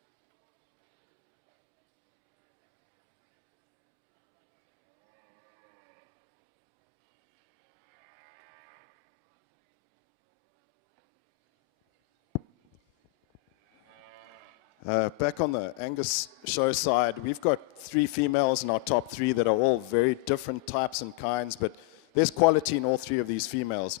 Back on the Angus show side, we've got 3 females in our top 3 that are all very different types and kinds, but there's quality in all 3 of these females.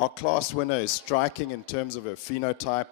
Our class winner is striking in terms of her phenotype.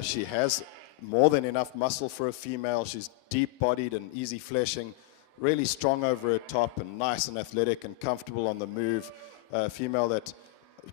She has more than enough muscle for a female. She's deep-bodied and easy fleshing, really strong over her top and nice and athletic and comfortable on the move. Female that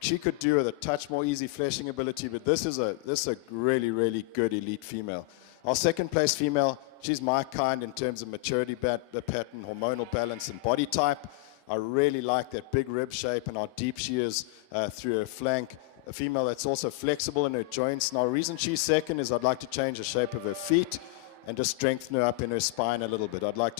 she could do with a touch more easy fleshing ability, but this is a really, really good elite female. Our second place female, she's my kind in terms of maturity pattern, hormonal balance, and body type. I really like that big rib shape and how deep she is through her flank. A female that's also flexible in her joints. Now, the reason she's second is I'd like to change the shape of her feet and just strengthen her up in her spine a little bit. I'd like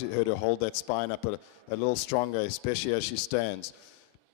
her to hold that spine up a little stronger, especially as she stands.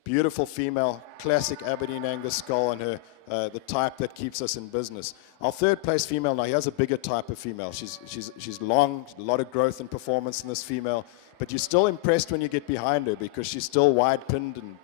Beautiful female, classic Aberdeen Angus skull on her, the type that keeps us in business. Our third place female, now here's a bigger type of female. She's long, a lot of growth and performance in this female, but you're still impressed when you get behind her because she's still wide-pinned and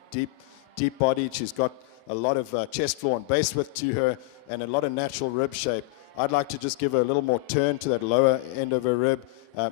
deep-bodied. She's got a lot of chest floor and base width to her and a lot of natural rib shape. I'd like to just give her a little more turn to that lower end of her rib.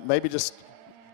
Maybe just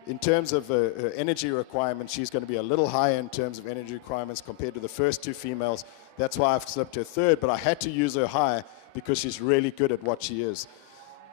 in terms of her energy requirements, she's going to be a little higher in terms of energy requirements compared to the first two females. That's why I've slipped her third, but I had to use her high because she's really good at what she is.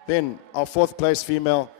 Then our fourth place female,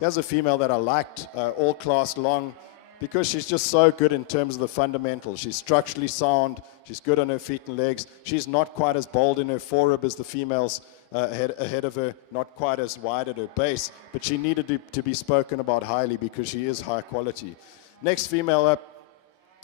here's a female that I liked all class long because she's just so good in terms of the fundamentals. She's structurally sound. She's good on her feet and legs. She's not quite as bold in her forerib as the females ahead of her, not quite as wide at her base, but she needed to be spoken about highly because she is high quality. Next female up,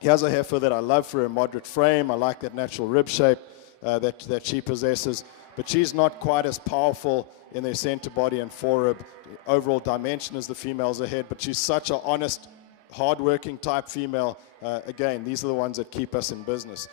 here's a heifer that I love for her moderate frame. I like that natural rib shape that she possesses, but she's not quite as powerful in their center body and forerib overall dimension as the females ahead, but she's such an honest, hard-working type female. Again, these are the ones that keep us in business.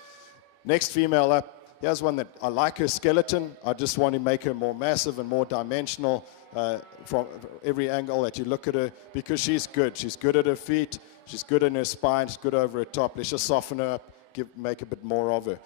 Next female up, here's one that I like her skeleton. I just want to make her more massive and more dimensional from every angle that you look at her because she's good. She's good at her feet. She's good in her spine. She's good over her top. Let's just soften her up, make a bit more of her.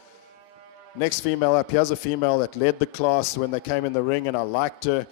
Next female up, here's a female that led the class when they came in the ring, and I liked her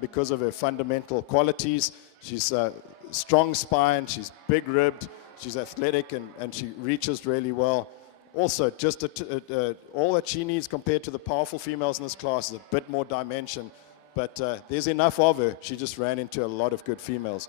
because of her fundamental qualities. She's strong spine. She's big-ribbed. She's athletic, and she reaches really well. Also, just all that she needs compared to the powerful females in this class is a bit more dimension, but there's enough of her. She just ran into a lot of good females.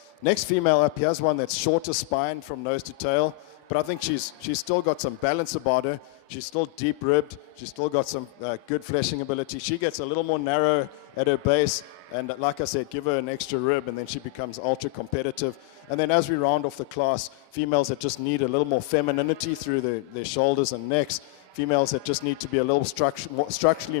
Next female up, here's one that's shorter spine from nose to tail, but I think she's still got some balance about her. She's still deep-ribbed. She's still got some good fleshing ability. She gets a little more narrow at her base, and like I said, give her an extra rib, and then she becomes ultra-competitive. And then as we round off the class, females that just need a little more femininity through their shoulders and necks, females that just need to be a little structurally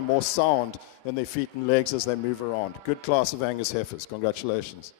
more sound in their feet and legs as they move around. Good class of Angus heifers. Congratulations.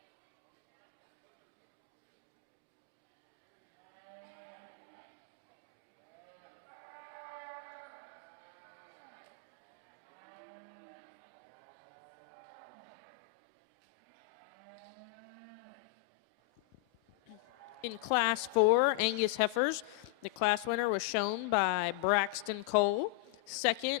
In Class 4, Angus Heifers, the class winner was shown by Braxton Cole. Second,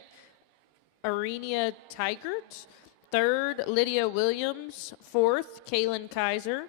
Arenia Tigert. Third, Lydia Williams. Fourth, Kaylin Kaiser.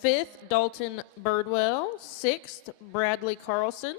Fifth, Dalton Birdwell. Sixth, Bradley Carlson.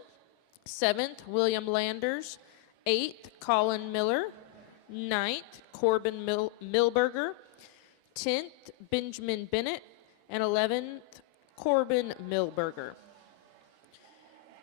Seventh, William Landers. Eighth, Colin Miller. Ninth, Corbin Milberger. 10th, Benjamin Bennett. And 11th, Corbin Milberger.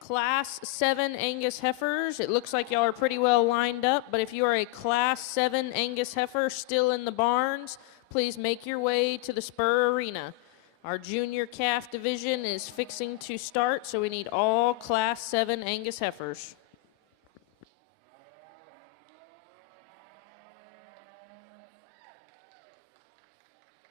Class 7 Angus Heifers, it looks like y'all are pretty well lined up, but if you are a Class 7 Angus heifer still in the barns, please make your way to the Spur Arena. Our junior calf division is fixing to start, so we need all Class 7 Angus Heifers.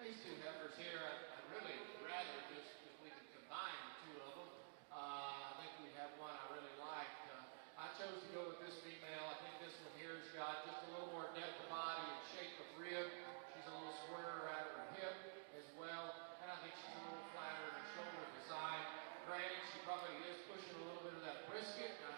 These two heifers here, I'd really rather just, if we could combine the two of them. I think we have one I really liked. I chose to go with this female. I think this one here has got just a little more depth of body and shape of rib. She's a little squarer at her hip as well. And I think she's a little flatter in her shoulder design. Granted, she probably is pushing a little bit of that brisket. And I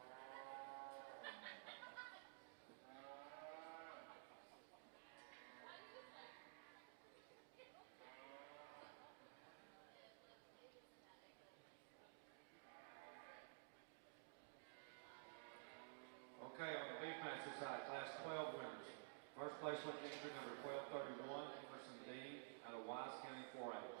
place went to entry number 1231, Emerson Dean, out of Wise County 4-H.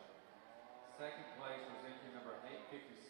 Second place was entry number 856,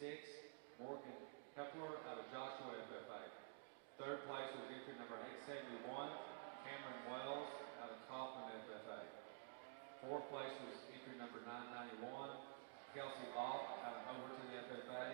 Morgan Kepler, out of Joshua FFA. Third place was entry number 871, Cameron Wells, out of Kaufman FFA. Fourth place was entry number 991, Kelsey Off, out of Overton FFA.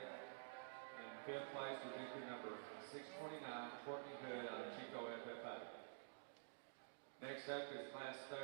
And fifth place was entry number 629, Courtney Hood, out of Chico FFA. Next up is class 13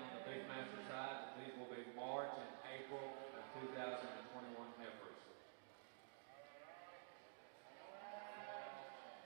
on the Beefmaster side. These will be March and April of 2021 heifers.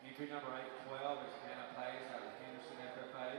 Entry number 812 is Hannah Pace, out of Henderson FFA.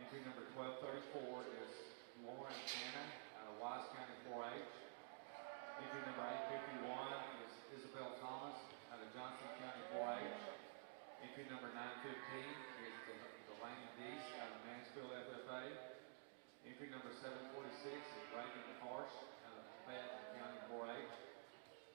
Entry number 1234 is Lauren Hanna, out of Wise County 4-H. Entry number 851 is Isabel Thomas, out of Johnson County 4-H. Entry number 915 is Delaney Deese, out of Mansfield FFA. Entry number 746 is Reagan Harsh, out of Fayette County 4-H.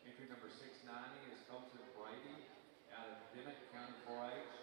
Entry number 690 is Colton Brady, out of Dimmitt County 4-H.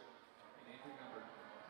And entry number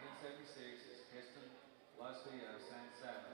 1076 is Keston Lusty, out of San Saba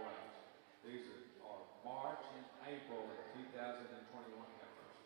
4-H. These are March and April of 2021 heifers,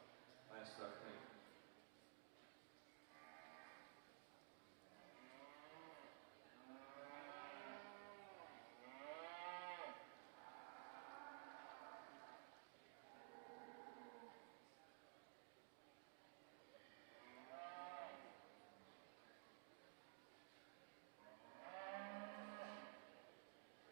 class 13.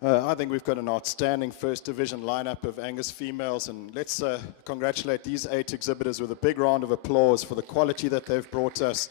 I think we've got an outstanding first division lineup of Angus females, and let's congratulate these 8 exhibitors with a big round of applause for the quality that they've brought us.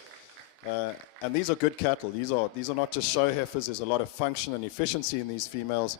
And these are good cattle. These are not just show heifers. There's a lot of function and efficiency in these females.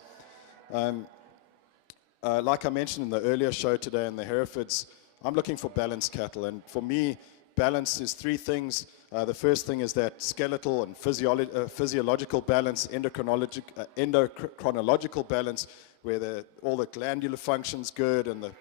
Like I mentioned in the earlier show today in the Herefords, I'm looking for balanced cattle, and for me, balance is 3 things. The first thing is that skeletal and physiological balance, endochronological balance, where all the glandular function's good and the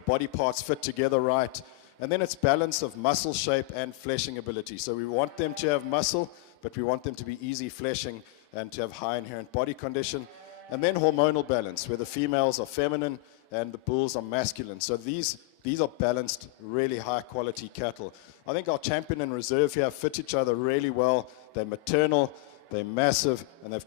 body parts fit together right. And then it's balance of muscle shape and fleshing ability. So we want them to have muscle, but we want them to be easy fleshing and to have high inherent body condition. And then hormonal balance, where the females are feminine and the bulls are masculine. So these are balanced, really high-quality cattle. I think our champion and reserve here fit each other really well. They're maternal, they're massive, and they've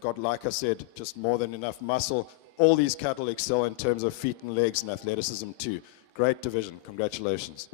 got, like I said, just more than enough muscle. All these cattle excel in terms of feet and legs and athleticism too. Great division. Congratulations.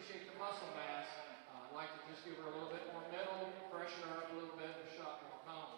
appreciate the muscle mass. I'd like to just give her a little bit more middle, freshen her up a little bit, and shot more tone.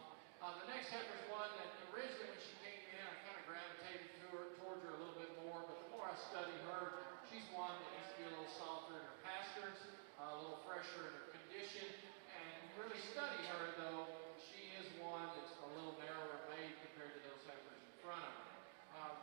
The next heifer is one that originally when she came in, I kind of gravitated towards her a little bit more, but the more I study her, she's one that needs to be a little softer in her pasterns, a little fresher in her condition, and really study her though, she is one that's a little narrower made compared to those heifers in front of her.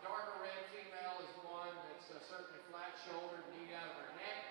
Darker red female is one that's certainly flat-shouldered, neat out of her neck,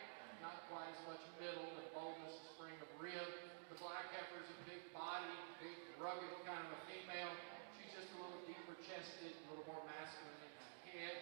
not quite as much middle and boldness and spring of rib. The black heifer is a big body, big, rugged kind of a female. She's just a little deeper chested, a little more masculine in the head.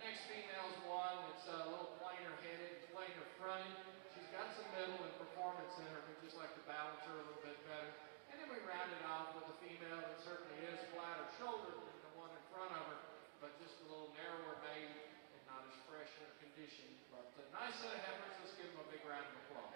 The next female is one that's a little plainer headed, plainer fronted. She's got some middle and performance in her. We just like to balance her a little bit better. And then we round it off with a female that certainly is flatter shouldered than the one in front of her, but just a little narrower made and not as fresh in her condition. But a nice set of heifers. Let's give them a big round of applause.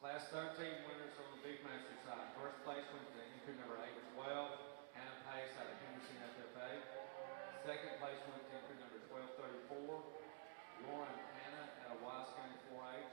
Class 13 winners on the Big Master side. First place went to entry number 812, Hannah Pace out of Henderson FFA. Second place went to entry number 1234, Lauren Hanna out of Wise County 4H.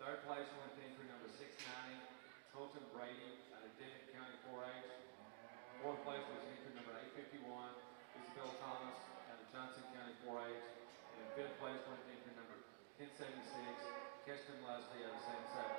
Third place went to entry number 690, Colton Brady out of Denton County 4H. Fourth place was entry number 851, Isabel Thomas out of Johnson County 4H. And fifth place went to entry number 1076, Keston Leslie out of San Saba.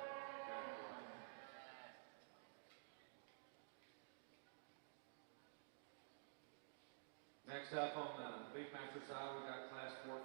Next up on the Beefmaster side, we got class 14.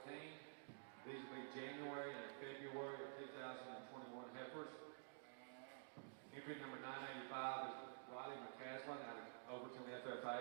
These will be January and February of 2021 heifers. Entry number 985 is Riley McCaslin out of Overton FFA.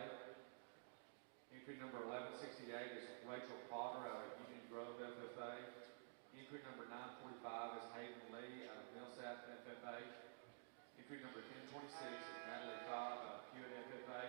Entry number 1168 is Rachel Potter out of Union Grove FFA. Entry number 945 is Hayden Lee out of Millsap FFA. Entry number 1026 is Natalie Cobb out of Hewitt FFA.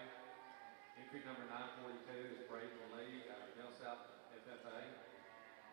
Entry number 942 is Braden Lee out of Millsap FFA.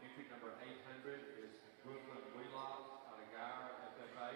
Entry number 800 is Brooklyn Wheelock out of Geyer FFA.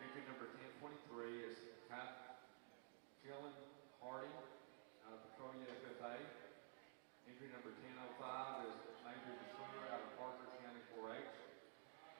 Entry number 1023 is Killen Harding out of Petrolia FFA. Entry number 1005 is Major DeClure out of Parker County 4H.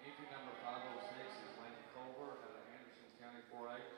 Entry number 506 is Landon Culver out of Anderson County 4H.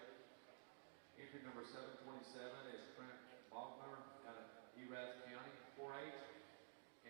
Entry number 727 is Trent Bogner out of Erath County 4H.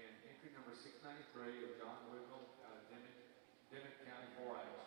And entry number 693 is John Wiggle out of Dimmitt County 4H.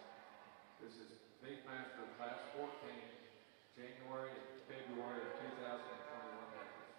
This is Beefmaster Class 14, January and February of 2021 heifers.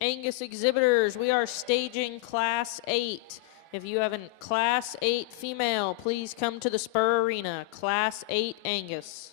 Angus exhibitors, we are staging Class 8. If you have a Class 8 female, please come to the Spur Arena. Class 8 Angus.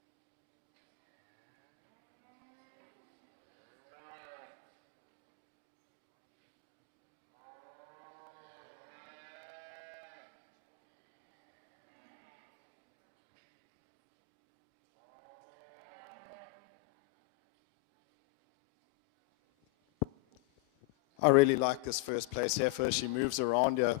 I really like this first place heifer. She moves around here.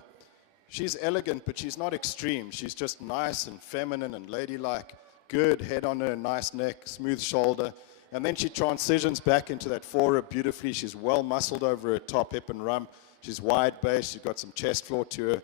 She's elegant, but she's not extreme. She's just nice and feminine and ladylike. Good head on her, nice neck, smooth shoulder. And then she transitions back into that forerib beautifully. She's well muscled over her top, hip, and rump. She's wide base. She's got some chest floor to her.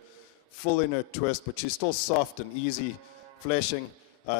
Full in her twist, but she's still soft and easy fleshing.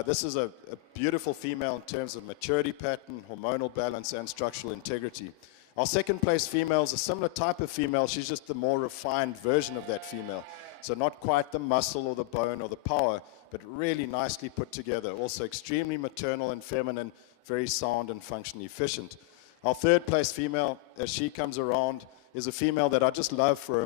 This is a beautiful female in terms of maturity pattern, hormonal balance, and structural integrity. Our second place female is a similar type of female. She's just the more refined version of that female. So not quite the muscle or the bone or the power, but really nicely put together. Also extremely maternal and feminine, very sound and function efficient. Our third place female, as she comes around, is a female that I just love for her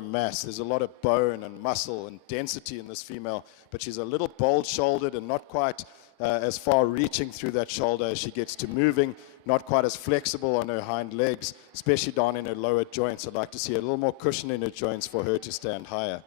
mass. There's a lot of bone and muscle and density in this female, but she's a little bold-shouldered and not quite as far reaching through that shoulder as she gets to moving, not quite as flexible on her hind legs, especially down in her lower joints. I'd like to see a little more cushion in her joints for her to stand higher.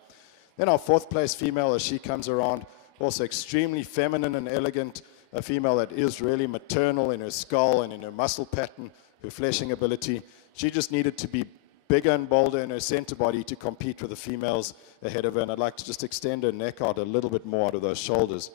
Then our fourth place female, as she comes around, also extremely feminine and elegant, a female that is really maternal in her skull and in her muscle pattern, her fleshing ability. She just needed to be bigger and bolder in her center body to compete with the females ahead of her, and I'd like to just extend her neck out a little bit more out of those shoulders.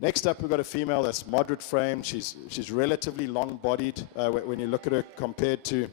Next up, we've got a female that's moderate frame. She's relatively long-bodied when you look at her compared to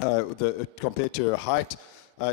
her height.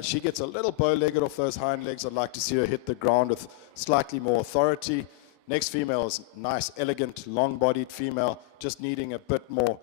She gets a little bow-legged off those hind legs. I'd like to see her hit the ground with slightly more authority. Next female is nice, elegant, long-bodied female, just needing a bit more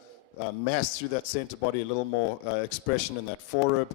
mass through that center body, a little more expression in that forerib.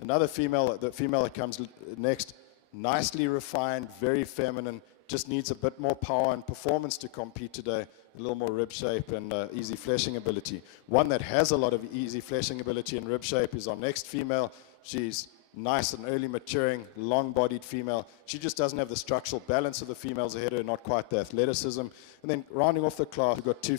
Another female, the female that comes next, nicely refined, very feminine, just needs a bit more power and performance to compete today, a little more rib shape and easy fleshing ability. One that has a lot of easy fleshing ability and rib shape is our next female. She's nice and early maturing, long-bodied female. She just doesn't have the structural balance of the females ahead of her, not quite the athleticism. And then rounding off the class, we've got two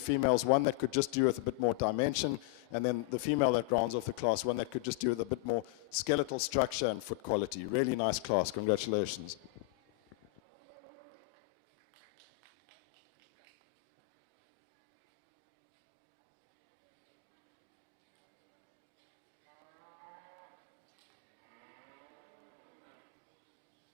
females, one that could just do with a bit more dimension, and then the female that rounds off the class, one that could just do with a bit more skeletal structure and foot quality. Really nice class. Congratulations.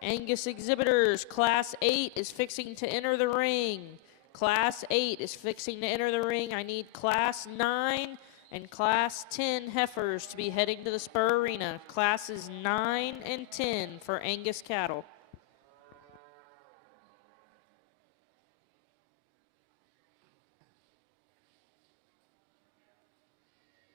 Angus exhibitors, Class 8 is fixing to enter the ring. Class 8 is fixing to enter the ring. I need Class 9 and Class 10 heifers to be heading to the Spur Arena. Classes 9 and 10 for Angus cattle.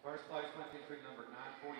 First place went to entry number 945,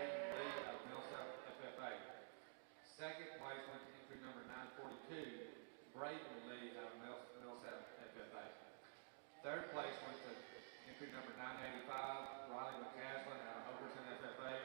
Hayden Lee out of Millsap FFA. Second place went to entry number 942, Brayton Lee out of Millsap FFA. Third place went to entry number 985, Riley McCaslin out of Overton FFA.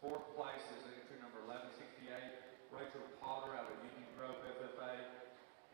Fourth place is entry number 1168, Rachel Potter out of Union Grove FFA.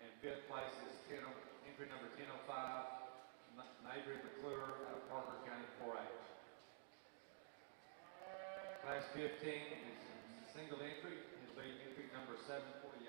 And fifth place is entry number 1005, Mabry McClure out of Parker County 4-H. Class 15 is single entry. It'll be entry number 748,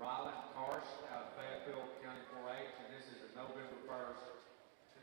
Rylan Karsh out of Fayetteville County 4-H, and this is a November 1st,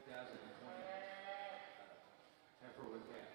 2020 heifer with calf.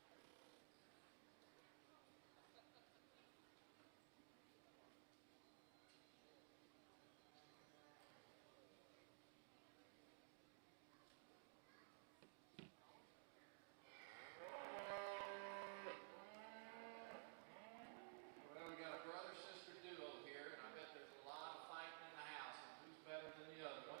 Well, we got a brother-sister duo here, and I bet there's a lot of fighting in the house, and who's better than the other one.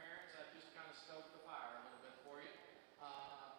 Parents, I just kind of stoked the fire a little bit for you.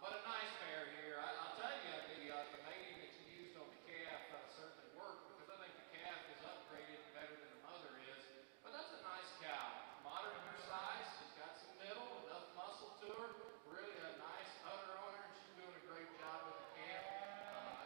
But a nice pair here. I'll tell you, the mating that you used on the calf certainly worked, because I think the calf is upgraded better than the mother is. But that's a nice cow. Moderate in her size. She's got some middle, enough muscle to her. Really a nice udder on her, and she's doing a great job with the calf.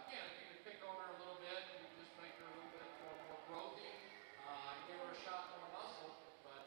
Again, if you could pick on her a little bit, you just make her a little bit more growthy, and give her a shot more muscle. But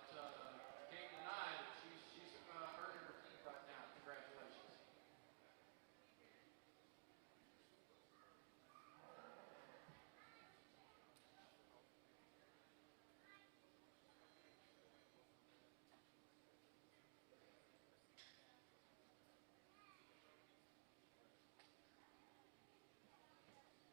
can't deny that she's earning her keep right now. Congratulations.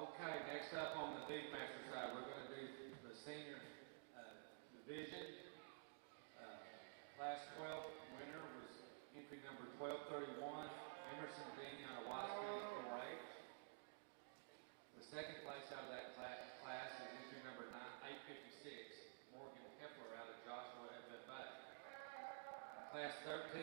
Okay, next up on the Big Master side, we're going to do the senior division. Class 12 winner was entry number 1231, Emerson Dean out of Wise County 4-H. The second place out of that class is entry number 856, Morgan Kepler out of Joshua FFA. Class 13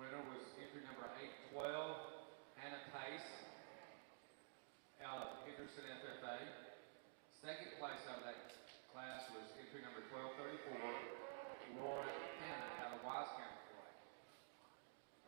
winner was entry number 812, Hannah Pace out of Henderson FFA. Second place out of that class was entry number 1234, Roy Hanna out of Wise County 4-H.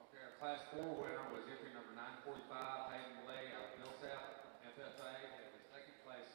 Okay, our class 4 winner was entry number 945, Hayden Lee out of Millsap FFA. And the second place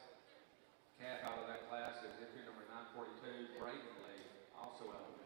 calf out of that class is entry number 942, Brayden Lee, also out of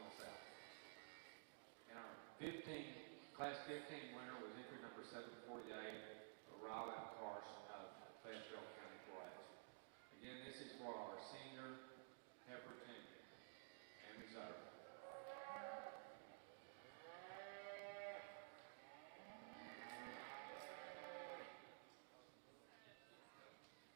Millsap. And our class 15 winner was entry number 748, Rylan Karsh out of Fayetteville County 4-H. Again, this is for our senior heifer team and reserve.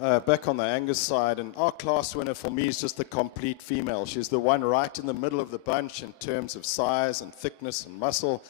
back on the Angus side, and our class winner for me is just the complete female. She's the one right in the middle of the bunch in terms of size and thickness and muscle.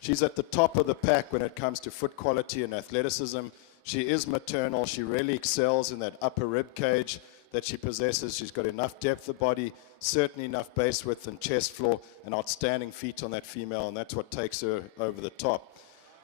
She's at the top of the pack when it comes to foot quality and athleticism. She is maternal. She really excels in that upper rib cage that she possesses. She's got enough depth of body, certainly enough base width and chest floor, and outstanding feet on that female, and that's what takes her over the top.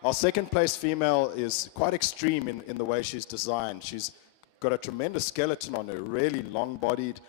Our second place female is quite extreme in the way she's designed. She's got a tremendous skeleton on her, really long-bodied.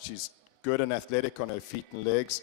She's good and athletic on her feet and legs.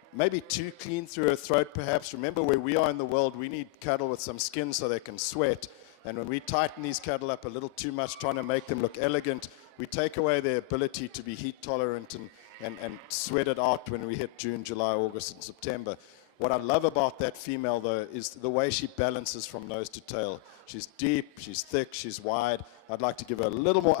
Maybe too clean through her throat, perhaps. Remember, where we are in the world, we need cattle with some skin so they can sweat. And when we tighten these cattle up a little too much, trying to make them look elegant, we take away their ability to be heat tolerant and sweat it out when we hit June, July, August, and September. What I love about that female, though, is the way she balances from nose to tail. She's deep, she's thick, she's wide. I'd like to give her a little more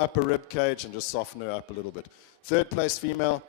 upper rib cage and just soften her up a little bit. Third place female,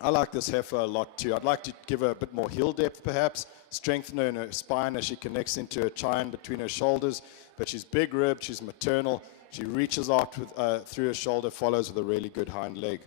I like this heifer a lot too. I'd like to give her a bit more heel depth perhaps, strengthen her in her spine as she connects into her chine between her shoulders. But she's big ribbed, she's maternal, she reaches out through her shoulder, follows with a really good hind leg.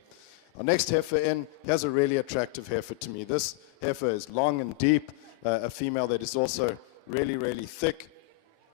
Our next heifer in, here's a really attractive heifer to me. This heifer is long and deep, a female that is also really, really thick.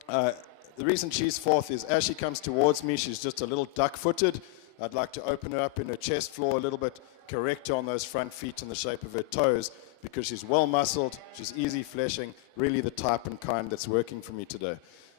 The reason she's fourth is as she comes towards me, she's just a little duck-footed. I'd like to open her up in her chest floor a little bit, correct her on those front feet and the shape of her toes, because she's well-muscled, she's easy fleshing, really the type and kind that's working for me today.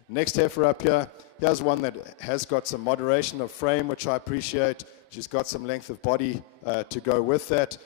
Next heifer up here, here's one that has got some moderation of frame, which I appreciate. She's got some length of body to go with that.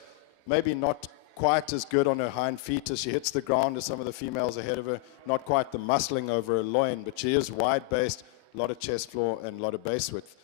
Maybe not quite as good on her hind feet as she hits the ground as some of the females ahead of her. Not quite the muscling over her loin, but she is wide-based, a lot of chest floor and a lot of base width.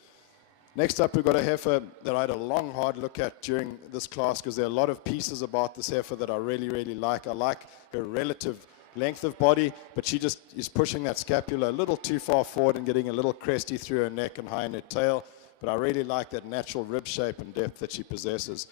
Next up, we've got a heifer that I had a long, hard look at during this class because there are a lot of pieces about this heifer that I really, really like. I like her relative length of body, but she just is pushing that scapula a little too far forward and getting a little cresty through her neck and high in her tail. But I really like that natural rib shape and depth that she possesses.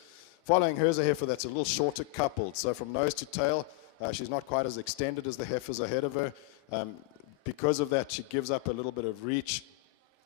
Following her is a heifer that's a little shorter coupled. So from nose to tail, she's not quite as extended as the heifers ahead of her. Because of that, she gives up a little bit of reach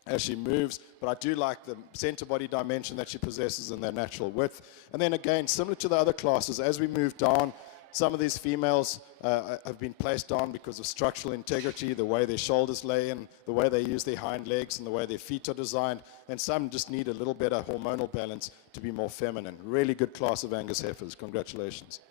as she moves, but I do like the center body dimension that she possesses and that natural width. And then again, similar to the other classes, as we move down, some of these females have been placed down because of structural integrity, the way their shoulders lay in, the way they use their hind legs, and the way their feet are designed. And some just need a little better hormonal balance to be more feminine. Really good class of Angus heifers. Congratulations.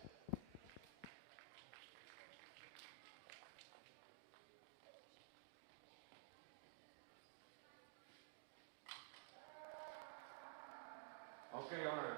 Okay, on our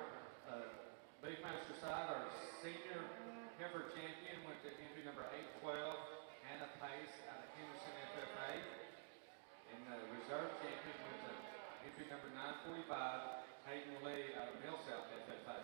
Beefmaster side, our senior heifer champion went to entry number 812, Hannah Pace out of Henderson FFA. And the reserve champion went to entry number 945, Hayden Lee out of Millsouth FFA.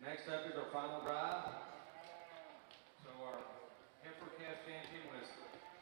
Next up is our final drive. So our heifer calf champion was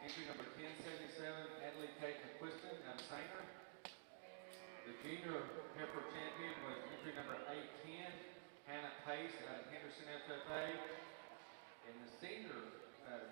entry number 1077, Adelaide Kate McQuiston out of Sanger. The junior heifer champion was entry number 810, Hannah Pace out of Henderson FFA. And the senior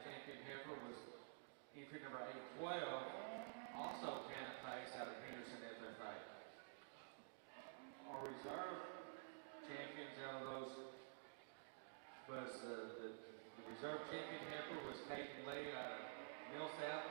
champion heifer was entry number 812, also Hannah Pace out of Henderson FFA. Our reserve champions out of those was the reserve champion heifer was Hayden Lee out of Millsouth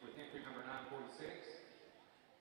with entry number 946.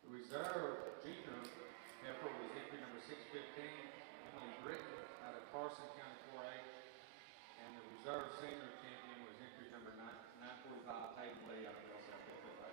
The reserve junior heifer was entry number 615, Emily Britton out of Carson County 4-H. And the reserve senior champion was entry number 945, Hayden Lee out of Millsouth FFA.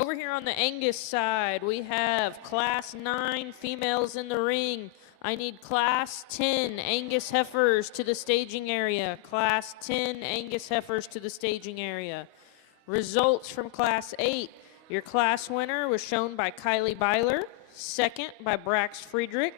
Over here on the Angus side, we have Class 9 females in the ring. I need Class 10 Angus heifers to the staging area. Class 10 Angus heifers to the staging area. Results from Class 8. Your class winner was shown by Kylie Byler. Second by Brax Friedrich.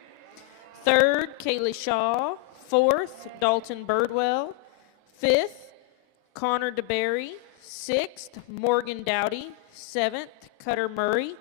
Third, Kaylee Shaw. Fourth, Dalton Birdwell. Fifth, Connor DeBerry. Sixth, Morgan Dowdy. Seventh, Cutter Murray.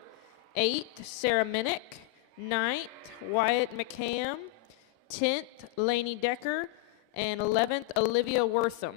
Eighth, Sarah Minnick. Ninth, Wyatt McCam. 10th, Lainey Decker. And 11th, Olivia Wortham.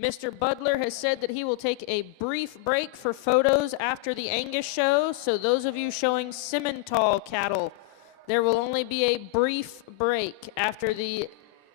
Mr. Butler has said that he will take a brief break for photos after the Angus show, so those of you showing Simmental cattle, there will only be a brief break after the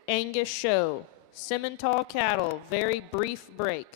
Angus show. Simmental cattle, very brief break.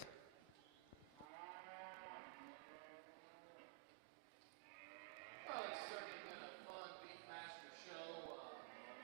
Well, it's certainly been a fun Beefmaster show.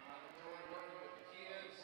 I've enjoyed working with the kids,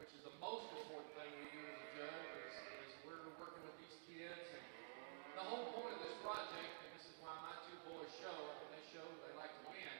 which is the most important thing we do as a judge, is we're working with these kids. And the whole point of this project, and this is why my two boys show, I mean, they show they like to win,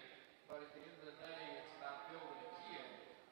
but at the end of the day, it's about building a kid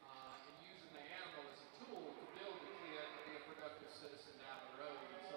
and using the animal as a tool to build the kid to be a productive citizen down the road. And so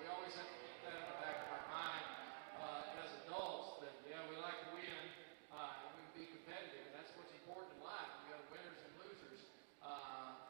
we always have to keep that in the back of our mind as adults that, yeah, we like to win and we can be competitive, and that's what's important in life. You got winners and losers,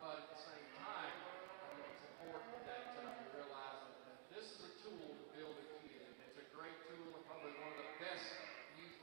but at the same time, I think it's important that we realize that this is a tool to build a kid. It's a great tool and probably one of the best youth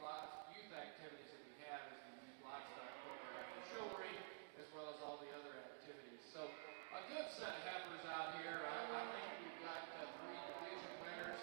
activities that we have is the youth livestock program, the show ring, as well as all the other activities. So a good set of heifers out here. I think we've got three division winners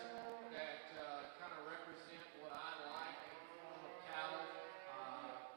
that kind of represent what I like in the form of cattle.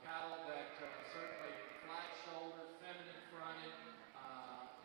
Cattle that certainly flat shouldered, feminine fronted,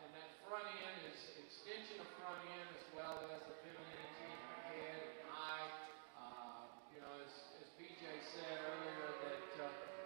and that front end is extension of front end as well as the femininity in the head and eye. You know, as BJ said earlier, that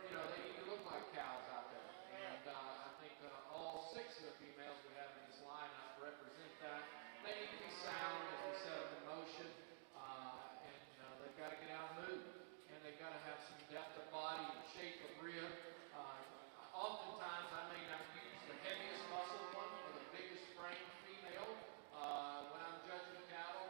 they need to look like cows out there, and I think all six of the females we have in this lineup represent that. They need to be sound as we set them in motion, and they've got to get out and move, and they've got to have some depth of body and shape of rib. Oftentimes, I may not use the heaviest muscle one or the biggest frame female when I'm judging cattle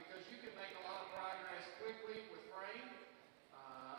because you can make a lot of progress quickly with frame,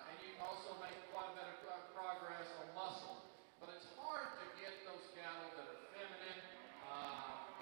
and you can also make quite a bit of progress on muscle. But it's hard to get those cattle that are feminine,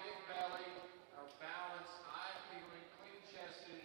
big belly, are balanced, eye appealing, clean chested,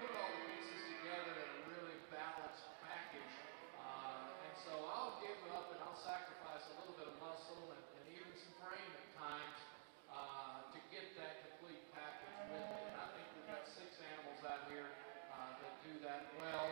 put all the pieces together in a really balanced package. And so I'll give up and I'll sacrifice a little bit of muscle and even some frame at times to get that complete package with me. And I think we've got six animals out here that do that well.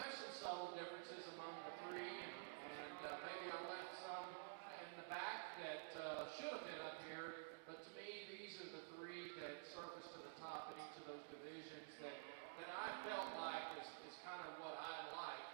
There's some subtle differences among the three, and maybe I left some in the back that should have been up here. But to me, these are the three that surface to the top in each of those divisions that I felt like is kind of what I like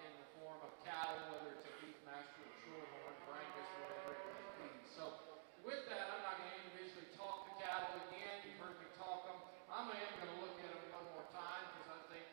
in the form of cattle, whether it's a Beefmaster or Shorthorn, or Angus, whatever it may be. So with that, I'm not going to individually talk the cattle again. You've heard me talk them. I am going to look at them one more time because I think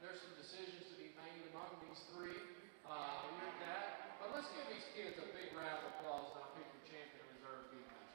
there's some decisions to be made among these three with that. But let's give these kids a big round of applause and I'll pick your champion reserve Beefmaster.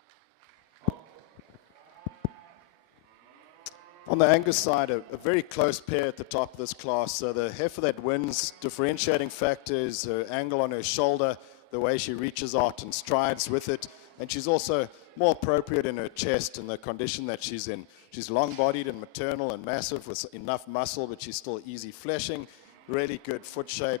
On the Angus side, a very close pair at the top of this class. So the heifer that wins, differentiating factor is her angle on her shoulder, the way she reaches out and strides with it. And she's also more appropriate in her chest and the condition that she's in. She's long-bodied and maternal and massive with enough muscle, but she's still easy fleshing, really good foot shape,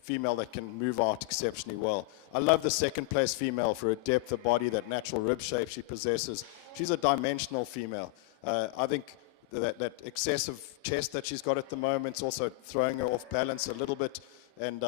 female that can move out exceptionally well. I love the second place female for her depth of body, that natural rib shape she possesses. She's a dimensional female. I think that excessive chest that she's got at the moment is also throwing her off balance a little bit, and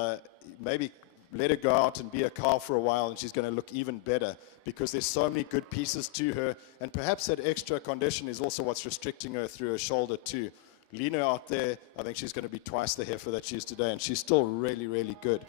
maybe let her go out and be a cow for a while and she's going to look even better because there's so many good pieces to her, and perhaps that extra condition is also what's restricting her through her shoulder too. Lean her out there, I think she's going to be twice the heifer that she is today, and she's still really, really good.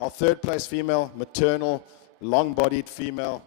Our third place female, maternal, long-bodied female.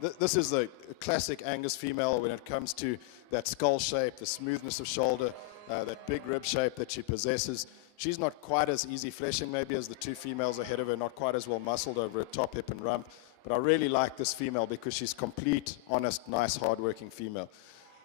This is the classic Angus female when it comes to that skull shape, the smoothness of shoulder, that big rib shape that she possesses. She's not quite as easy fleshing maybe as the two females ahead of her, not quite as well muscled over her top, hip, and rump. But I really like this female because she's complete, honest, nice, hardworking female.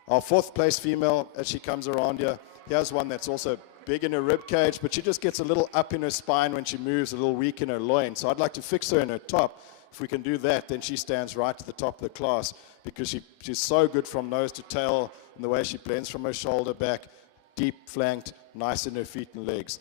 Our 4th place female, as she comes around here, here's one that's also big in her rib cage, but she just gets a little up in her spine when she moves, a little weak in her loin. So I'd like to fix her in her top. If we can do that, then she stands right at the top of the class because she's so good from nose to tail in the way she blends from her shoulder back, deep flanked, nice in her feet and legs.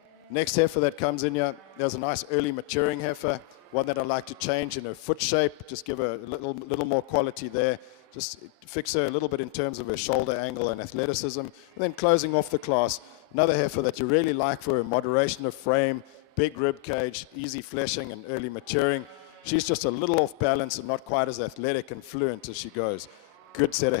Next heifer that comes in here, there's a nice early maturing heifer, one that I'd like to change in her foot shape, just give her a little more quality there, just fix her a little bit in terms of her shoulder angle and athleticism. And then closing off the class, another heifer that you really like for her moderation of frame, big rib cage, easy fleshing and early maturing. She's just a little off balance and not quite as athletic and fluent as she goes. Good set of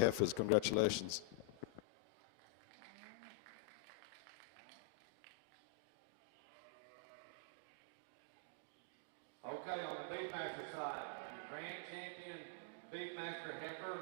heifers, congratulations. Okay, on the Beefmaster side, the grand champion Beefmaster heifer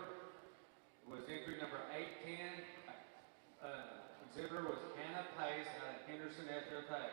was entry number 810. Exhibitor was Hannah Pace out of Henderson, FFA.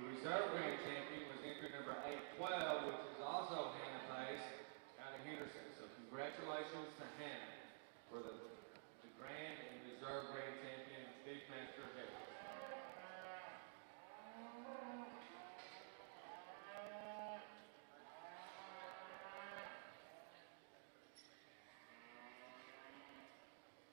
The reserve grand champion was entry number 812, which is also Hannah Pace out of Henderson. So congratulations to Hannah for the grand and reserve grand champion Beefmaster heifer.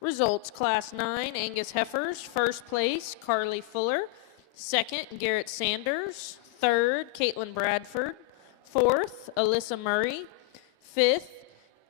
Results, Class 9, Angus Heifers. First place, Carly Fuller. Second, Garrett Sanders. Third, Caitlin Bradford. Fourth, Alyssa Murray. Fifth,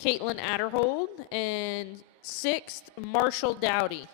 Caitlin Adderhold. And sixth, Marshall Dowdy.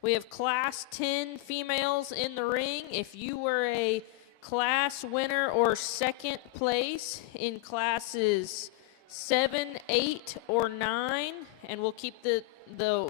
We have Class 10 females in the ring. If you were a class winner or second place in classes 7, 8, or 9, and we'll keep the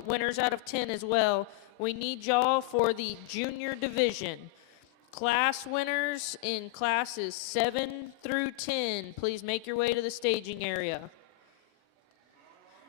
winners out of 10 as well. We need y'all for the junior division. Class winners in classes 7 through 10, please make your way to the staging area.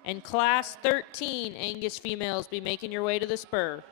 And class 13, Angus females, be making your way to the spur.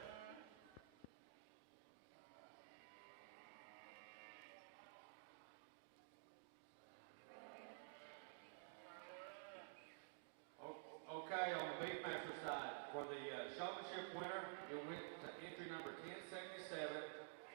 Okay, on the Beefmaster side, for the showmanship winner, it went to entry number 1077,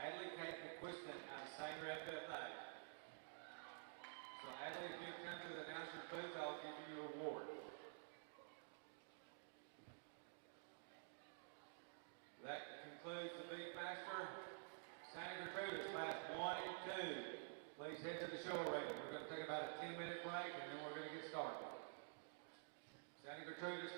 Adley Kate McQuiston out of Sanger FFA. So Adley, if you come to the announcer's booth, I'll give you your award.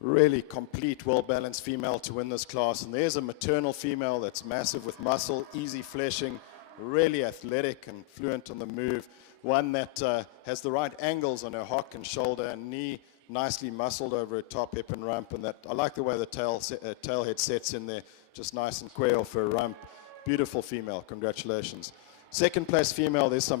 really complete, well-balanced female to win this class. And there's a maternal female that's massive with muscle, easy fleshing, really athletic and fluent on the move. One that has the right angles on her hock and shoulder and knee, nicely muscled over her top, hip and rump. And that I like the way the tail head sets in there, just nice and square off her rump. Beautiful female, congratulations. Second place female, there's some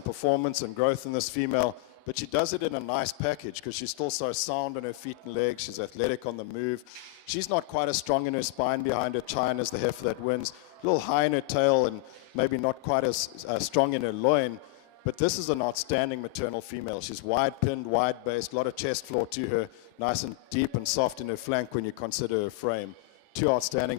performance and growth in this female, but she does it in a nice package because she's still so sound on her feet and legs. She's athletic on the move. She's not quite as strong in her spine behind her chine as the heifer that wins. A little high in her tail and maybe not quite as strong in her loin, but this is an outstanding maternal female. She's wide-pinned, wide-based, a lot of chest floor to her, nice and deep and soft in her flank when you consider her frame. Two outstanding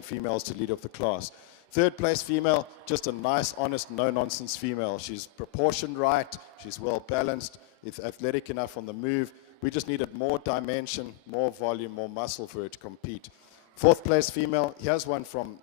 females to lead off the class. Third place female, just a nice, honest, no-nonsense female. She's proportioned right, she's well-balanced, athletic enough on the move. We just needed more dimension, more volume, more muscle for her to compete. Fourth place female, here's one from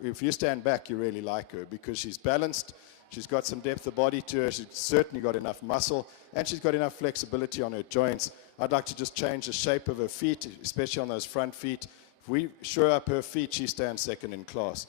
if you stand back, you really like her because she's balanced, she's got some depth of body to her, she's certainly got enough muscle, and she's got enough flexibility on her joints. I'd like to just change the shape of her feet, especially on those front feet. If we shore up her feet, she stands second in class.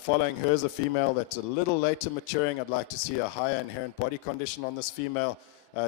Following her is a female that's a little later maturing. I'd like to see a higher inherent body condition on this female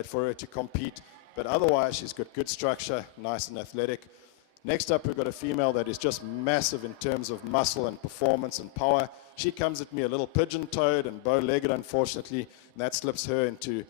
for her to compete. But otherwise, she's got good structure, nice and athletic. Next up, we've got a female that is just massive in terms of muscle and performance and power. She comes at me a little pigeon-toed and bow-legged, unfortunately, and that slips her into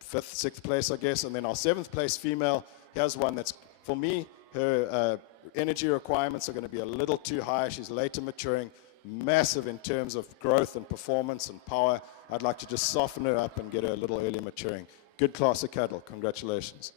fifth, sixth place, I guess. And then our seventh place female, here's one that's, for me, her energy requirements are going to be a little too high. She's later maturing, massive in terms of growth and performance and power. I'd like to just soften her up and get her a little earlier maturing. Good class of cattle. Congratulations.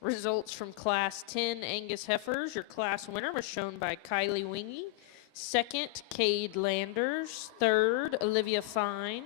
Results from Class 10 Angus Heifers. Your class winner was shown by Kylie Wingy. Second, Cade Landers. Third, Olivia Fine.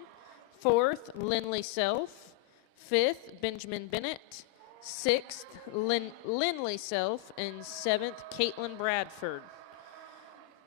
Fourth, Lindley Self. Fifth, Benjamin Bennett. Sixth, Lindley Self. And seventh, Caitlin Bradford.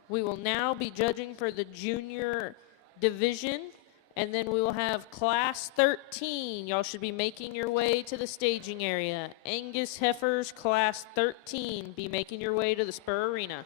We will now be judging for the junior division. And then we will have Class 13. Y'all should be making your way to the staging area. Angus Heifers, Class 13. Be making your way to the Spur Arena.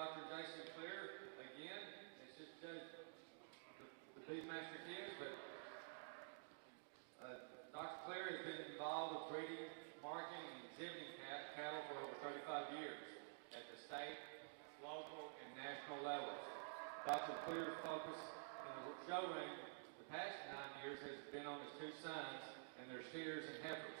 clear focus in the show ring the past 9 years has been on his 2 sons and their steers and heifers.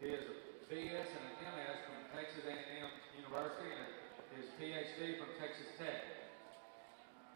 He has a BS and an MS from Texas A&M University and his PhD from Texas Tech.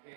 In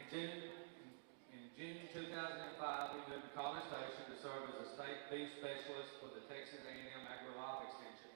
June 2005, he moved to College Station to serve as a state beef specialist for the Texas A&M Agri-Life Extension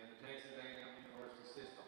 and the Texas A&M University system.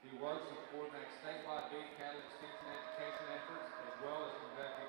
He works to coordinate statewide beef cattle extension education efforts as well as conducting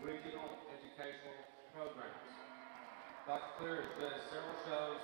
regional educational programs. Dr. Clear has done several shows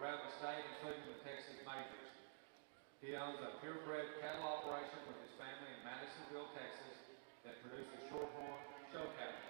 around the state, including the Texas Majors. He owns a purebred cattle operation with his family in Madisonville, Texas, that produces shorthorn show cattle.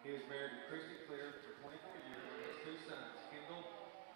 He is married to Christy Clear for 24 years and has 2 sons, Kendall,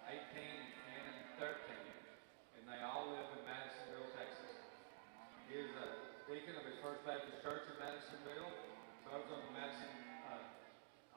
18, and Cannon, 13, and they all live in Madisonville, Texas. He is a deacon of his First Baptist Church in Madisonville, serves on the Madison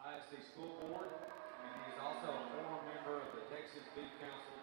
ISD School Board, and he is also a former member of the Texas Beef Council.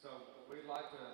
So we'd like to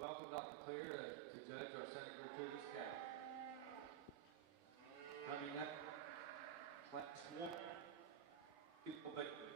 welcome Dr. Clear to judge our Santa Gertrudis cattle. Coming up, class 1, people victory.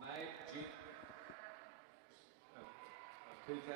May, June of 2022.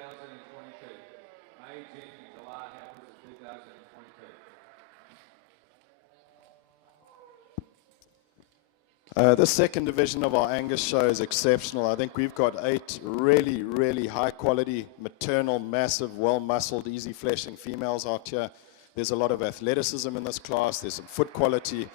May, June, and July heifers of 2022. This second division of our Angus show is exceptional. I think we've got 8 really, really high-quality, maternal, massive, well-muscled, easy-fleshing females out here. There's a lot of athleticism in this class. There's some foot quality.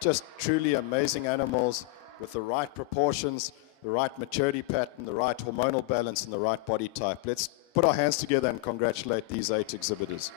Just truly amazing animals with the right proportions, the right maturity pattern, the right hormonal balance, and the right body type. Let's put our hands together and congratulate these 8 exhibitors.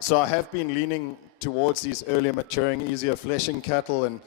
So I have been leaning towards these earlier maturing, easier fleshing cattle, and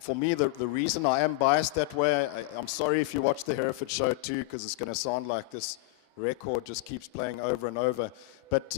for me, the reason I am biased that way, I'm sorry if you watch the Hereford show too, because it's going to sound like this record just keeps playing over and over, but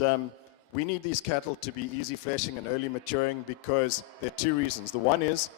we need these cattle to be easy fleshing and early maturing because there are 2 reasons. The one is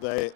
the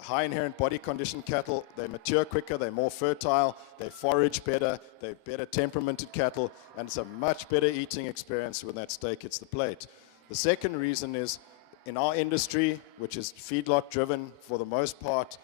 high inherent body condition cattle, they mature quicker, they're more fertile, they forage better, they're better temperamented cattle, and it's a much better eating experience when that steak hits the plate. The second reason is in our industry, which is feedlot driven for the most part,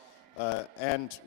and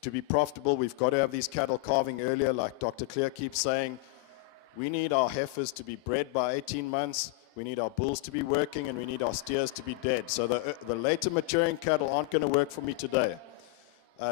to be profitable, we've got to have these cattle calving earlier, like Dr. Clear keeps saying. We need our heifers to be bred by 18 months. We need our bulls to be working, and we need our steers to be dead. So the later maturing cattle aren't going to work for me today.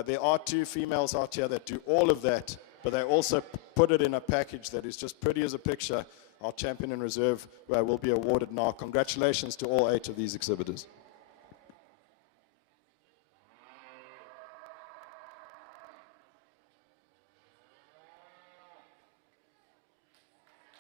There are 2 females out here that do all of that, but they also put it in a package that is just pretty as a picture. Our champion in reserve will be awarded now. Congratulations to all 8 of these exhibitors.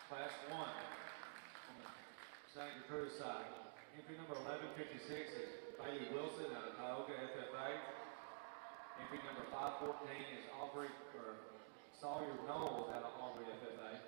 Class 1, on the Santa Gertrudis side. Entry number 1156 is Bailey Wilson out of Tioga FFA. Entry number 514 is Sawyer Knowles out of Aubrey FFA.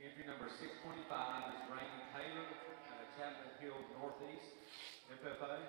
Entry number 625 is Rainy Taylor out of Chapman Hill Northeast FFA.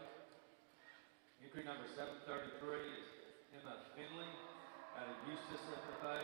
Entry number 733 is Emma Finley out of Eustis FFA.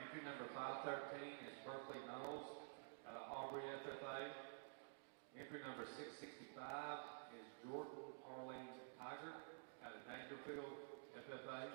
Entry number 513 is Berkeley Knowles out of Aubrey FFA. Entry number 665 is Jordan Arlene Tiger out of Dangerfield FFA.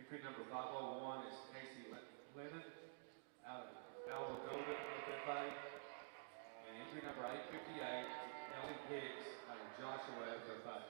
Entry number 501 is Casey Lennon out of Alvagoda FFA. And entry number 858 is Ellie Hicks out of Joshua FFA.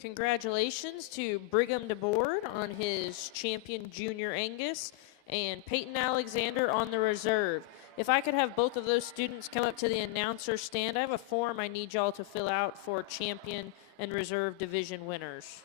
Congratulations to Brigham DeBoard on his champion Junior Angus and Peyton Alexander on the reserve. If I could have both of those students come up to the announcer stand, I have a form I need y'all to fill out for champion and reserve division winners.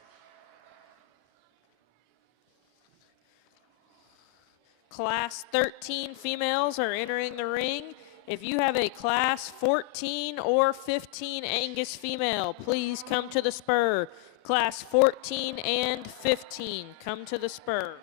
Class 13 females are entering the ring. If you have a Class 14 or 15 Angus female, please come to the spur. Class 14 and 15, come to the spur.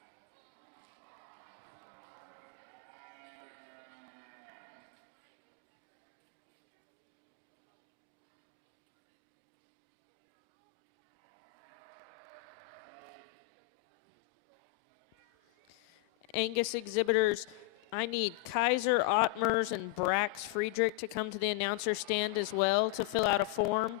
Angus exhibitors, I need Kaiser Ottmers and Brax Friedrich to come to the announcer stand as well to fill out a form.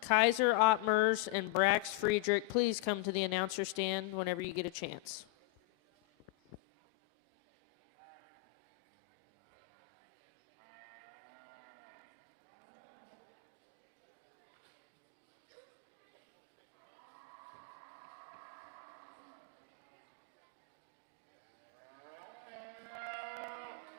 Kaiser Ottmers and Brax Friedrich, please come to the announcer stand whenever you get a chance.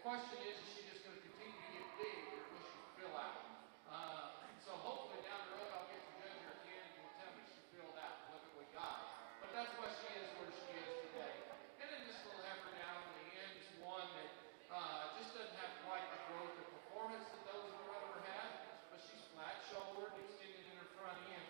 question is she just going to continue to get big or will she fill out? So hopefully down the road I'll get to judge her again and you'll tell me she filled out. Look at what we got. But that's why she is where she is today. And then this little heifer down on the end is one that just doesn't have quite the growth and performance that those in front of her have. But she's flat-shouldered, extended in her front end.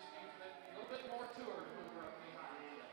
Just needs a little bit more to her to move her up any higher today.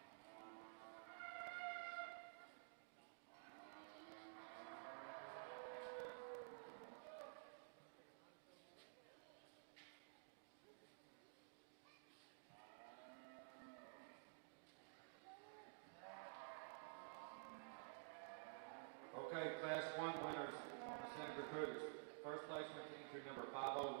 Okay, Class 1 winners on the Santa Recruiters. First place went to entry number 501,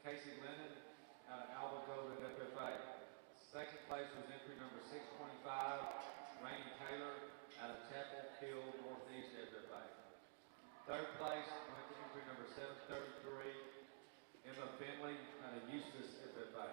Casey Lennon out of Alba Golden FFA. Second place was entry number 625, Rainey Taylor out of Chapel Hill Northeast FFA. Third place went to entry number 733, Emma Finley out of Eustis FFA.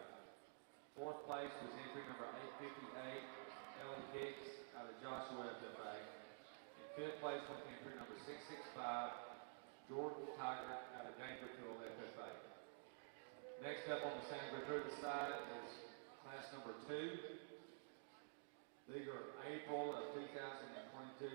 Fourth place was entry number 858, Ellie Hicks out of Joshua FFA. Fifth place went to entry number 665, Jordan Tiger out of Dangerfield FFA. Next up on the Santa Recruiter side is class number 2. These are April of 2022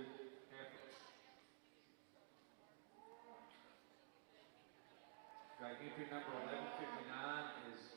Heifers. Okay, entry number 1159 is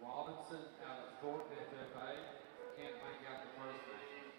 Robinson out of Thornton FFA. Can't make out the first name.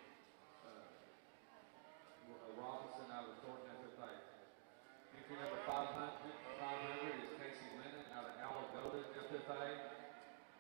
Robinson out of Thornton FFA. Entry number 500 is Casey Lennon out of Alba Golden FFA.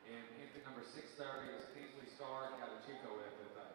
And entry number 630 is Kingsley Stark out of Chico FFA.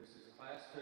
This is Class 2,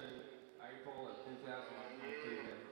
April of 2022 Heifers.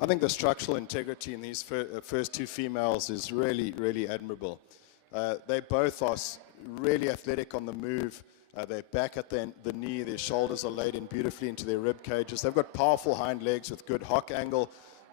I think the structural integrity in these first two females is really, really admirable. They both are really athletic on the move. They're back at the knee. Their shoulders are laid in beautifully into their rib cages. They've got powerful hind legs with good hock angle,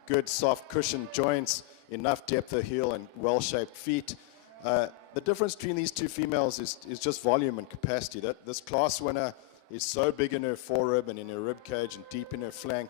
good soft cushioned joints, enough depth of heel, and well-shaped feet. The difference between these two females is just volume and capacity. This class winner is so big in her forerib and in her rib cage and deep in her flank.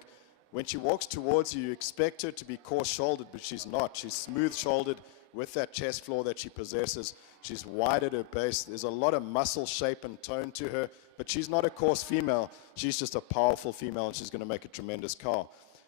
When she walks towards you, you expect her to be coarse-shouldered, but she's not. She's smooth-shouldered with that chest floor that she possesses. She's wide at her base. There's a lot of muscle shape and tone to her, but she's not a coarse female. She's just a powerful female, and she's going to make a tremendous cow.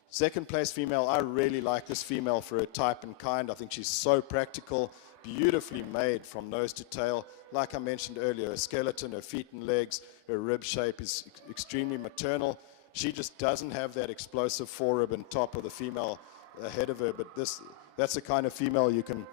Second place female, I really like this female for her type and kind. I think she's so practical, beautifully made from nose to tail. Like I mentioned earlier, her skeleton, her feet and legs, her rib shape is extremely maternal. She just doesn't have that explosive forerib and top of the female ahead of her, but that's the kind of female you can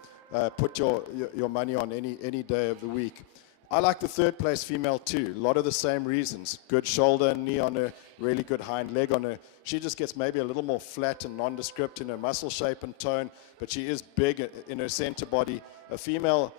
put your money on any day of the week. I like the third place female too. A lot of the same reasons. Good shoulder and knee on her, really good hind leg on her. She just gets maybe a little more flat and nondescript in her muscle shape and tone, but she is big in her center body. A female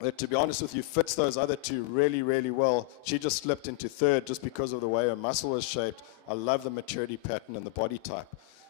that, to be honest with you, fits those other two really, really well. She just slipped into third just because of the way her muscle is shaped. I love the maturity pattern and the body type.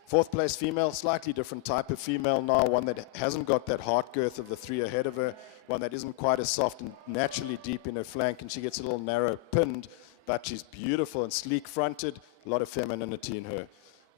Fourth place female, slightly different type of female now, one that hasn't got that heart girth of the three ahead of her, one that isn't quite as soft and naturally deep in her flank, and she gets a little narrow pinned, but she's beautiful and sleek-fronted, a lot of femininity in her.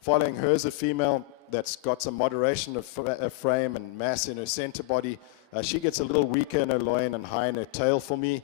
Following her is a female that's got some moderation of frame and mass in her center body. She gets a little weaker in her loin and high in her tail for me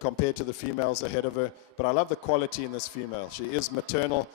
compared to the females ahead of her. But I love the quality in this female. She is maternal,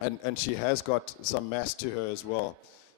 and she has got some mass to her as well.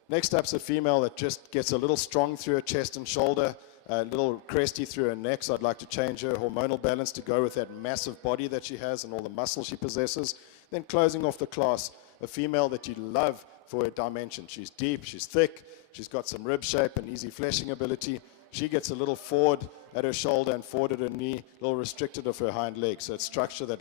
Next up's a female that just gets a little strong through her chest and shoulder, a little cresty through her neck, so I'd like to change her hormonal balance to go with that massive body that she has and all the muscle she possesses. Then closing off the class, a female that you love for her dimension. She's deep, she's thick, she's got some rib shape and easy fleshing ability. She gets a little forward at her shoulder and forward at her knee, a little restricted of her hind leg. So it's structure that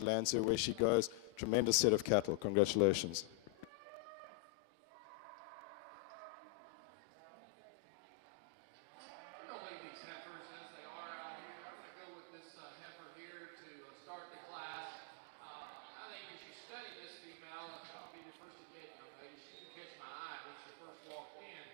lands her where she goes. Tremendous set of cattle. Congratulations. We're going to leave these heifers as they are out here. I'm going to go with this heifer here to start the class. I think as you study this female, I'll be the first to admit, young lady, she didn't catch my eye when she first walked in.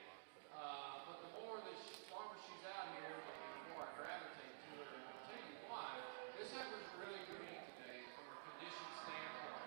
But the longer she's out here, the more I gravitate to her. And I'll tell you why. This heifer's really green today from a condition standpoint.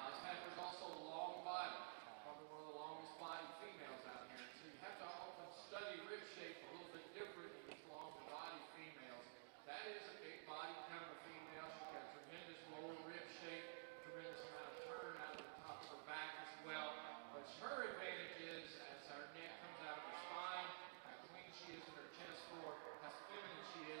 This heifer's also long body, probably one of the longest bodied females out here. So you have to often study rib shape a little bit different than these longer body females. That is a big body kind of a female. She's got tremendous lower rib shape, tremendous amount of turn out of the top of her back as well. But her advantage is as her neck comes out of her spine, how clean she is in her chest floor, how feminine she is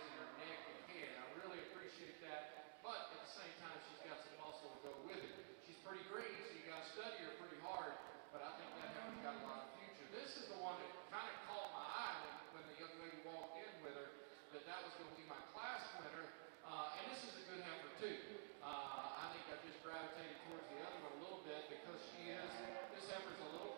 in her neck and head. I really appreciate that. But at the same time, she's got some muscle to go with it. She's pretty green, so you got to study her pretty hard. But I think that heifer's got a lot of future. This is the one that kind of caught my eye when the young lady walked in with her, that was going to be my class winner. And this is a good heifer too. I think I just gravitated towards the other one a little bit because this heifer's a little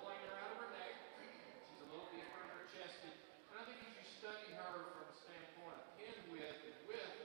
plainer out of her neck. She's a little deeper in her chested. And I think as you study her from a standpoint of pin width and width,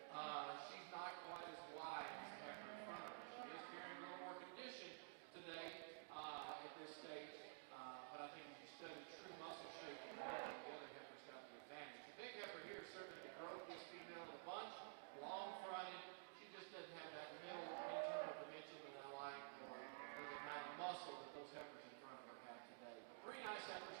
she's not quite as wide as the heifer in front of her. She is carrying a little more condition today at this stage. But I think as you study true muscle shape and movement, the other heifer's got the advantage. The big heifer here is certainly the growthiest female in the bunch, long-fronted. She just doesn't have that middle internal dimension that I like, or the amount of muscle that those heifers in front of her have today. But three nice heifers.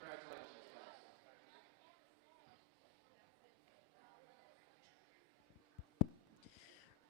Congratulations, guys.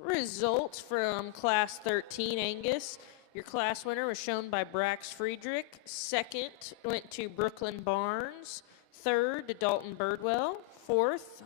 Results from Class 13 Angus. Your class winner was shown by Brax Friedrich. Second went to Brooklyn Barnes. Third to Dalton Birdwell. Fourth,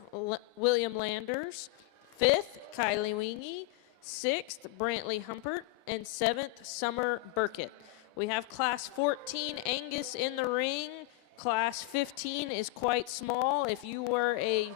William Landers. Fifth, Kylie Wingy. Sixth, Brantley Humpert. And seventh, Summer Burkett. We have Class 14 Angus in the ring. Class 15 is quite small. If you were a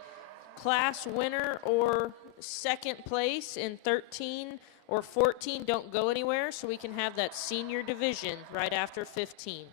class winner or second place in 13 or 14, don't go anywhere so we can have that senior division right after 15.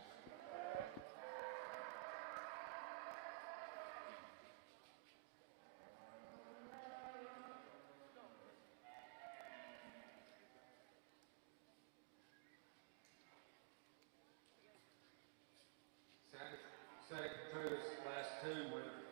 Second Trudas, Class 2 winner.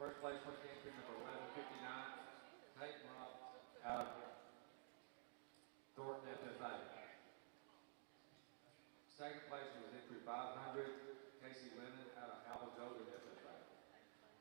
First place went to entry number 1159, Peyton Rock out of Thornton FFA. Second place was entry 500, Casey Lennon out of Albagoga FFA.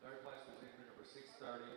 Third place was entry number 630,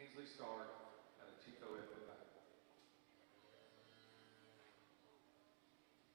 Kinsley Stark out of Chico FFA.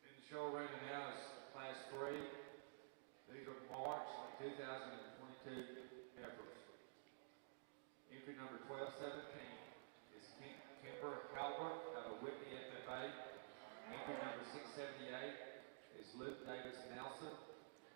In the show arena now is Class 3. These are March 2022 heifers. Entry number 1217 is Kimber Calvert out of Whitney FFA. Entry number 678 is Luke Davis Nelson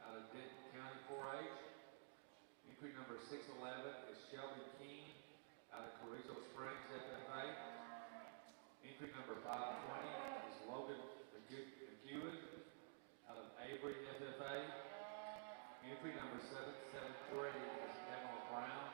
out of Denton County 4-H. Entry number 611 is Shelby King out of Carrizo Springs FFA. Entry number 520 is Logan McEwen out of Avery FFA. Entry number 773 is Pamela Brown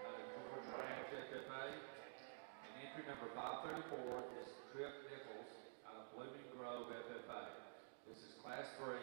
out of George Ranch FFA. And entry number 534 is Trip Nichols out of Blooming Grove FFA. This is Class 3,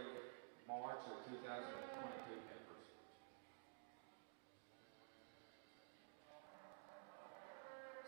March of 2022 heifers.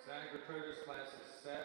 Santa Gertrudis Classes 7,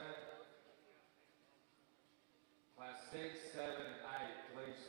6, 7, and 8, please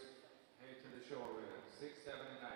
head to the show arena. 6, 7, and 8.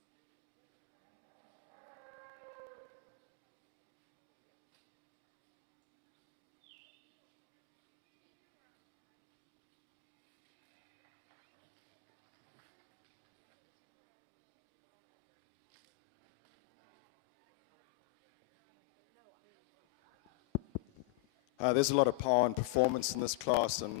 There's a lot of power and performance in this class, and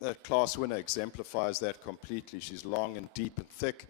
that class winner exemplifies that completely. She's long and deep and thick,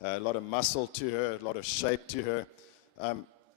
a lot of muscle to her, a lot of shape to her.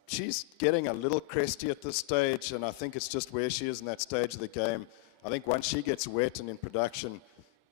She's getting a little cresty at this stage, and I think it's just where she is in that stage of the game. I think once she gets wet and in production,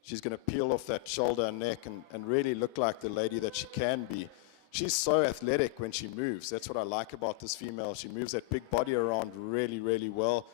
she's going to peel off that shoulder and neck and really look like the lady that she can be. She's so athletic when she moves. That's what I like about this female. She moves that big body around really, really well.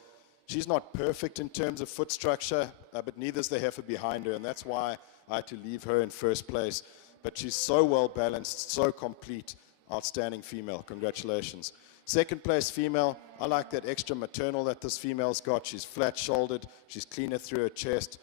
She's not perfect in terms of foot structure, but neither is the heifer behind her, and that's why I had to leave her in first place. But she's so well balanced, so complete, outstanding female. Congratulations. Second place female, I like that extra maternal that this female's got. She's flat-shouldered, she's cleaner through her chest,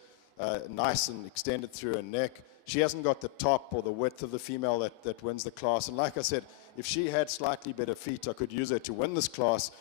nice and extended through her neck. She hasn't got the top or the width of the female that wins the class. And like I said, if she had slightly better feet, I could use her to win this class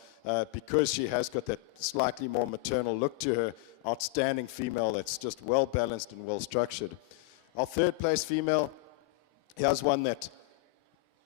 because she has got that slightly more maternal look to her. Outstanding female that's just well balanced and well structured. Our third place female, here's one that,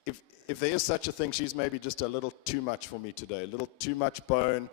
if there is such a thing, she's maybe just a little too much for me today. A little too much bone,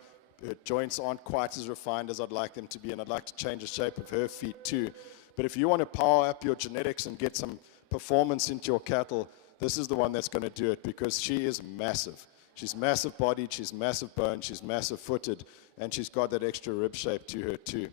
her joints aren't quite as refined as I'd like them to be, and I'd like to change the shape of her feet too. But if you want to power up your genetics and get some performance into your cattle, this is the one that's going to do it, because she is massive. She's massive bodied, she's massive boned, she's massive footed, and she's got that extra rib shape to her too.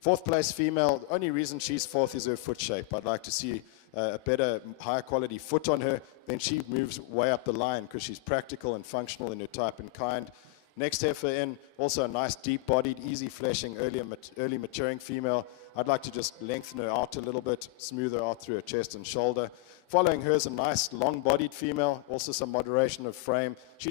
Fourth place female, the only reason she's fourth is her foot shape. I'd like to see a better, higher quality foot on her. Then she moves way up the line because she's practical and functional in her type and kind. Next heifer in, also a nice deep-bodied, easy fleshing, early maturing female. I'd like to just lengthen her out a little bit, smooth her out through her chest and shoulder. Following her is a nice long-bodied female, also some moderation of frame. She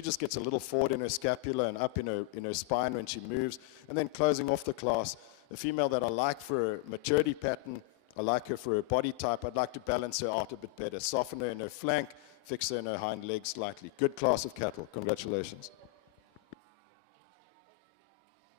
just gets a little forward in her scapula and up in her spine when she moves. And then closing off the class, a female that I like for her maturity pattern. I like her for her body type. I'd like to balance her out a bit better, soften her in her flank, fix her in her hind leg slightly. Good class of cattle. Congratulations.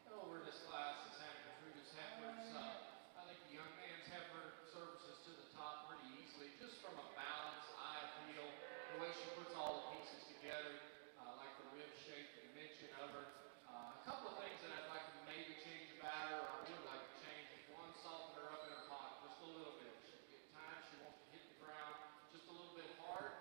Over this class, the Santa Gertrudis heifers. I think the young man's heifer surfaces to the top pretty easily, just from a balance, eye appeal, the way she puts all the pieces together, like the rib shape that you mentioned of her. A couple of things that I'd like to maybe change about her, or I would like to change, is one, soften her up in her hock just a little bit. At times she wants to hit the ground just a little bit hard.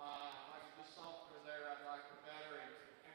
If I could just soften her there, I'd like her better, and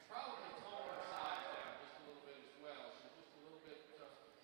probably tone her size down just a little bit as well. She's just a little bit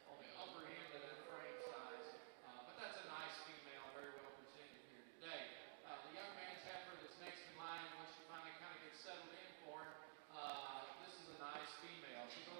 on the upper end of that frame size, but that's a nice female, very well presented here today. The young man's heifer that's next in line, when she finally kind of gets settled in for him, this is a nice female. She's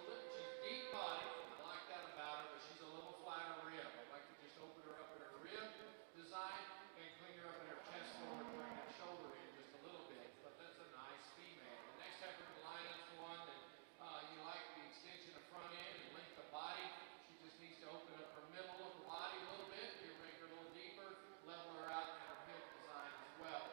deep bodied, I like that about her, but she's a little flatter rib. I'd like to just open her up in her rib design and clean her up in her chest forward, bring that shoulder in just a little bit, but that's a nice female. The next heifer in the lineup's one that you like the extension of front end and length of body. She just needs to open up her middle of the body a little bit, make her a little deeper, level her out in her hip design as well.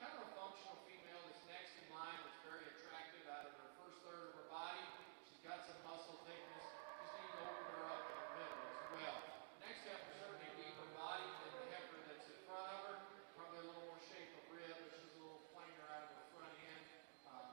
Kind of a functional female that's next in line, that's very attractive out of her first third of her body. She's got some muscle thickness, just need to open her up in her middle as well. Next heifer, certainly deeper body than the heifer that's in front of her. Probably a little more shape of rib, but she's a little plainer out of the front end.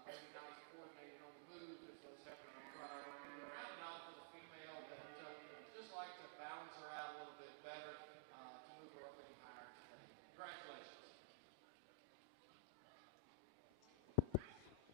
Maybe not as coordinated on the move as those heifers in front of her. Round it off with a female that just like to balance her out a little bit better to move her up any higher today. Congratulations.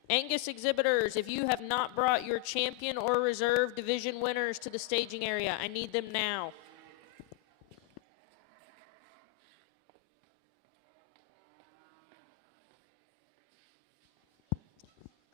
Angus exhibitors, if you have not brought your champion or reserve division winners to the staging area, I need them now.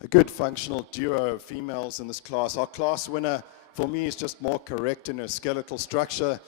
A good functional duo of females in this class. Our class winner, for me, is just more correct in her skeletal structure.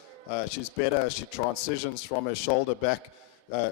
She's better as she transitions from her shoulder back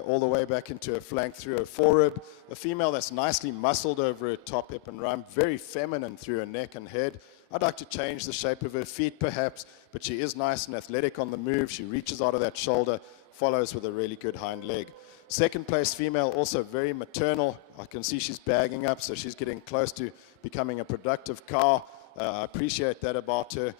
all the way back into her flank through her forerib. A female that's nicely muscled over her top hip and rump, very feminine through her neck and head. I'd like to change the shape of her feet perhaps, but she is nice and athletic on the move. She reaches out of that shoulder, follows with a really good hind leg. Second place female, also very maternal. I can see she's bagging up, so she's getting close to becoming a productive cow. I appreciate that about her.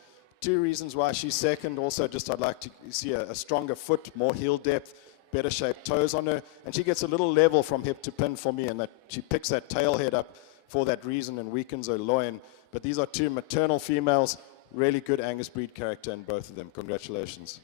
Two reasons why she's second. Also, just I'd like to see a stronger foot, more heel depth, better shaped toes on her. And she gets a little level from hip to pin for me, and that she picks that tail head up for that reason and weakens her loin. But these are two maternal females, really good Angus breed character in both of them. Congratulations.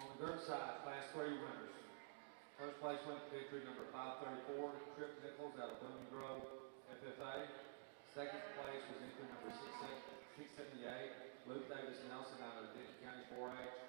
On the girls' side, Class 3 winners. First place went to victory number 534, Trip Nichols out of Booming Grove, FFA. Second place was entry number 678, Luke Davis Nelson out of Denton County 4H.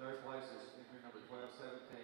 Third place is entry number 1217,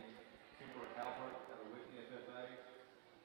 Kimber Halbert out of Whitney FFA.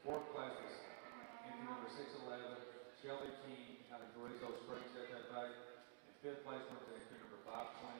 Fourth place was entry number 611, Shelby King out of Carrizo Springs FFA. And fifth place went to entry number 520,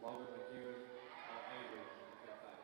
Logan McEwen out of Avery FFA.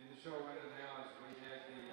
In the show arena now is we have the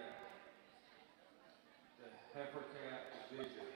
heifer cat division.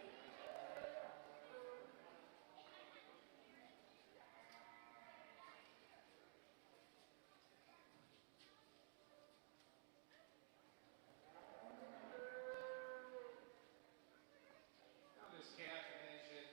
On this calf division,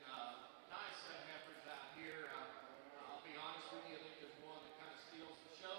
nice heifers out here. I'll be honest with you, I think there's one that kind of steals the show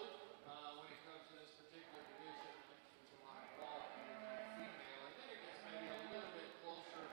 when it comes to this particular division. I think there's a lot of quality in that female, and then it gets maybe a little bit closer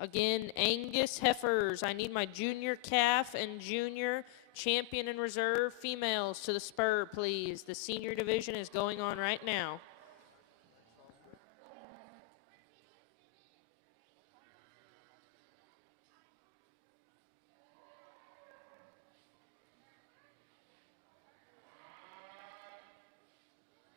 Again, Angus Heifers. I need my junior calf and junior champion and reserve females to the spur, please. The senior division is going on right now.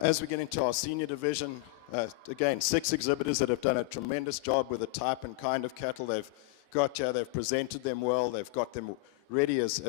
As we get into our senior division, again, 6 exhibitors that have done a tremendous job with the type and kind of cattle they've got here. They've presented them well. They've got them ready as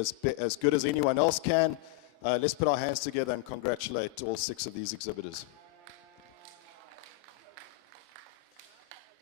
good as anyone else can. Let's put our hands together and congratulate all 6 of these exhibitors.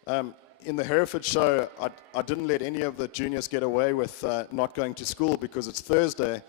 In the Hereford show, I didn't let any of the juniors get away with not going to school because it's Thursday.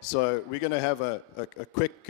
So we're going to have a quick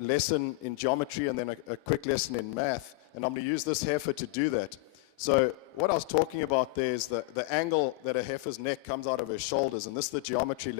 lesson in geometry and then a quick lesson in math. And I'm going to use this heifer to do that. So what I was talking about there is the angle that a heifer's neck comes out of her shoulders. And this is the geometry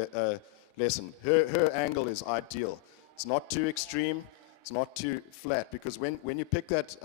lesson. Her angle is ideal. It's not too extreme. It's not too flat. Because when you pick that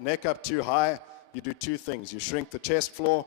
neck up too high, you do 2 things. You shrink the chest floor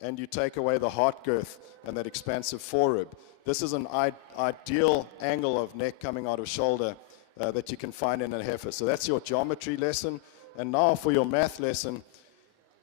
and you take away the heart girth and that expansive forerib. This is an ideal angle of neck coming out of shoulder that you can find in a heifer. So that's your geometry lesson. And now for your math lesson,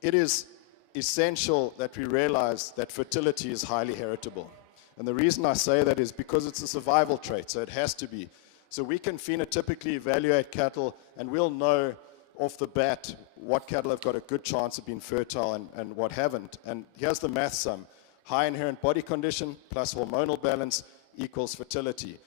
it is essential that we realize that fertility is highly heritable. And the reason I say that is because it's a survival trait, so it has to be. So we can phenotypically evaluate cattle, and we'll know off the bat what cattle have got a good chance of being fertile and what haven't. And here's the math sum. High inherent body condition plus hormonal balance equals fertility.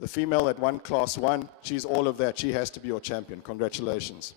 The female that won class 1, she's all of that. She has to be your champion. Congratulations.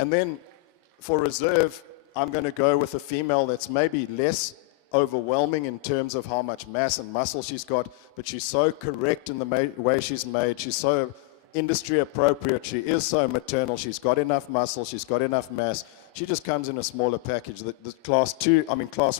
And then for reserve, I'm going to go with a female that's maybe less overwhelming in terms of how much mass and muscle she's got, but she's so correct in the way she's made. She's so industry appropriate. She is so maternal. She's got enough muscle. She's got enough mass. She just comes in a smaller package. The class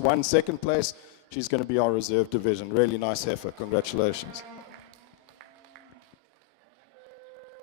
1, second place, she's going to be our reserve division. Really nice heifer. Congratulations.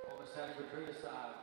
On the Santa Cruz side,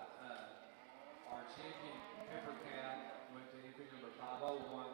our champion heifer calf went to entry number 501,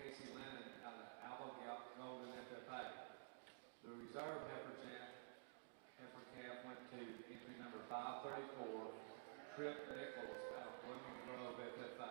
Casey Lennon out of Alba Golden FFA. The reserve heifer calf went to entry number 534, Trip Nichols out of Blooming Grove FFA.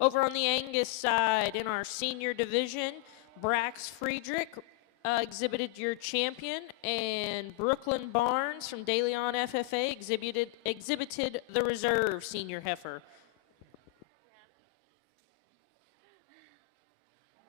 Over on the Angus side, in our senior division, Brax Friedrich exhibited your champion, and Brooklyn Barnes from De Leon FFA exhibited the reserve senior heifer.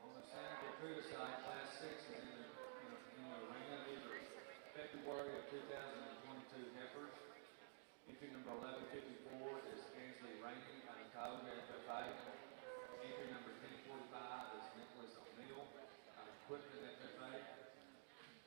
On the Santa Cruz side, class 6 is in the arena. These are February of 2022 heifers. Entry number 1154 is Ansley Rainey out of Tioga FFA. Entry number 1045 is Nicholas O'Neill out of Quitman FFA.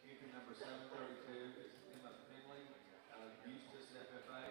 Entry number 732 is Emma Finley out of Eustis FFA.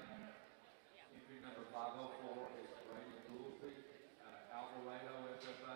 Entry number 504 is Brady Gouldsby out of Alvarado FFA.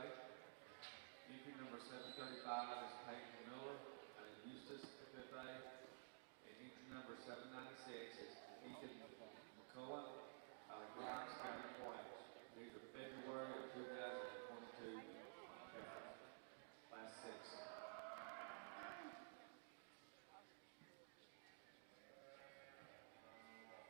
Entry number 735 is Peyton Miller out of Eustis FFA. And entry number 796 is Ethan McCullough out of Grimes County College. These are February of 2022 heifers, class 6.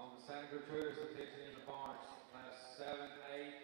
On the Santa Gertrudis, attention in the barns, class 7, 8,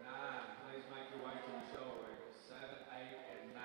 9. Please make your way to the show ring. 7, 8, and 9.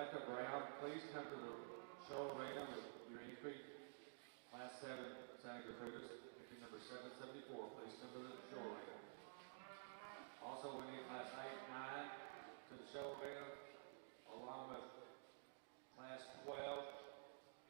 Rebecca Brown, please come to the show arena with your entry. Class 7, Santa Gertrudis, entry number 774. Please come to the show arena. Also, we need class 8, 9 to the show arena, along with class 12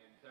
and 13.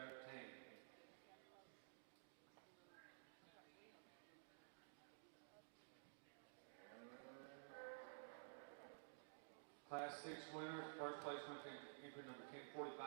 Class 6 winners, first place went to entry number 1045,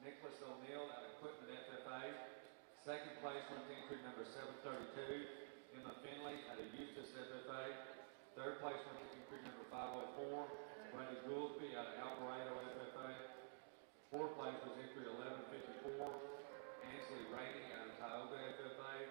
Nicholas O'Neill out of Equipment FFA. Second place went to entry number 732, Emma Finley out of Eustis FFA. Third place went to entry number 504, Brady Gouldsby out of Alvarado FFA. Fourth place was entry 1154, Ansley Rainey out of Tioga FFA.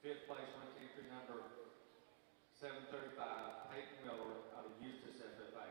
Fifth place went to entry number 735, Peyton Miller out of Eustis FFA.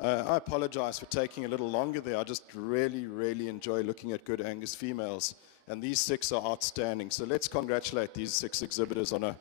I apologize for taking a little longer there. I just really enjoy looking at good Angus females. And these 6 are outstanding. So let's congratulate these 6 exhibitors on a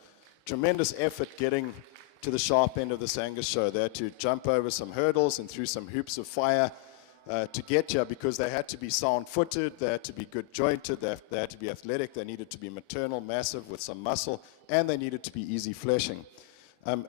tremendous effort getting to the sharp end of this Angus show. They had to jump over some hurdles and through some hoops of fire to get here because they had to be sound-footed, they had to be good jointed, they had to be athletic, they needed to be maternal, massive with some muscle, and they needed to be easy fleshing.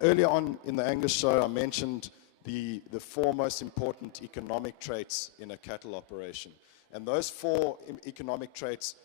Earlier on in the Angus show, I mentioned the 4 most important economic traits in a cattle operation. And those 4 economic traits,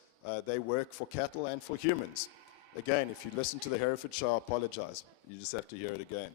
they work for cattle and for humans. Again, if you listen to the Hereford show, I apologize. You just have to hear it again.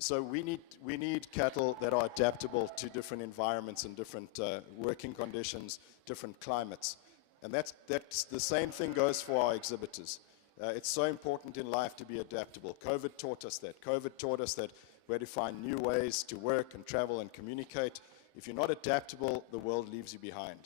So we need cattle that are adaptable to different environments and different working conditions, different climates. And that's the same thing goes for our exhibitors. It's so important in life to be adaptable. COVID taught us that. COVID taught us that we had to find new ways to work and travel and communicate. If you're not adaptable, the world leaves you behind.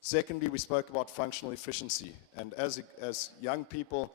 Secondly, we spoke about functional efficiency. And as young people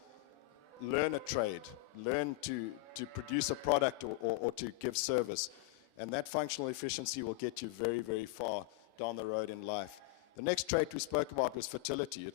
learn a trade, learn to produce a product or to give service, and that functional efficiency will get you very far down the road in life. The next trait we spoke about was fertility.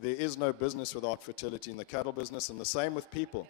There is no business without fertility in the cattle business, and the same with people.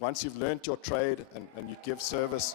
Once you've learned your trade and you give service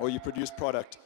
or you produce product,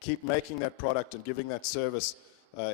keep making that product and giving that service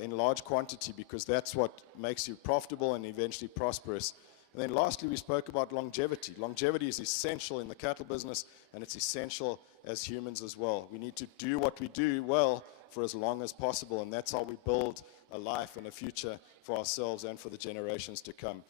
in large quantity, because that's what makes you profitable and eventually prosperous. And then lastly, we spoke about longevity. Longevity is essential in the cattle business, and it's essential as humans as well. We need to do what we do well for as long as possible, and that's how we build a life and a future for ourselves and for the generations to come.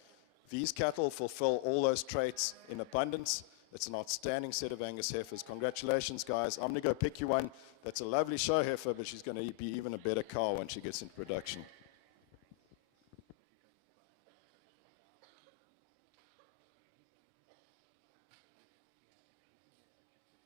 These cattle fulfill all those traits in abundance. It's an outstanding set of Angus heifers. Congratulations, guys. I'm going to go pick you one that's a lovely show heifer, but she's going to be even a better cow when she gets into production.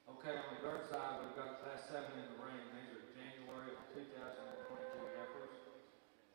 Okay, on the dirt side, we've got class 7 in the ring. These are January of 2022 heifers.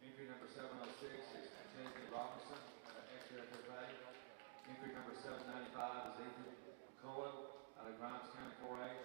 Entry number 706 is Chesney Robinson out of Exeter FFA. Entry number 795 is Ethan Cohen out of Grimes County 4-H.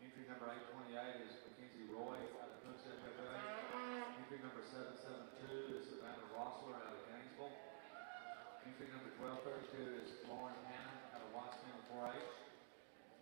Entry number 828 is Mackenzie Roy out of Cooks FFA. Entry number 772 is Savannah Rossler out of Gainesville. Entry number 1232 is Lauren Hannon out of Watts County 4-H.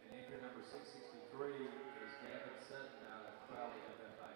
And entry number 663 is Gavin Sutton out of Crowley FFA.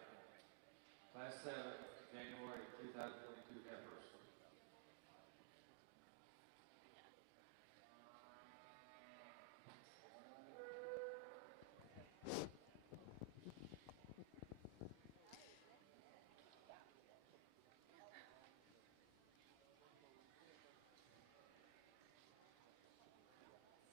Class 7, January 2022 heifers.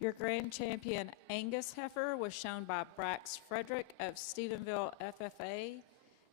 Your grand champion Angus heifer was shown by Brax Frederick of Stephenville FFA.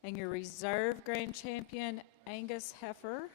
And your reserve grand champion, Angus Heifer,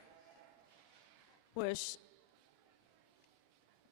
was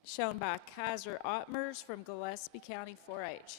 shown by Kaiser Ottmers from Gillespie County 4-H.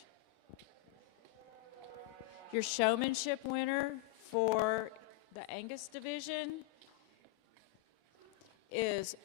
Your showmanship winner for the Angus division is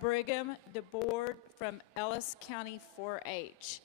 Brigham DeBoard from Ellis County 4-H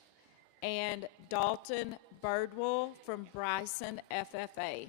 and Dalton Birdwell from Bryson FFA.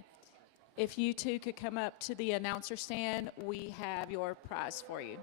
If you two could come up to the announcer stand, we have your prize for you.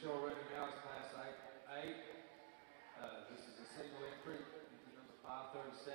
show already now is Class 8. This is a single entry, entry number 537,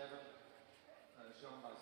shown by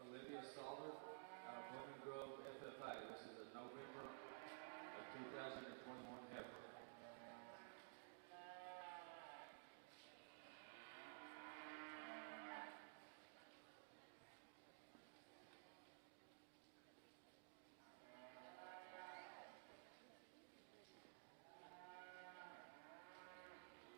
Olivia Salter out of Women Grove FFA. This is a November of 2021 heifer.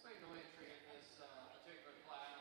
Single entry in this particular class.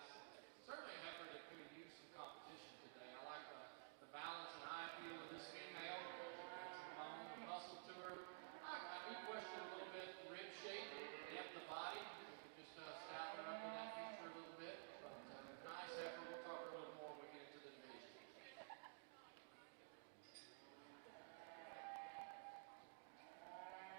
Certainly a heifer that could have used some competition today. I like the balance and eye feel of this female. Got some bone and muscle to her. I do question a little bit rib shape, depth of body. We could just staff her up with that feature a little bit. But nice heifer. We'll talk a little more when we get into the division.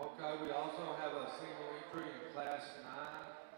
Okay, we also have a single entry in Class 9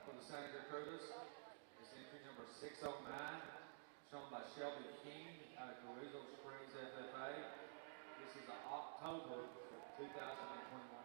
for the Santa Gertrudis. It's entry number 609, shown by Shelby King out of Carrizo Springs FFA. This is an October 2021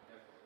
heifer.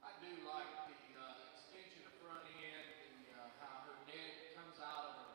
I do like the extension of front end, how her neck comes out of her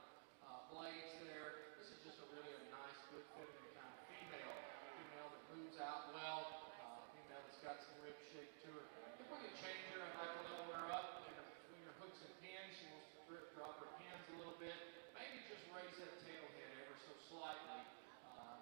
blades there. This is just a really nice, good feminine kind of female. Female that moves out well. Female that's got some rib shape to her. If we can change her, I'd like to level her up between her hooks and pins. She wants to drop her pins a little bit. Maybe just raise that tail head ever so slightly.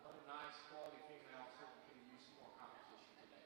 But a nice quality female certainly could use some more competition today.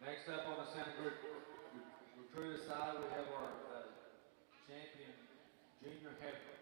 Next up on the Santa Gertrudis side, we have our champion junior heifer.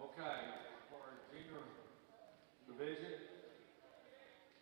Okay, for our junior division,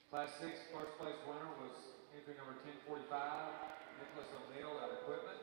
Class 6 first place winner was entry number 1045, Nicholas O'Neill out of Equipment.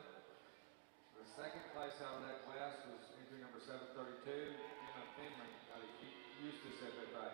The second place out of that class was entry number 732, Emma Finley out of Eustis FFA.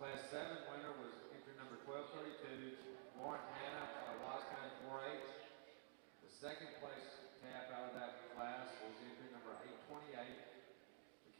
Class 7 winner was entry number 1232, Warren Hanna out of Wise County 4-H. The second place calf out of that class was entry number 828,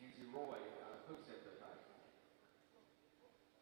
Mackenzie Roy out of Hooks FFA.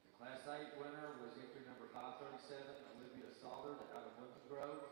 The Class 8 winner was entry number 537, Olivia Salter out of Women Grove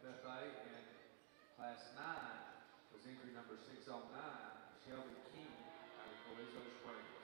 FFA, and Class 9 was entry number 609, Shelby King out of Carrizo Springs.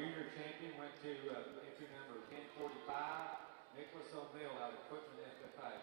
junior champion went to entry number 1045, Nicholas O'Neill out of Equipment FFA.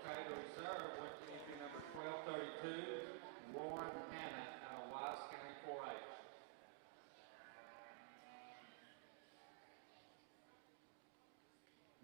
Okay, the reserve went to entry number 1232, Lauren Hanna out of Wise County 4H.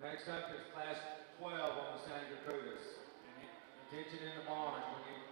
Next up is class 12 on the Santa Gertrudis. Attention in the barn, we need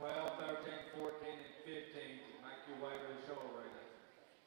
12, 13, 14, and 15 to make your way to the show arena.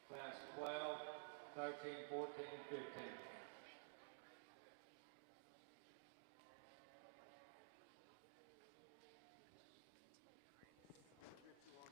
Class 12, 13, 14, and 15.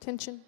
Attention.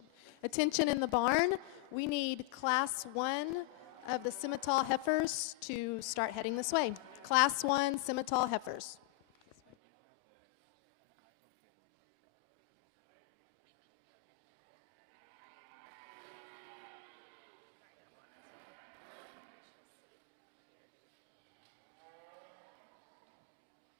Attention in the barn. We need Class 1 of the Simmental Heifers to start heading this way. Class 1 Simmental Heifers.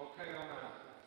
Okay, on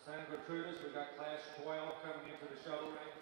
Santa Gertrudis, we've got class 12 coming into the show ring.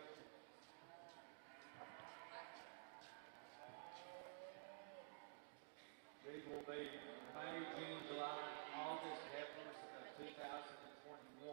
These will be May, June, July, August heifers of 2021.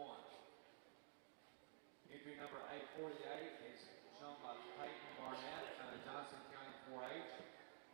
Entry number 848 is shown by Peyton Barnett out of Johnson County 4H.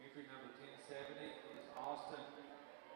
Entry number 1070 is Austin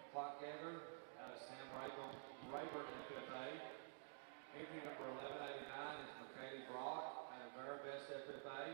Clockgather out of Sam Rayburn FFA. Entry number 1189 is McKaylee Brock out of Verabest FFA.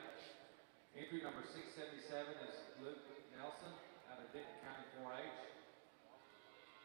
Entry number 677 is Luke Nelson out of Denton County 4H.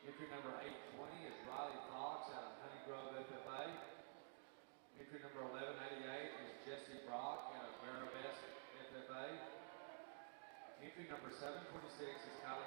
Entry number 820 is Riley Fox out of Honey Grove FFA. Entry number 1188 is Jesse Brock out of Verabest FFA. Entry number 726 is Kylie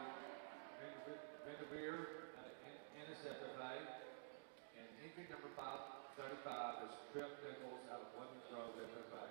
Vanderveer out of Ennis FFA. And entry number 535 is Trip Nichols out of Women's Grove FFA.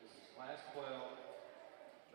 This is class 12,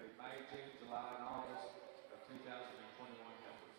the May, June, July, and August of 2021 heifers.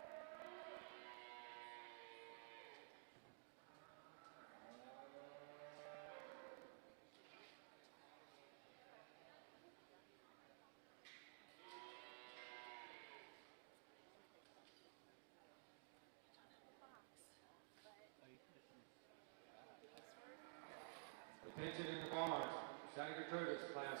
recruiters, class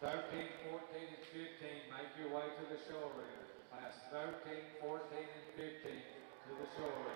13, 14, and 15, make your way to the show arena. Class 13, 14, and 15 to the show arena.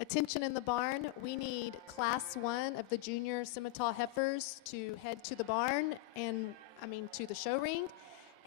Attention in the barn, we need Class 1 of the Junior Simmental Heifers to head to the barn to the show ring,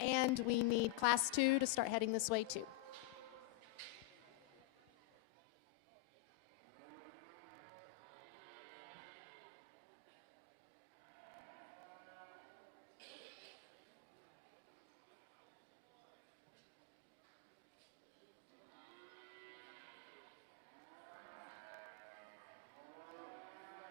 and we need Class 2 to start heading this way too.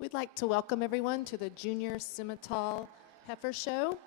We'd like to welcome everyone to the Junior Simmental Heifer Show.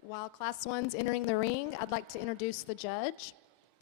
While Class 1's entering the ring, I'd like to introduce the judge,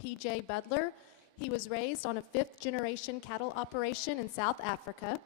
P.J. Butler. He was raised on a fifth-generation cattle operation in South Africa.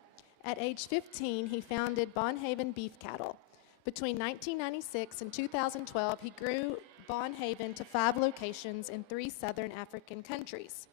At age 15, he founded Bonhaven Beef Cattle. Between 1996 and 2012, he grew Bonhaven to 5 locations in 3 southern African countries.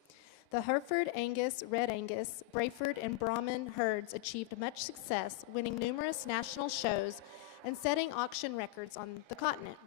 The Hereford, Angus, Red Angus, Brayford, and Brahman herds achieved much success, winning numerous national shows and setting auction records on the continent.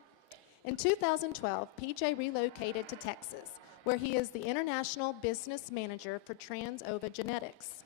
In 2012, PJ relocated to Texas, where he is the International Business Manager for Trans-Ova Genetics.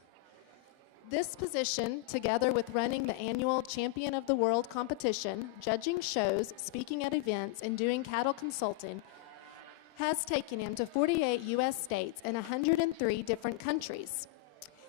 This position, together with running the annual Champion of the World competition, judging shows, speaking at events, and doing cattle consulting, has taken him to 48 U.S. states and 103 different countries.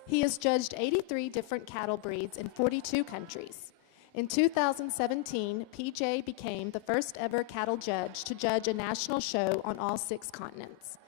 He has judged 83 different cattle breeds in 42 countries. In 2017, PJ became the first ever cattle judge to judge a national show on all 6 continents.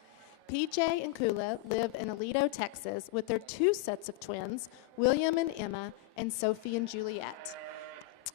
PJ and Kula live in Aledo, Texas, with their 2 sets of twins, William and Emma, and Sophie and Juliet.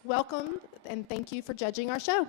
Welcome, and thank you for judging our show.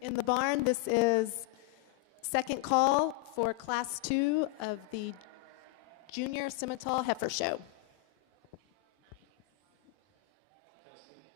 In the barn, this is second call for Class 2 of the Junior Simmental Heifer Show.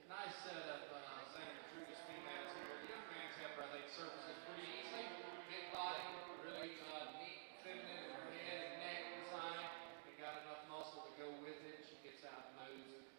Nice setup, Santa Gertrudis females here. The young man's heifer, I think, surfaces pretty easily. Big body, really neat, feminine in her head and neck design. And got enough muscle to go with it. She gets out and moves.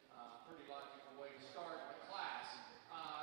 Pretty logical way to start the class.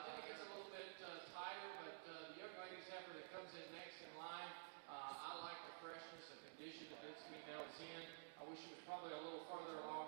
Then it gets a little bit tighter, but the young lady's heifer that comes in next in line, I like the freshness and condition that this female is in. I wish she was probably a little further along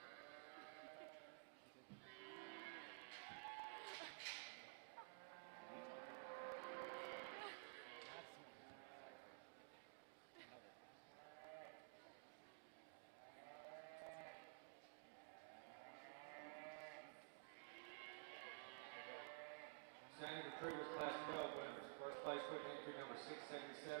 177,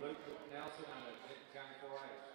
Luke Nelson out of Denton County 4-H.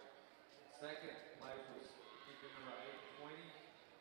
Second place was entry number 820,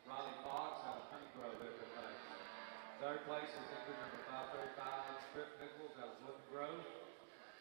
Riley Fox out of Honey Grove FFA. Third place is entry number 535, Trip Nichols out of Woodland Grove.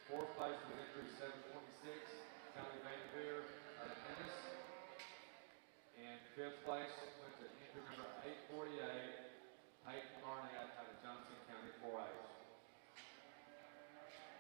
Fourth place was entry 726, Kelly Vanderveer out of Ennis. And fifth place went to entry number 848, Peyton Barnett out of Johnson County 4-H.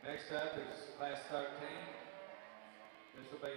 Next up is class 13. This will be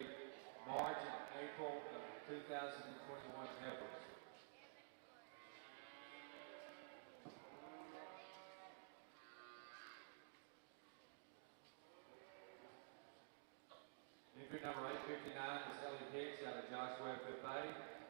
March and April of 2021 Heifers. Entry number 859 is Ellie Hicks out of Joshua FFA.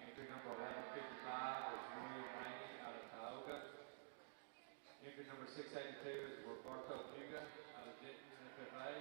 Entry number 1155 is William Rainey out of Tioga. Entry number 682 is Roberto Huga out of Denton FFA.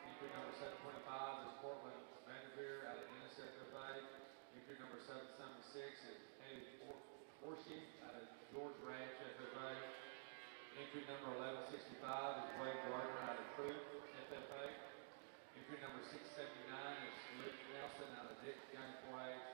Entry number 725 is Portland Vanderveer out of Ennis FFA. Entry number 776 is Haley Horsey out of George Ranch FFA. Entry number 1165 is Wade Gardner out of Crew FFA. Entry number 679 is Luke Nelson out of Denton County 4-H.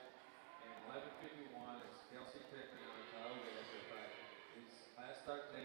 And 1151 is Kelsey Pittman out of Tioga FFA. These class 13,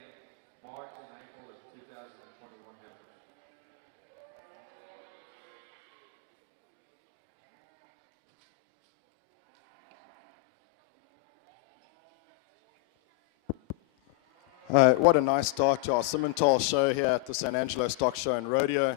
March and April of 2021 Heifers. What a nice start to our Simmental show here at the San Angelo Stock Show and Rodeo.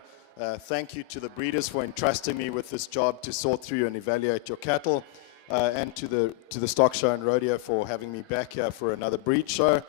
Thank you to the breeders for entrusting me with this job to sort through and evaluate your cattle, and to the Stock Show and Rodeo for having me back here for another breed show.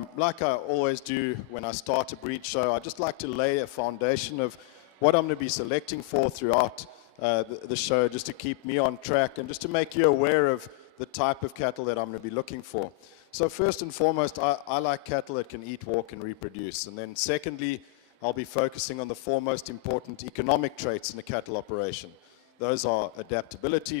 Like I always do when I start a breed show, I just like to lay a foundation of what I'm going to be selecting for throughout the show, just to keep me on track and just to make you aware of the type of cattle that I'm going to be looking for. So first and foremost, I like cattle that can eat, walk, and reproduce. And then secondly, I'll be focusing on the four most important economic traits in a cattle operation. Those are adaptability,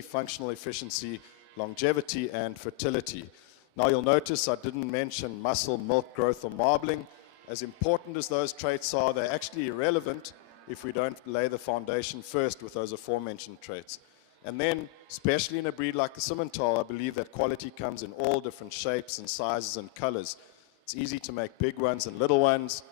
functional efficiency, longevity, and fertility. Now you'll notice I didn't mention muscle, milk growth, or marbling. As important as those traits are, they're actually irrelevant if we don't lay the foundation first with those aforementioned traits. And then, especially in a breed like the Simmental, I believe that quality comes in all different shapes and sizes and colors. It's easy to make big ones and little ones,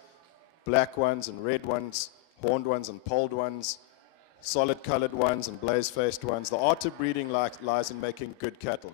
black ones and red ones, horned ones and polled ones, solid colored ones and blaze-faced ones. The art of breeding lies in making good cattle.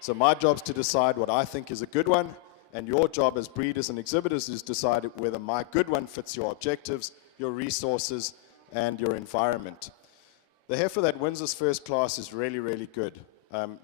So my job is to decide what I think is a good one, and your job as breeders and exhibitors is to decide whether my good one fits your objectives, your resources, and your environment. The heifer that wins this first class is really, really good.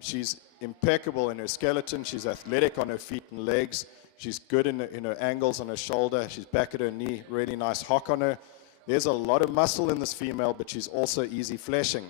She's impeccable in her skeleton. She's athletic on her feet and legs. She's good in her angles on her shoulder. She's back at her knee, really nice hock on her. There's a lot of muscle in this female, but she's also easy fleshing.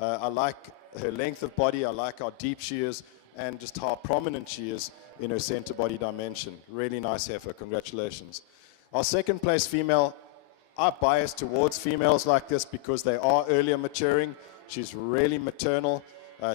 I like her length of body. I like how deep she is and just how prominent she is in her center body dimension. Really nice heifer. Congratulations. Our second place female, I bias towards females like this because they are earlier maturing. She's really maternal.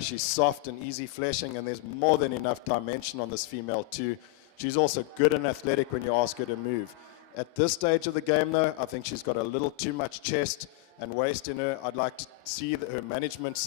She's soft and easy fleshing, and there's more than enough dimension on this female too. She's also good and athletic when you ask her to move. At this stage of the game, though, I think she's got a little too much chest and waist in her. I'd like to see her management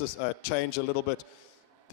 change a little bit.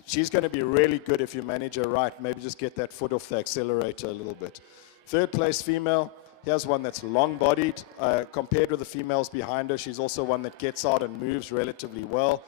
She's going to be really good if you manage her right. Maybe just get that foot off the accelerator a little bit. Third place female. Here's one that's long-bodied. Compared with the females behind her, she's also one that gets out and moves relatively well.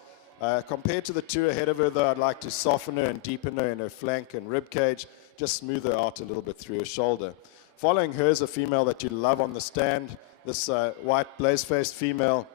Compared to the two ahead of her, though, I'd like to soften her and deepen her in her flank and rib cage, just smooth her out a little bit through her shoulder. Following her is a female that you love on the stand. This white blaze-faced female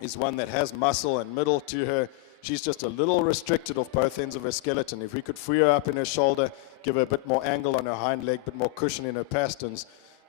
is one that has muscle and middle to her. She's just a little restricted off both ends of her skeleton. If we could free her up in her shoulder, give her a bit more angle on her hind leg, a bit more cushion in her pasterns,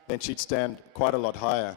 then she'd stand quite a lot higher.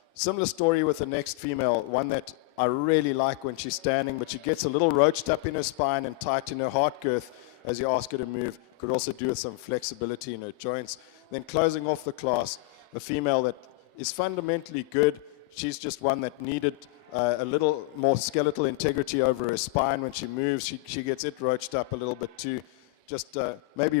Similar story with the next female, one that I really like when she's standing, but she gets a little roached up in her spine and tight in her heart girth as you ask her to move. Could also do with some flexibility in her joints. Then closing off the class, a female that is fundamentally good. She's just one that needed a little more skeletal integrity over her spine when she moves. She gets it roached up a little bit too. Just maybe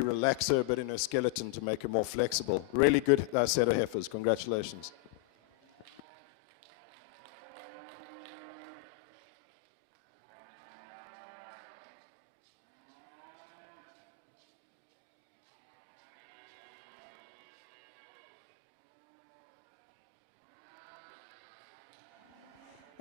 relax her a bit in her skeleton to make her more flexible. Really good set of heifers. Congratulations.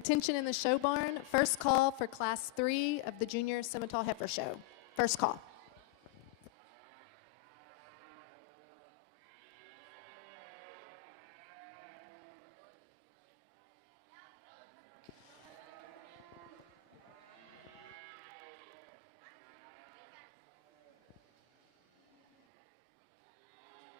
Attention in the show barn. First call for Class 3 of the Junior Simmental Heifer Show. First call.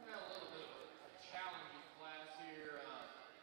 We got a little bit of a challenging class here.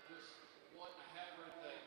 Just wanting a heifer that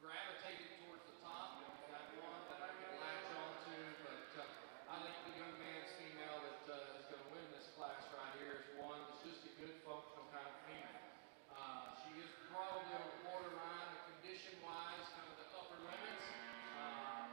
gravitated towards the top, and we've got one that I can latch onto. But I think the young man's female that is going to win this class right here is one that's just a good functional kind of female. She is probably on the borderline, condition-wise, kind of the upper limits.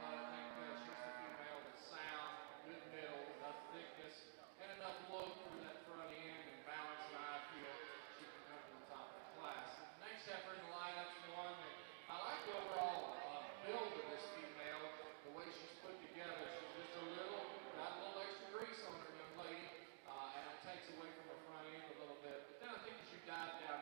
But I think she's the female that's sound, good middle, enough thickness, and enough load through that front end and balance, and I feel she can come to the top of the class. The next heifer in the lineup's one that I like the overall build of this female, the way she's put together. She's just got a little extra grease on her, young lady, and it takes away from her front end a little bit. But then I think as you dive down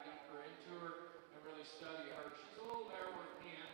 deeper into her and really study her, she's a little narrower end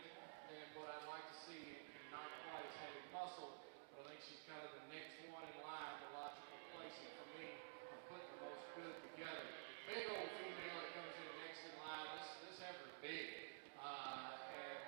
than what I'd like to see, and not quite as heavy muscle. But I think she's kind of the next one in line, the logical placing for me of putting the most good together. Big old female that comes in next in line. This heifer's big. And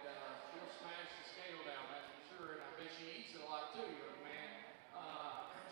she'll smash the scale down, that's for sure. And I bet she eats it a lot too, young man.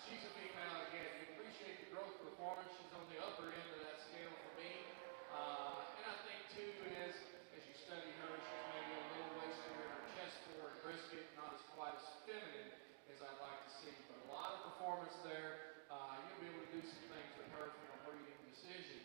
She's a female, again, you appreciate the growth performance. She's on the upper end of that scale for me. And I think too is, as you study her, she's maybe a little wastier in her chest for and brisket, not as quite as feminine as I'd like to see. But a lot of performance there. You'll be able to do some things with her from a breeding decision.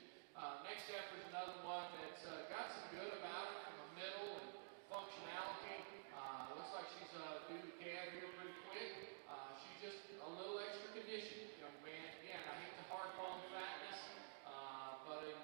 Next heifer is another one that's got some good about it from a middle and functionality. Looks like she's due to calve here pretty quick. She's just a little extra conditioned, young man. Again, I hate to harp on fatness, but in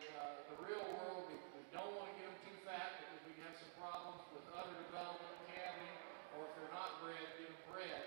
the real world, we don't want to get them too fat because we can have some problems with udder development, calving, or if they're not bred, get them bred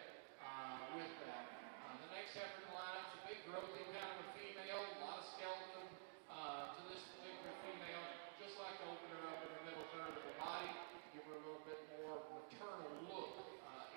with that. The next heifer in the line is a big growthy kind of a female, a lot of skeleton to this particular female. Just like to open her up in the middle third of the body, give her a little bit more maternal look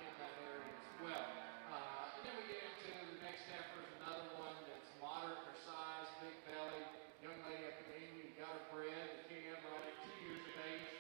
in that area as well. And then we get into the next heifer is another one that's moderate in her size, big belly, young lady up in India, got her bred, the calf right at 2 years of age.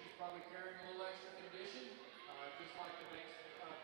She's probably carrying a little extra condition, just like the next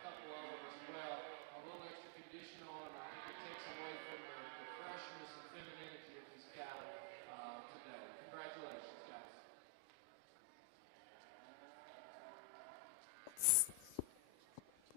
couple of them as well. A little extra condition on them. I think it takes away from the freshness and femininity of these cattle today. Congratulations, guys.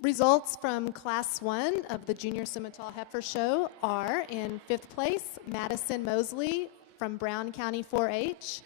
Results from Class 1 of the Junior Simmental Heifer Show are: in 5th place, Madison Mosley from Brown County 4-H.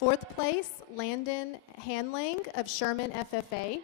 4th place, Landon Hanlang of Sherman FFA.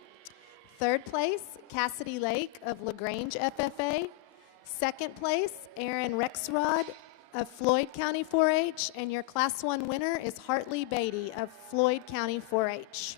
3rd place, Cassidy Lake of LaGrange FFA. 2nd place, Aaron Rexrod of Floyd County 4-H. And your Class 1 winner is Hartley Beatty of Floyd County 4-H.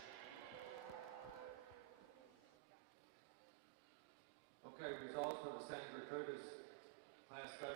Okay, results for the San Gertrudis Class 13.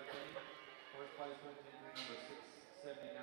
First place went to entry number 679,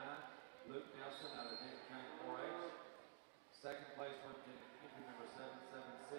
Luke Nelson out of Denton County 4-H. Second place went to entry number 776,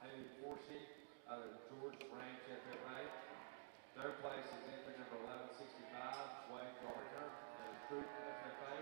Haley Forsey out of George Ranch FFA. Third place is entry number 1165, Wade Gardner out of Troop FFA.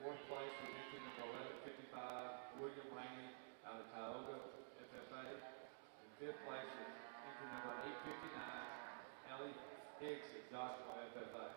Fourth place was entry number 1155, William Rainey out of Tioga FFA. And fifth place was entry number 859, Ellie Hicks of Joshua FFA.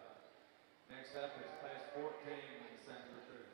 Next up is class 14 in the San Gertrudis.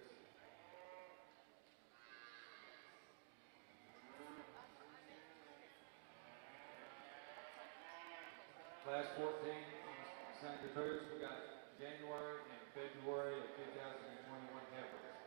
Class 14 in San Gertrudis, we got January and February of 2021 heifers.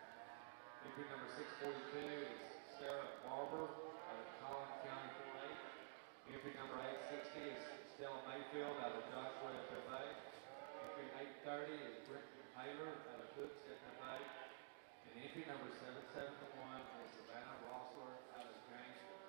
Entry number 642 is Sarah Barber out of Collins County 4-H. Entry number 860 is Stella Mayfield out of Joshua FFA. Entry 830 is Britton Taylor out of Hooks FFA. And entry number 771 is Savannah Rossler out of Gainesville.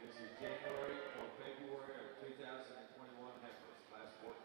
This is January or February of 2021 heifers, class 14.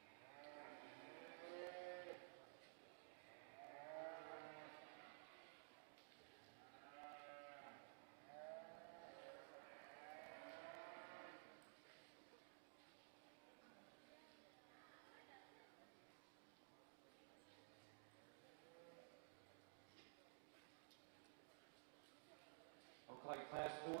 14.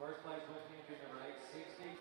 First place was entry number 860,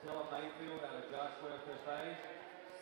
Stella Mayfield out of Joshua FFA.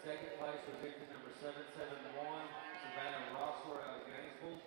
Second place was entry number 771, Savannah Rossler out of Gainesville.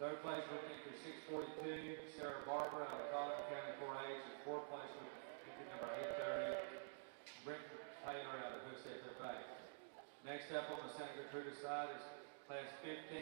Third place was entry 642, Sarah Barber out of Collin County 4H. And fourth place was entry number 830, Brent Taylor out of Hooks FFA. Next up on the Santa Gertrude side is class 15.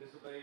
This will be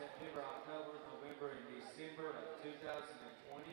September, October, November, and December of 2020.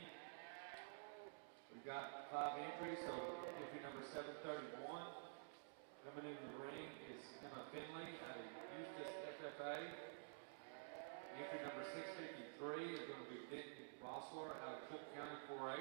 We've got 5 entries, so entry number 731. Coming into the ring is Emma Finley out of Eustis FFA. Entry number 653 is going to be Denton Rossler out of Cook County 4H.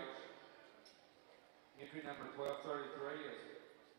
Entry number 1233 is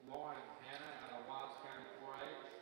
Lauren Hanna out of Wilds County 4H.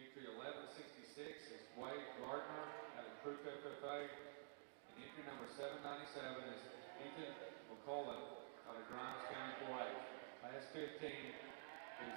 Entry 1166 is Wade Gardner out of Crook FFA. And entry number 797 is Ethan McCullough out of Grimes County 4H. Class 15 is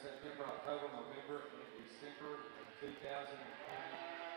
September, October, November, and December of 2020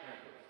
Heifers.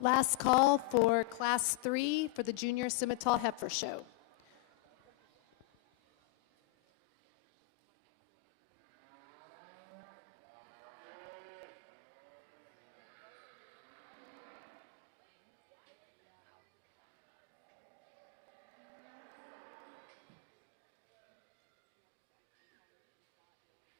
Last call for Class 3 for the Junior Scimitar Heifer Show.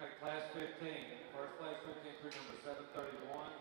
Okay, class 15. First place took entry number 731,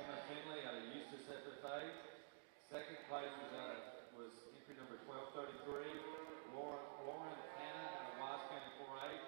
Emma Finley out of Eustis FFA. Second place was entry number 1233, Lauren Hanna out of Wise County 4-H.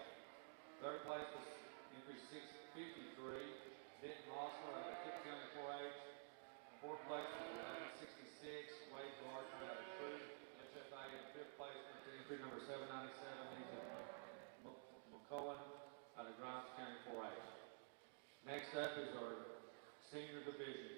Third place was entry 653, Denton Mossler out of Cook County 4-H. Fourth place was 1166, Wade Gardner out of Truth FFA. And fifth place went to entry number 797, McCullen out of Grimes County 4-H. Next up is our senior division.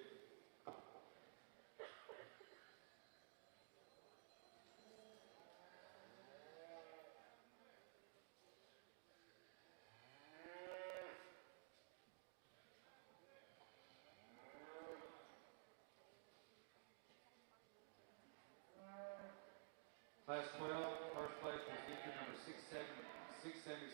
Class 12, first place was entry number 677,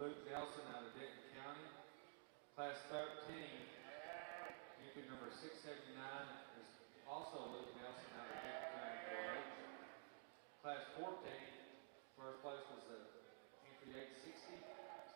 Luke Nelson out of Denton County. Class 13, entry number 679 is also Luke Nelson out of Denton County 4-H. Class 14, first place was entry 860,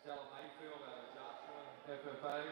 Stella Mayfield out of Joshua FFA.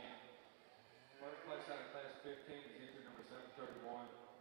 And first place out of class 15 is entry number 731,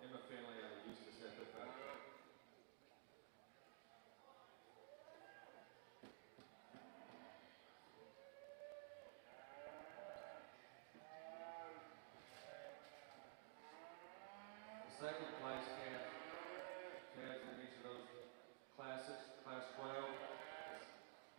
Emma Finley out of Eustis FFA. Second place calves in each of those classes. Class 12 is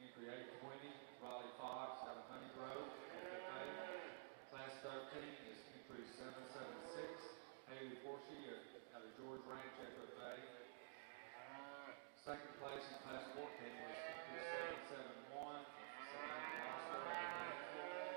entry 820, Raleigh Fox out of Honey Grove, FFA. Class 13 is entry 776, Haley Forsey out of George Ranch, FFA. Second place in class 14 was entry 771, Savannah Rosler out of Nashville.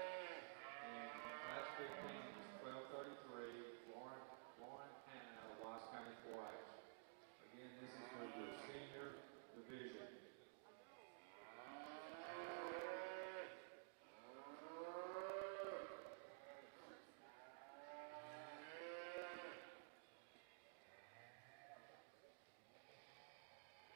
And class 15 is 1233, Lauren Hanna out of Wise County 4-H. Again, this is for your senior division.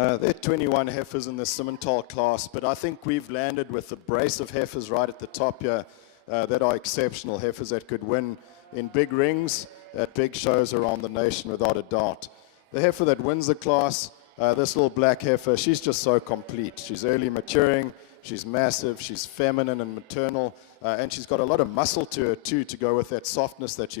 There are 21 heifers in the Simmental class, but I think we've landed with a brace of heifers right at the top here that are exceptional heifers that could win in big rings at big shows around the nation without a doubt. The heifer that wins the class, this little black heifer, she's just so complete. She's early maturing, she's massive, she's feminine and maternal, and she's got a lot of muscle to her too to go with that softness that she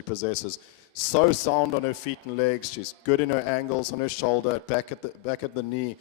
possesses. So sound on her feet and legs. She's good in her angles on her shoulder, back at the knee.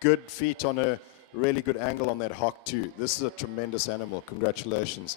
Good feet on her, really good angle on that hock too. This is a tremendous animal. Congratulations.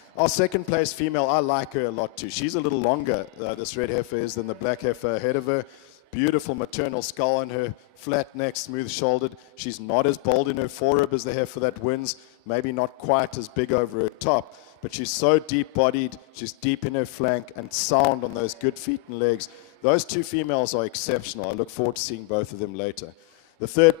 Our second place female, I like her a lot too. She's a little longer, this red heifer is, than the black heifer ahead of her. Beautiful maternal skull on her, flat neck, smooth shouldered. She's not as bold in her forerib as the heifer that wins. Maybe not quite as big over her top. But she's so deep-bodied, she's deep in her flank, and sound on those good feet and legs. Those two females are exceptional. I look forward to seeing both of them later. The third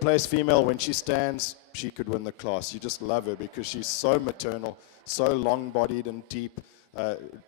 place female, when she stands, she could win the class. You just love her because she's so maternal, so long-bodied and deep,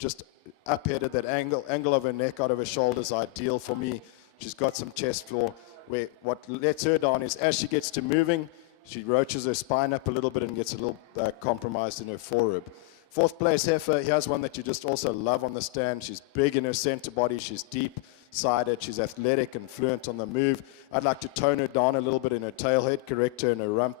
just up-headed. That angle of her neck out of her shoulders, ideal for me. She's got some chest floor. Where what lets her down is as she gets to moving, she roaches her spine up a little bit and gets a little compromised in her forerib. Fourth place heifer, here's one that you just also love on the stand. She's big in her center body. She's deep-sided. She's athletic and fluent on the move. I'd like to tone her down a little bit in her tail head, correct her in her rump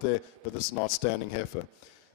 there, but this is an outstanding heifer.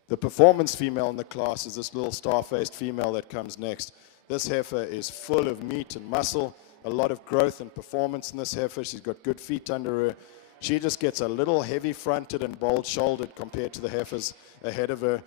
The performance female in the class is this little star-faced female that comes next. This heifer is full of meat and muscle, a lot of growth and performance in this heifer. She's got good feet under her. She just gets a little heavy-fronted and bold-shouldered compared to the heifers ahead of her.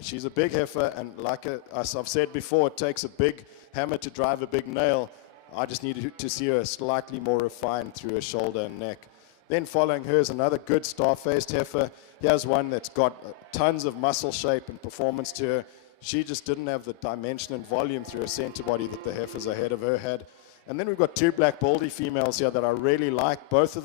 She's a big heifer, and like as I've said before, it takes a big hammer to drive a big nail. I just need to see her slightly more refined through her shoulder and neck. Then following her is another good star-faced heifer. Here's one that's got tons of muscle shape and performance to her. She just didn't have the dimension and volume through her center body that the heifers ahead of her had. And then we've got two black baldy females here that I really like. Both of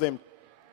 them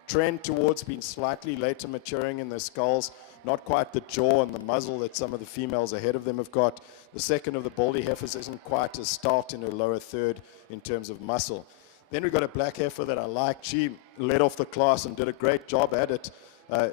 trend towards being slightly later maturing in their skulls. Not quite the jaw and the muzzle that some of the females ahead of them have got. The second of the baldy heifers isn't quite as stout in her lower third in terms of muscle. Then we've got a black heifer that I like. She led off the class and did a great job at it.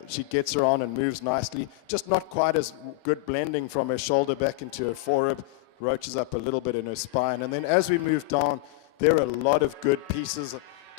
She gets around and moves nicely. Just not quite as good blending from her shoulder back into her forerib. Roaches up a little bit in her spine. And then as we move down, there are a lot of good pieces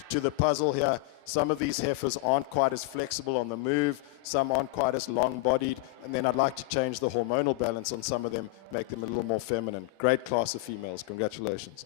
to the puzzle here. Some of these heifers aren't quite as flexible on the move, some aren't quite as long-bodied, and then I'd like to change the hormonal balance on some of them, make them a little more feminine. Great class of females. Congratulations.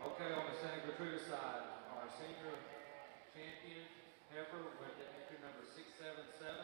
Okay, on the Santa Gertrude side, our senior champion heifer with the entry number 677,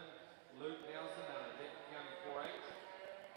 Luke Nelson out of Denton County 4-H.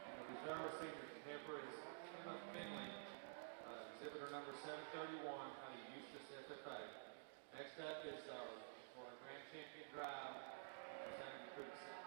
And the reserve senior heifer is Emma Finley, exhibitor number 731 out of Eustis FFA. Next up is for a grand champion drive, Santa Gertrude side.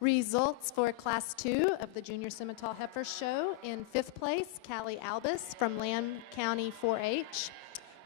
Results for Class 2 of the Junior Simmental Heifer Show. In 5th place, Callie Albus from Lamb County 4-H.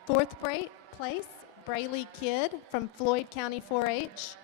4th place, Brayley Kidd from Floyd County 4-H.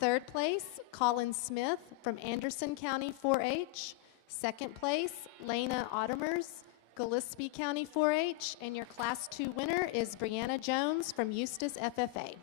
3rd place, Colin Smith from Anderson County 4-H. 2nd place, Lena Ottomers, Gillespie County 4-H. And your Class 2 winner is Brianna Jones from Eustis FFA.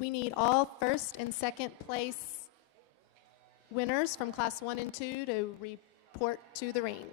We need all 1st and 2nd place winners from Class 1 and 2 to report to the ring.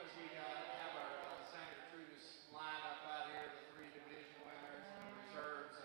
As we have our Santa Gertrudis lineup out here, the three division winners and the reserves,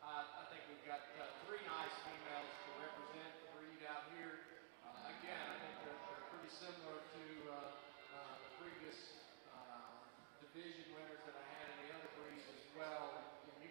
I think we've got three nice females to represent the breed out here. Again, I think they're pretty similar to the previous division winners that I had in the other breeds as well. In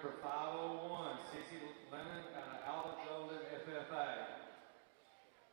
number 501, Cece Lennon out of Alba Golden FFA.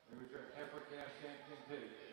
Who is your heifer calf champion too.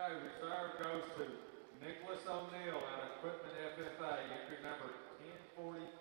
Okay, reserve goes to Nicholas O'Neill out of Equipment FFA, entry number 1045.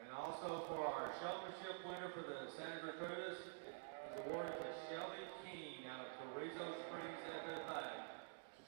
And also for our showmanship winner for the Santa Gertrudis is awarded to Shelby King out of Carrizo Springs FFA.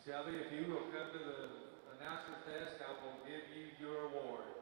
Shelby, if you will come to the announcer's desk, I will give you your award.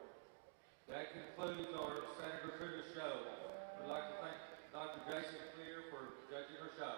That concludes our Santa Gertrudis show. We'd like to thank Dr. Jason Clear for judging our show.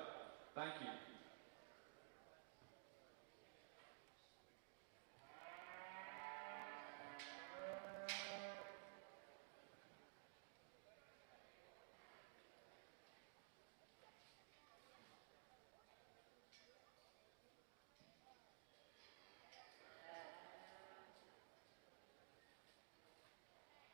Thank you.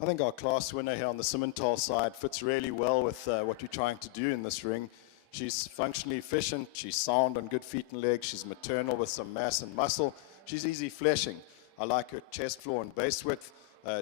I think our class winner here on the Simmental side fits really well with what we're trying to do in this ring. She's functionally efficient, she's sound on good feet and legs, she's maternal with some mass and muscle, she's easy fleshing. I like her chest floor and base width.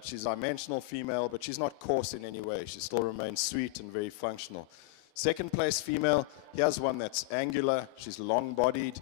She's a dimensional female, but she's not coarse in any way. She still remains sweet and very functional. Second place female, here's one that's angular, she's long-bodied,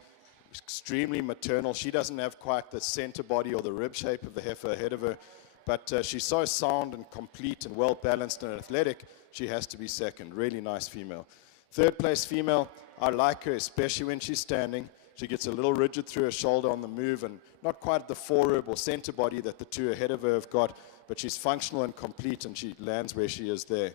extremely maternal. She doesn't have quite the center body or the rib shape of the heifer ahead of her, but she's so sound and complete and well-balanced and athletic, she has to be second. Really nice female. Third place female, I like her, especially when she's standing. She gets a little rigid through her shoulder on the move and not quite the forerib or center body that the two ahead of her have got, but she's functional and complete and she lands where she is there.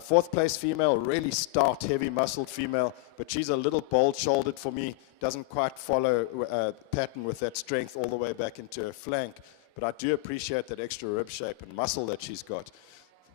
Fourth place female, really stout, heavy muscled female, but she's a little bold shouldered for me, doesn't quite follow pattern with that strength all the way back into her flank, but I do appreciate that extra rib shape and muscle that she's got.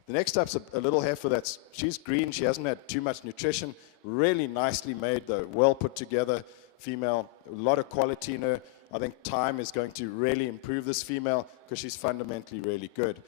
The next up's a little heifer she's green, she hasn't had too much nutrition, really nicely made though, well put together female, a lot of quality in her. I think time is going to really improve this female because she's fundamentally really good.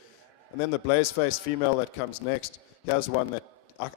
And then the blaze face female that comes next, here's one that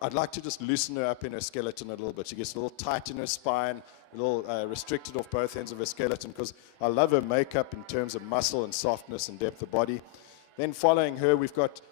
I'd like to just loosen her up in her skeleton a little bit. She gets a little tight in her spine, a little restricted off both ends of her skeleton because I love her makeup in terms of muscle and softness and depth of body. Then following her, we've got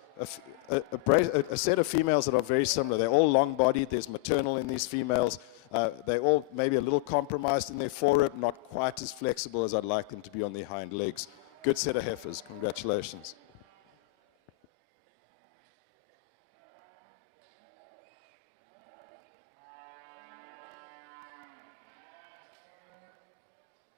a set of females that are very similar. They're all long-bodied. There's maternal in these females. They're all maybe a little compromised in their forerib, not quite as flexible as I'd like them to be on their hind legs. Good set of heifers. Congratulations.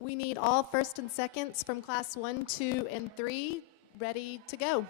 We need all first and seconds from class 1, 2, and 3 ready to go.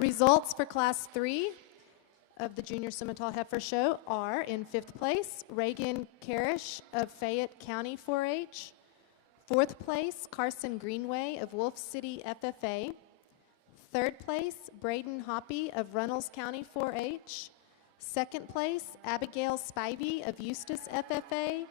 Results for class 3 of the Junior Simmental Heifer Show are: in 5th place, Reagan Karish of Fayette County 4-H. 4th place, Carson Greenway of Wolf City FFA. 3rd place, Braden Hoppy of Runnels County 4-H. 2nd place, Abigail Spivey of Eustis FFA.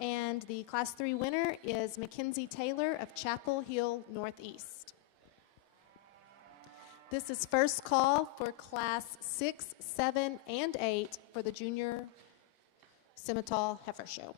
And the class 3 winner is Mackenzie Taylor of Chapel Hill Northeast. This is first call for class 6, 7, and 8 for the Junior Simmental Heifer Show.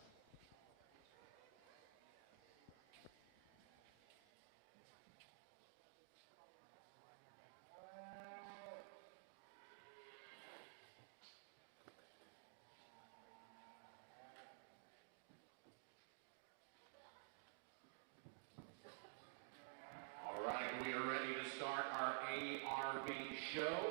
Show.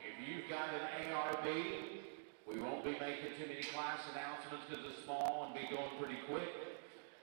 If you've got an ARB, we won't be making too many class announcements because it's small and be going pretty quick.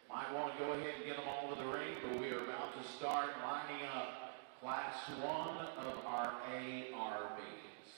Might want to go ahead and get them all to the ring, but we are about to start lining up class 1 of our ARBs.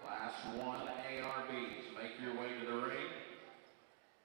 Class 1 ARBs, make your way to the ring.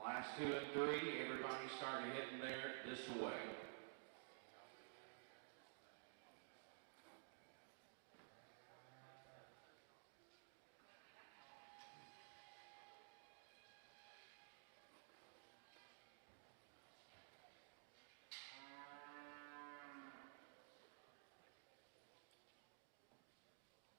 Class 2 and 3, everybody started heading there this way.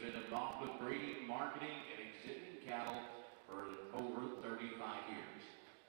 been involved with breeding, marketing, and exhibiting cattle for over 35 years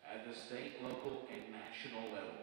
at the state, local, and national level.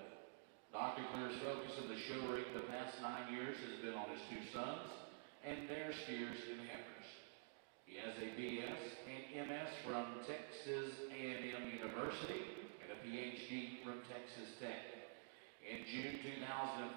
Dr. Clear's focus in the show ring the past 9 years has been on his 2 sons and their steers and heifers. He has a BS and MS from Texas A&M University and a PhD from Texas Tech. In June 2005,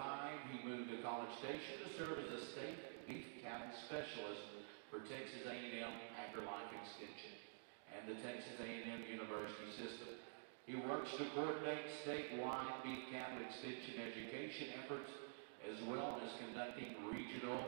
he moved to College Station to serve as a state beef cattle specialist for Texas A&M AgriLife Extension and the Texas A&M University system. He works to coordinate statewide beef cattle extension education efforts as well as conducting regional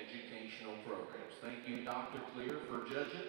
educational programs. Thank you, Dr. Clear, for judging.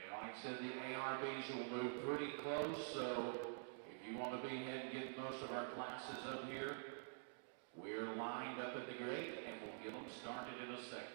And like I said, the ARBs will move pretty close, so if you want to be ahead and get most of our classes up here, we're lined up at the gate and we'll get them started in a second.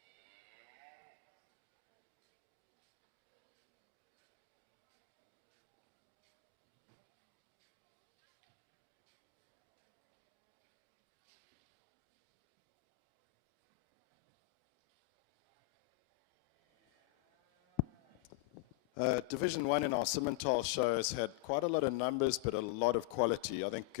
Division 1 in our Simmental show has had quite a lot of numbers, but a lot of quality. I think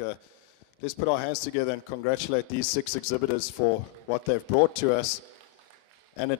let's put our hands together and congratulate these 6 exhibitors for what they've brought to us. And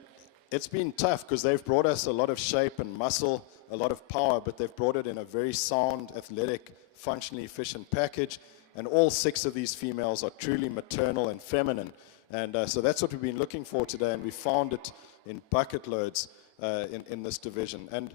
it's been tough because they've brought us a lot of shape and muscle, a lot of power, but they've brought it in a very sound, athletic, functionally efficient package. And all 6 of these females are truly maternal and feminine. And so that's what we've been looking for today, and we found it in bucket loads in this division. And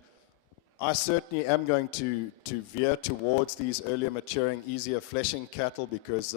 I certainly am going to veer towards these earlier maturing, easier fleshing cattle because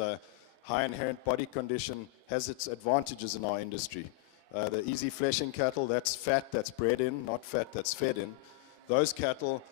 high inherent body condition has its advantages in our industry. The easy fleshing cattle, that's fat that's bred in, not fat that's fed in. Those cattle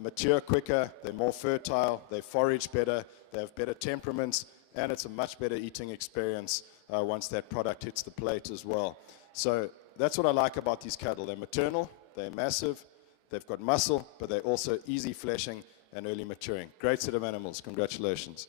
mature quicker, they're more fertile, they forage better, they have better temperaments, and it's a much better eating experience once that product hits the plate as well. So that's what I like about these cattle. They're maternal, they're massive, they've got muscle, but they're also easy fleshing and early maturing. Great set of animals. Congratulations.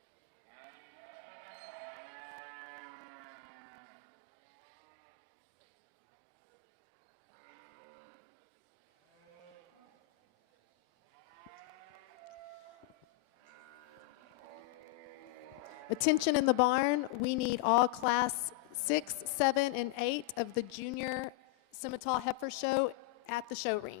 Attention in the barn, we need all class 6, 7, and 8 of the Junior Simmental Heifer Show at the show ring.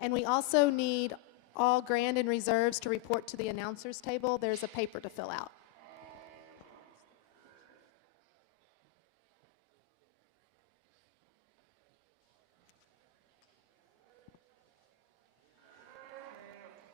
And we also need all grand and reserves to report to the announcer's table. There's a paper to fill out.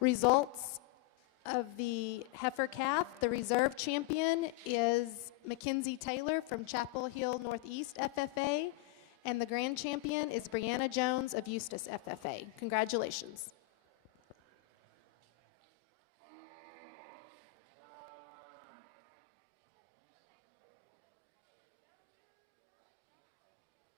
Results of the heifer calf. The reserve champion is Mackenzie Taylor from Chapel Hill Northeast FFA, and the grand champion is Brianna Jones of Eustis FFA. Congratulations.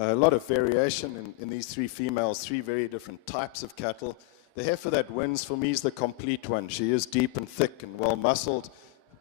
A lot of variation in these three females, three very different types of cattle. The heifer that wins for me is the complete one. She is deep and thick and well muscled,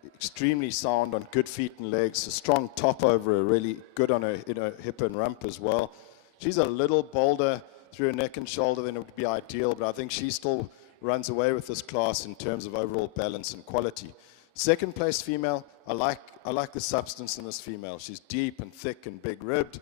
extremely sound on good feet and legs, a strong top over her, really good on her hip and rump as well. She's a little bolder through her neck and shoulder than it would be ideal, but I think she still runs away with this class in terms of overall balance and quality. Second place female, I like the substance in this female. She's deep and thick and big ribbed,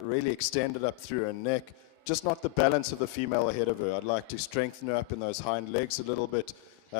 really extended up through her neck. Just not the balance of the female ahead of her. I'd like to strengthen her up in those hind legs a little bit.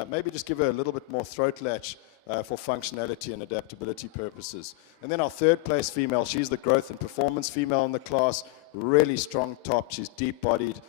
Maybe just give her a little bit more throat latch for functionality and adaptability purposes. And then our third place female, she's the growth and performance female in the class. Really strong top. She's deep bodied.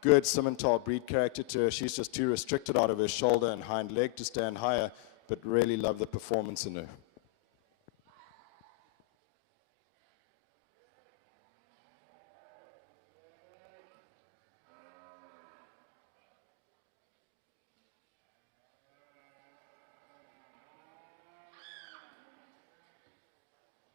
Good Simmental breed character to her. She's just too restricted out of her shoulder and hind leg to stand higher, but really love the performance in her.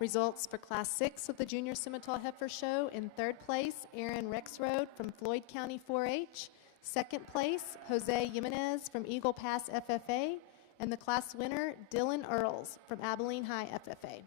Results for Class 6 of the Junior Simmental Heifer Show. In third place, Aaron Rexroad from Floyd County 4-H. Second place, Jose Jimenez from Eagle Pass FFA. And the class winner, Dylan Earls from Abilene High FFA.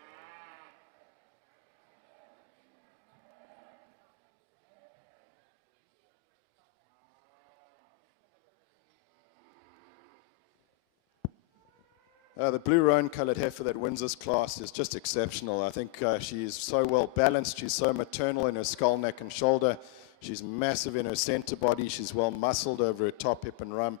The blue roan-colored heifer that wins this class is just exceptional. I think she's so well balanced. She's so maternal in her skull, neck, and shoulder. She's massive in her center body. She's well muscled over her top, hip, and rump.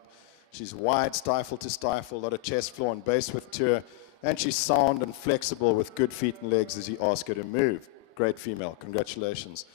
She's wide, stifle to stifle, a lot of chest, floor, and base width to her. And she's sound and flexible with good feet and legs as you ask her to move. Great female. Congratulations.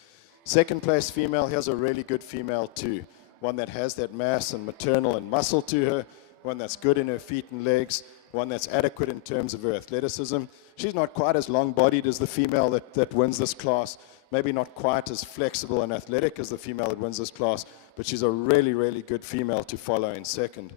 Second place female, here's a really good female too. One that has that mass and maternal and muscle to her. One that's good in her feet and legs. One that's adequate in terms of her athleticism. She's not quite as long-bodied as the female that wins this class. Maybe not quite as flexible and athletic as the female that wins this class, but she's a really, really good female to follow in second.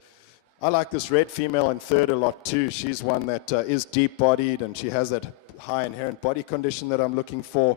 I like this red female in third a lot too. She's one that is deep-bodied, and she has that high inherent body condition that I'm looking for.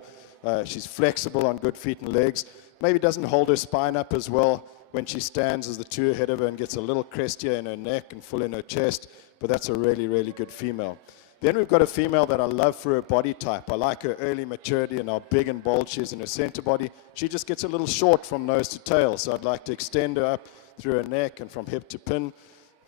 She's flexible on good feet and legs. Maybe doesn't hold her spine up as well when she stands as the two ahead of her and gets a little crestier in her neck and full in her chest, but that's a really, really good female. Then we've got a female that I love for her body type. I like her early maturity and how big and bold she is in her center body. She just gets a little short from nose to tail, so I'd like to extend her up through her neck and from hip to pin.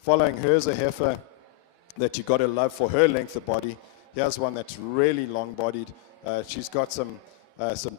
Following her is a heifer that you've got to love for her length of body. Here's one that's really long-bodied. She's got some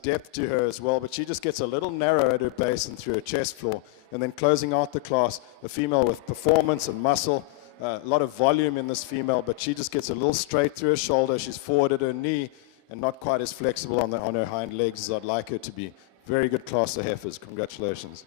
depth to her as well, but she just gets a little narrow at her base and through her chest floor. And then closing out the class, a female with performance and muscle, a lot of volume in this female, but she just gets a little straight through her shoulder. She's forward at her knee and not quite as flexible on her hind legs as I'd like her to be. Very good class of heifers. Congratulations.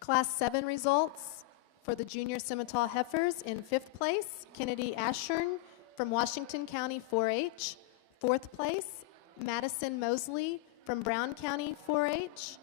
Class 7 results for the Junior Scimitar Heifers. In 5th place, Kennedy Ashern from Washington County 4-H. 4th place, Madison Mosley from Brown County 4-H.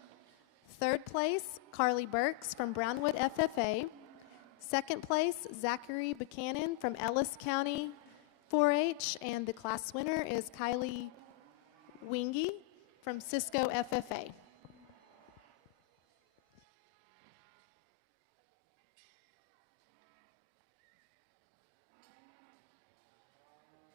3rd place, Carly Burks from Brownwood FFA. 2nd place, Zachary Buchanan from Ellis County 4-H. And the class winner is Kylie Wingy from Cisco FFA.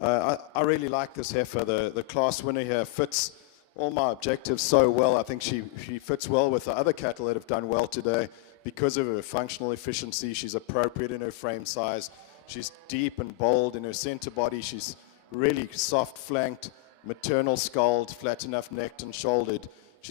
I really like this heifer. The class winner here fits all my objectives so well. I think she fits well with the other cattle that have done well today because of her functional efficiency. She's appropriate in her frame size. She's deep and bold in her center body. She's really soft flanked, maternal skulled, flat enough necked and shouldered.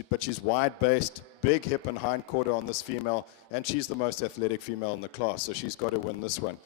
But she's wide based, big hip and hind quarter on this female, and she's the most athletic female in the class, so she's got to win this one.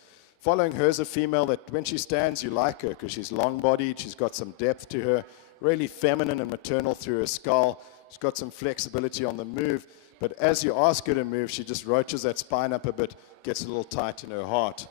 Following her is a female that when she stands, you like her because she's long-bodied, she's got some depth to her, really feminine and maternal through her skull. She's got some flexibility on the move, but as you ask her to move, she just roaches that spine up a bit, gets a little tight in her heart.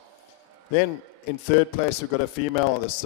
Then in third place, we've got a female, this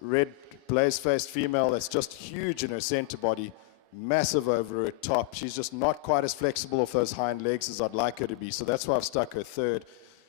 red blaze-faced female that's just huge in her center body, massive over her top. She's just not quite as flexible off those hind legs as I'd like her to be, so that's why I've stuck her third.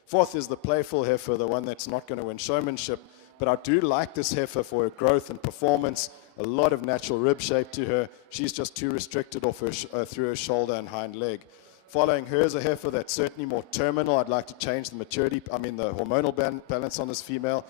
Fourth is the playful heifer, the one that's not going to win showmanship, but I do like this heifer for her growth and performance, a lot of natural rib shape to her. She's just too restricted off her through her shoulder and hind leg. Following her is a heifer that's certainly more terminal. I'd like to change the the hormonal balance on this female.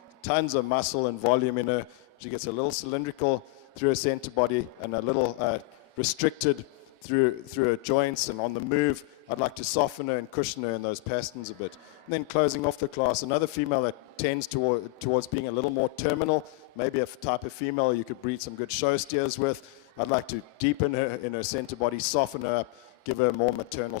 Tons of muscle and volume in her. She gets a little cylindrical through her center body and a little restricted through her joints and on the move. I'd like to soften her and cushion her in those pasterns a bit. And then closing off the class, another female that tends towards being a little more terminal, maybe a type of female you could breed some good show steers with. I'd like to deepen her in her center body, soften her up, give her a more maternal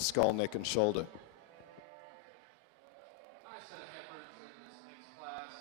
skull, neck, and shoulder. Nice set of heifers in this next class,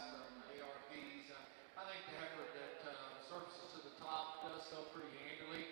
ARPs. I think the heifer that surfaces to the top does so pretty handily.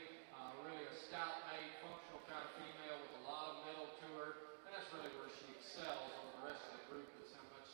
Really a stout-made, functional kind of female with a lot of middle to her, and that's really where she excels over the rest of the group. Is how much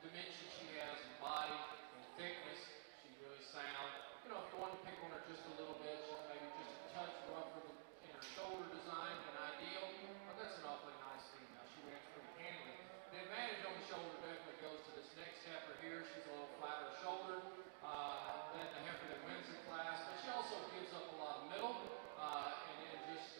dimension she has in body and thickness. She's really sound. You know, if you want to pick on her just a little bit, she's maybe just a touch rougher in her shoulder design than ideal, but that's an awfully nice female. She ranks pretty handily. The advantage on the shoulder definitely goes to this next heifer here. She's a little flatter shouldered than the heifer that wins the class, but she also gives up a lot of middle and just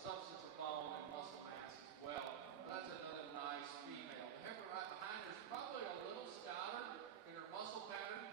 substance of bone and muscle mass as well. That's another nice female. The heifer right behind her is probably a little stouter in her muscle pattern.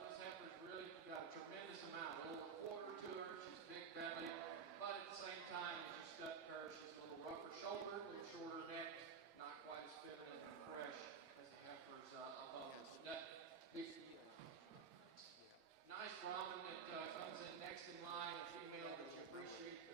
This heifer's really got a tremendous amount, over a quarter to her. She's big belly, but at the same time, as you study her, she's a little rougher shouldered, a little shorter neck, not quite as feminine and fresh as the heifers above her. Nice Brahmin that comes in next in line, a female that you appreciate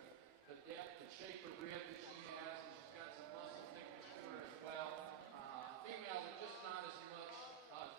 the depth and shape of rib that she has, and she's got some muscle thickness to her as well. Female that just not as much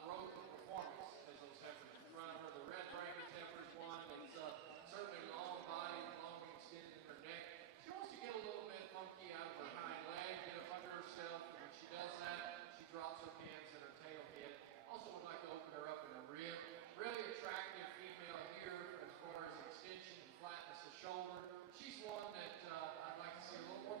growth and performance as those heifers in front of her. The red bracket heifer is one that's certainly long body, long and extended in her neck. She wants to get a little bit funky out of her hind leg, get up under herself, and when she does that, she drops her pins and her tail hit. Also would like to open her up in her rib. Really attractive female here as far as extension and flatness of shoulder. She's one that I'd like to see a little more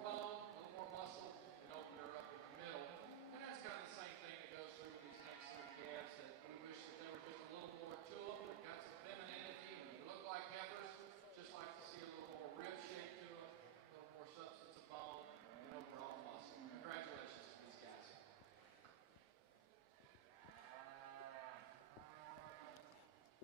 bone, a little more muscle, and open her up in the middle. And that's kind of the same thing that goes through these next three calves, that we wish that there were just a little more to them. They've got some femininity and they look like heifers. Just like to see a little more rib shape to them, a little more substance of bone, and overall muscle. Congratulations to these guys.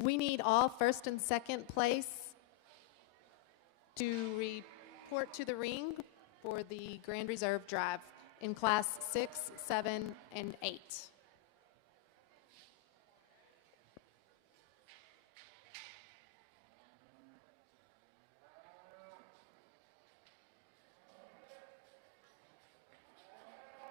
We need all first and second place to report to the ring for the Grand Reserve Drive in class 6, 7, and 8.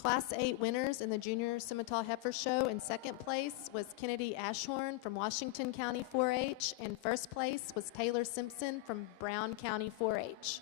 Class 8 winners in the Junior Simmental Heifer Show. In second place was Kennedy Ashhorn from Washington County 4-H, and first place was Taylor Simpson from Brown County 4-H.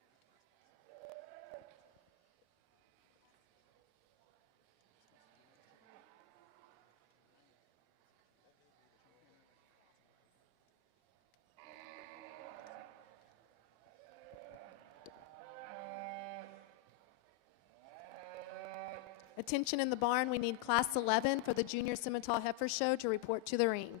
Attention in the barn, we need Class 11 for the Junior Simmental Heifer Show to report to the ring.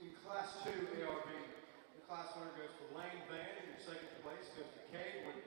In Class 2 ARB, the class winner goes to Lane Van, and your second place goes to Cade Whitney.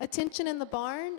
Attention in the barn,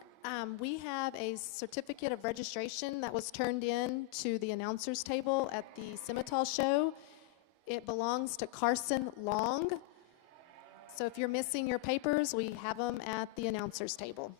we have a certificate of registration that was turned in to the announcer's table at the Simmental Show. It belongs to Carson Long. So if you're missing your papers, we have them at the announcer's table.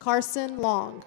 Carson Long.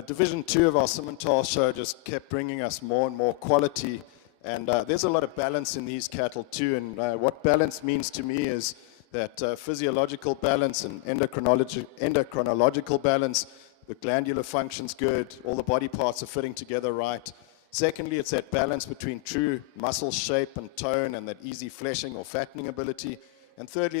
Division 2 of our Simmental show just kept bringing us more and more quality, and there's a lot of balance in these cattle too, and what balance means to me is that physiological balance and endocrinological balance, the glandular function's good, all the body parts are fitting together right. Secondly, it's that balance between true muscle shape and tone and that easy fleshing or fattening ability. And thirdly,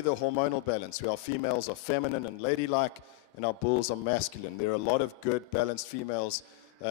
the hormonal balance, where our females are feminine and ladylike, and our bulls are masculine. There are a lot of good, balanced females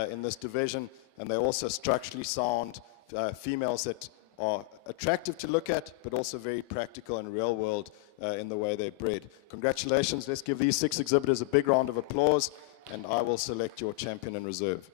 in this division, and they're also structurally sound females that are attractive to look at, but also very practical and real world in the way they're bred. Congratulations. Let's give these 6 exhibitors a big round of applause, and I will select your champion in reserve.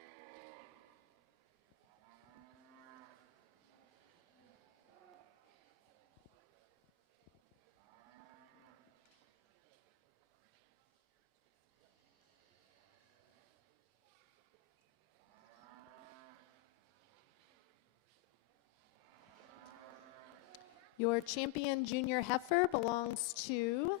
Your champion junior heifer belongs to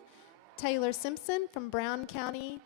Taylor Simpson from Brown County.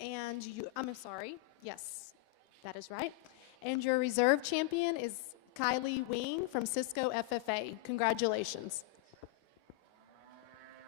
And I'm sorry, yes, that is right. And your reserve champion is Kylie Wing from Cisco FFA. Congratulations.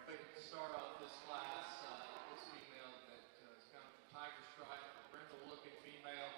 To start off this class, this female that has come from Tiger Stripe, a brindle-looking female,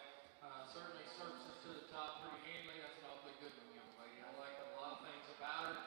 certainly surfaces to the top pretty handily. That's an awfully good one, young lady. I like a lot of things about her.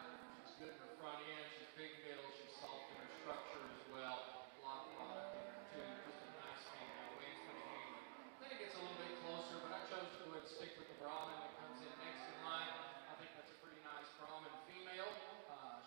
She's good in her front end. She's big middle. She's soft in her structure as well. A lot of product in her too. Just a nice female. Weighs pretty handily. Then it gets a little bit closer, but I chose to go ahead and stick with the Brahmin that comes in next in line. I think that's a pretty nice Brahmin female.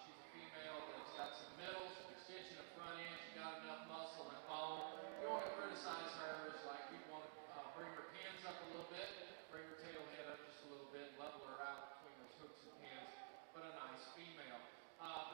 She's a female that's got some middle, some extension of front end. She's got enough muscle and bone. You want to criticize her is like you want to bring her pins up a little bit, bring her tail head up just a little bit, level her out between those hooks and pins, but a nice female.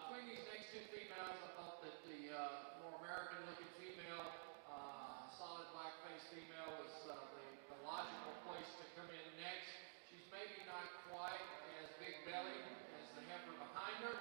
Between these next two females, I thought that the more American-looking female, solid black-faced female was the logical place to come in next. She's maybe not quite as big-bellied as the heifer behind her,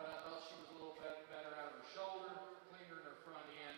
but I thought she was a little bit better out of her shoulder, cleaner in her front end,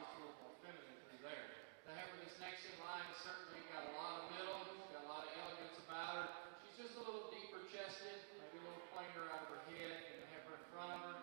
just a little more feminine through there. The heifer that's next in line has certainly got a lot of middle. She's got a lot of elegance about her. She's just a little deeper chested, maybe a little plainer out of her head than the heifer in front of her.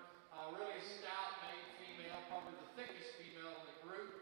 Really a stout-made female, probably the thickest female in the group.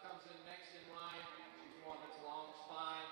Comes in next in line. She's one that's long spine.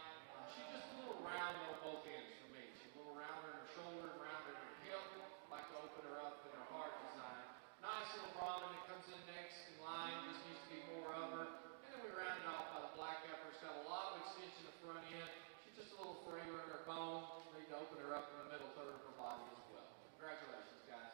She's just a little round on both ends for me. She's a little rounder in her shoulder and rounder in her hip. Like to open her up in her heart design. Nice little Brahmin that comes in next in line. Just needs to be more of her. And then we round it off by the black heifer. She's got a lot of extension of front end. She's just a little frailer in her bone. Need to open her up in the middle third of her body as well. Congratulations, guys.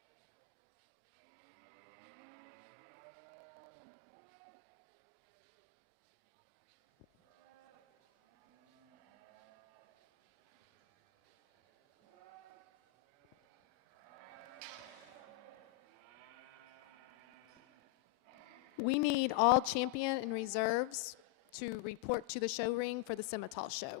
We need all champion and reserves to report to the show ring for the Simmental show.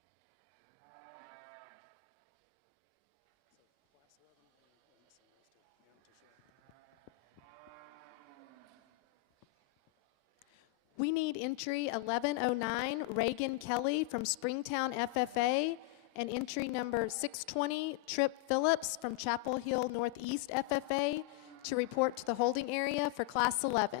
We need entry 1109, Reagan Kelly from Springtown FFA, and entry number 620, Trip Phillips from Chapel Hill Northeast FFA to report to the holding area for Class 11.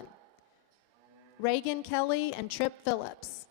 Reagan Kelly and Trip Phillips.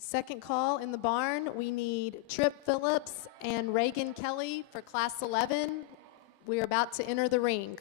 Second call in the barn, we need Trip Phillips and Reagan Kelly for Class 11. We are about to enter the ring.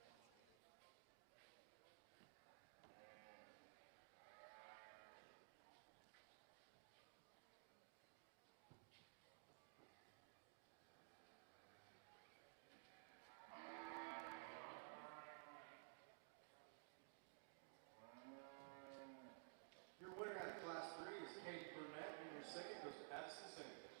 Your winner out of Class 3 is Kate Burnett, and your second goes to Addison Sanders.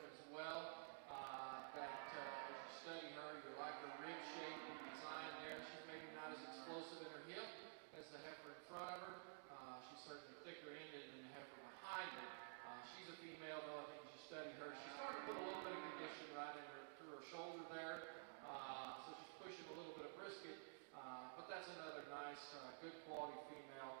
good quality female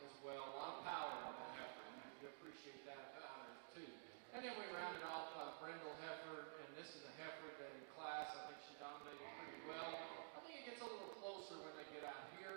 as well. A lot of power on that heifer, and you appreciate that about her too. And then we rounded off Brindle heifer, and this is a heifer that in class I think she dominated pretty well. I think it gets a little closer when they get out here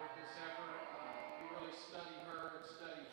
with this heifer. We really study her and study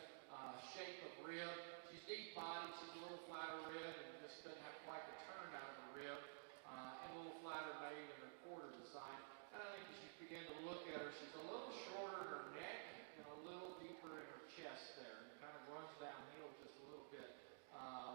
shape of rib. She's deep bodied, she's a little flatter rib, and just doesn't have quite the turn out of the rib, and a little flatter made in her quarter design. And I think as you begin to look at her, she's a little shorter in her neck and a little deeper in her chest there. And it kind of runs downhill just a little bit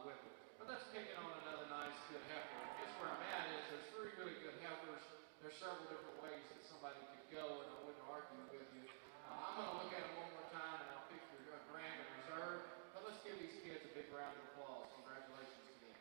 with it. But that's picking on another nice, good heifer. I guess where I'm at is there's three really good heifers. There's several different ways that somebody could go, and I wouldn't argue with you. I'm going to look at them one more time, and I'll pick your grand and reserve. But let's give these kids a big round of applause. Congratulations to them.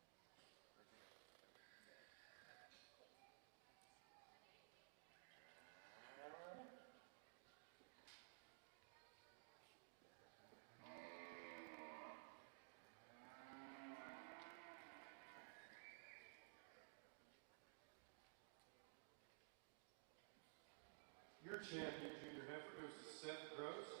Your champion junior heifer goes to Seth Gross.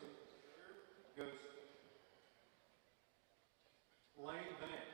Goes Lane Bank.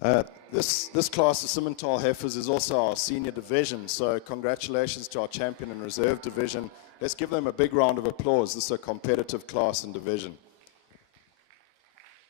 This class of Simmental Heifers is also our senior division, so congratulations to our champion and reserve division. Let's give them a big round of applause. This is a competitive class and division.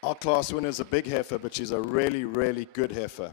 Our class winner is a big heifer, but she's a really, really good heifer.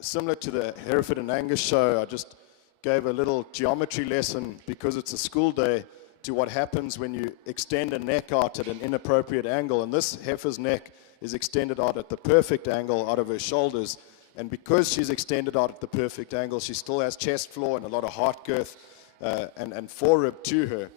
Similar to the Hereford and Angus show, I just gave a little geometry lesson because it's a school day to what happens when you extend a neck out at an inappropriate angle. And this heifer's neck is extended out at the perfect angle out of her shoulders. And because she's extended out at the perfect angle, she still has chest floor and a lot of heart girth and forerib to her.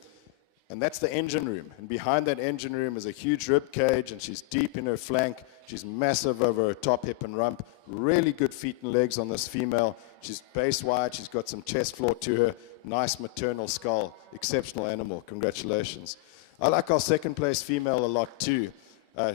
And that's the engine room. And behind that engine room is a huge rib cage, and she's deep in her flank. She's massive over her top, hip, and rump. Really good feet and legs on this female. She's base wide. She's got some chest floor to her. Nice maternal skull. Exceptional animal. Congratulations. I like our second place female a lot too.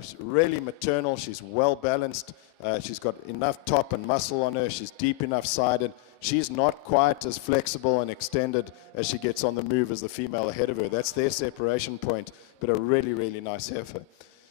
She's really maternal. She's well balanced. She's got enough top and muscle on her. She's deep enough sided. She's not quite as flexible and extended as she gets on the move as the female ahead of her. That's their separation point, but a really, really nice heifer.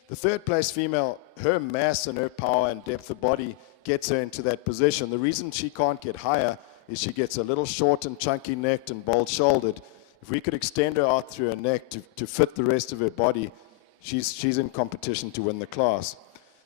The third place female, her mass and her power and depth of body gets her into that position. The reason she can't get higher is she gets a little short and chunky necked and bold shouldered. If we could extend her out through her neck to fit the rest of her body, she's in competition to win the class.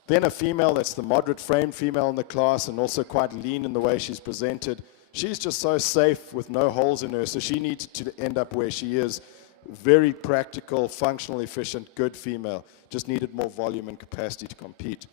Then a female that's the moderate frame female in the class and also quite lean in the way she's presented. She's just so safe with no holes in her, so she needs to end up where she is. Very practical, functional, efficient, good female. Just needed more volume and capacity to compete.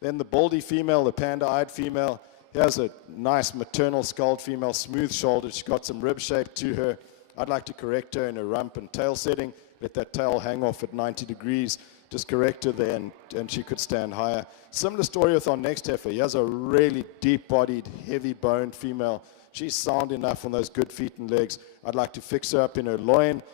Then the baldy female, the panda-eyed female, here's a nice maternal skulled female, smooth shouldered. She's got some rib shape to her. I'd like to correct her in her rump and tail setting. Let that tail hang off at 90 degrees. Just correct her there, and she could stand higher. Similar story with our next heifer. He has a really deep-bodied, heavy-boned female. She's sound enough on those good feet and legs. I'd like to fix her up in her loin,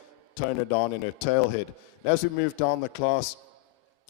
tone her down in her tail head. And as we move down the class,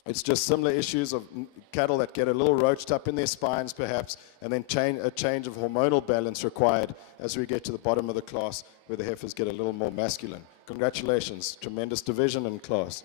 it's just similar issues of cattle that get a little roached up in their spines, perhaps, and then a change of hormonal balance required as we get to the bottom of the class where the heifers get a little more masculine. Congratulations. Tremendous division and class.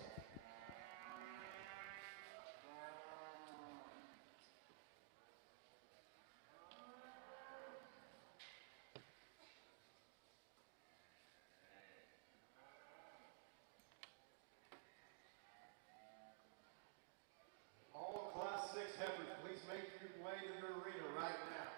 All Class 6 heifers, please make your way to the arena right now.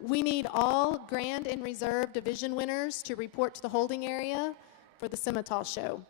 We need all Grand and Reserve division winners to report to the holding area for the Simmental show.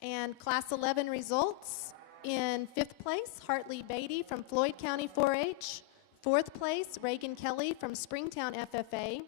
And Class 11 results: in 5th place, Hartley Beatty from Floyd County 4-H. 4th place, Reagan Kelly from Springtown FFA.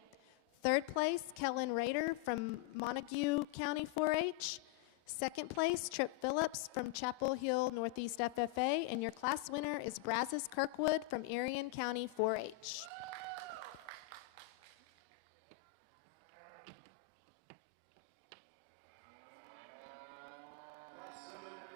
3rd place, Kellen Rader from Montague County 4-H. 2nd place, Trip Phillips from Chapel Hill Northeast FFA. And your class winner is Brazos Kirkwood from Arion County 4-H.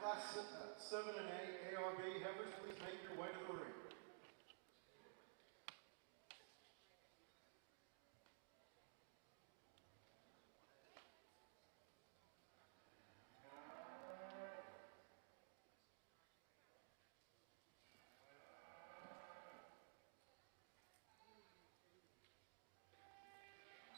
Class 7 and 8 ARB heifers, please make your way to the ring.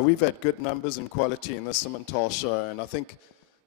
We've had good numbers and quality in the Simmental show, and I think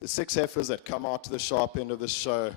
the 6 heifers that come out to the sharp end of this show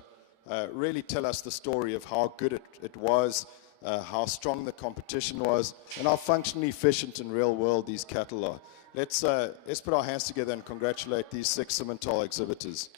really tell us the story of how good it was, how strong the competition was, and how functionally efficient in real world these cattle are. Let's put our hands together and congratulate these 6 Simmental exhibitors.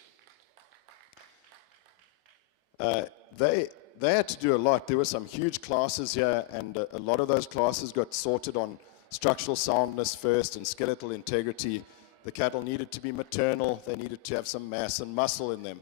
They had to do a lot. There were some huge classes here, and a lot of those classes got sorted on structural soundness first and skeletal integrity. The cattle needed to be maternal. They needed to have some mass and muscle in them.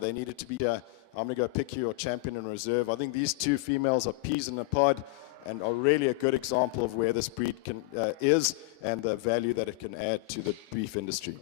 They needed to be, I'm going to go pick your champion in reserve. I think these 2 females are peas in a pod and are really a good example of where this breed is and the value that it can add to the beef industry.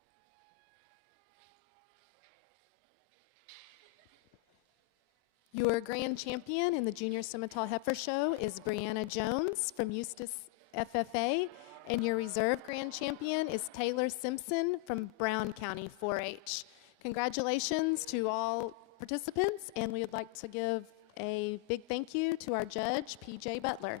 Your grand champion in the Junior Simmental Heifer Show is Brianna Jones from Eustis FFA, and your reserve grand champion is Taylor Simpson from Brown County 4-H. Congratulations to all participants, and we would like to give a big thank you to our judge, PJ Butler.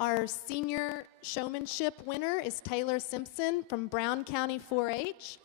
Our senior showmanship winner is Taylor Simpson from Brown County 4-H.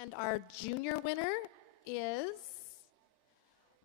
And our junior winner is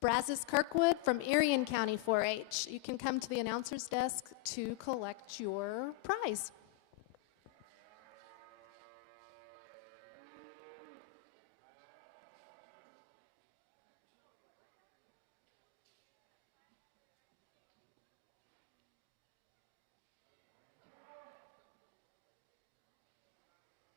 Brazos Kirkwood from Irion County 4-H. You can come to the announcer's desk to collect your prize.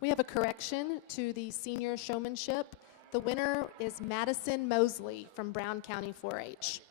We have a correction to the senior showmanship. The winner is Madison Mosley from Brown County 4-H.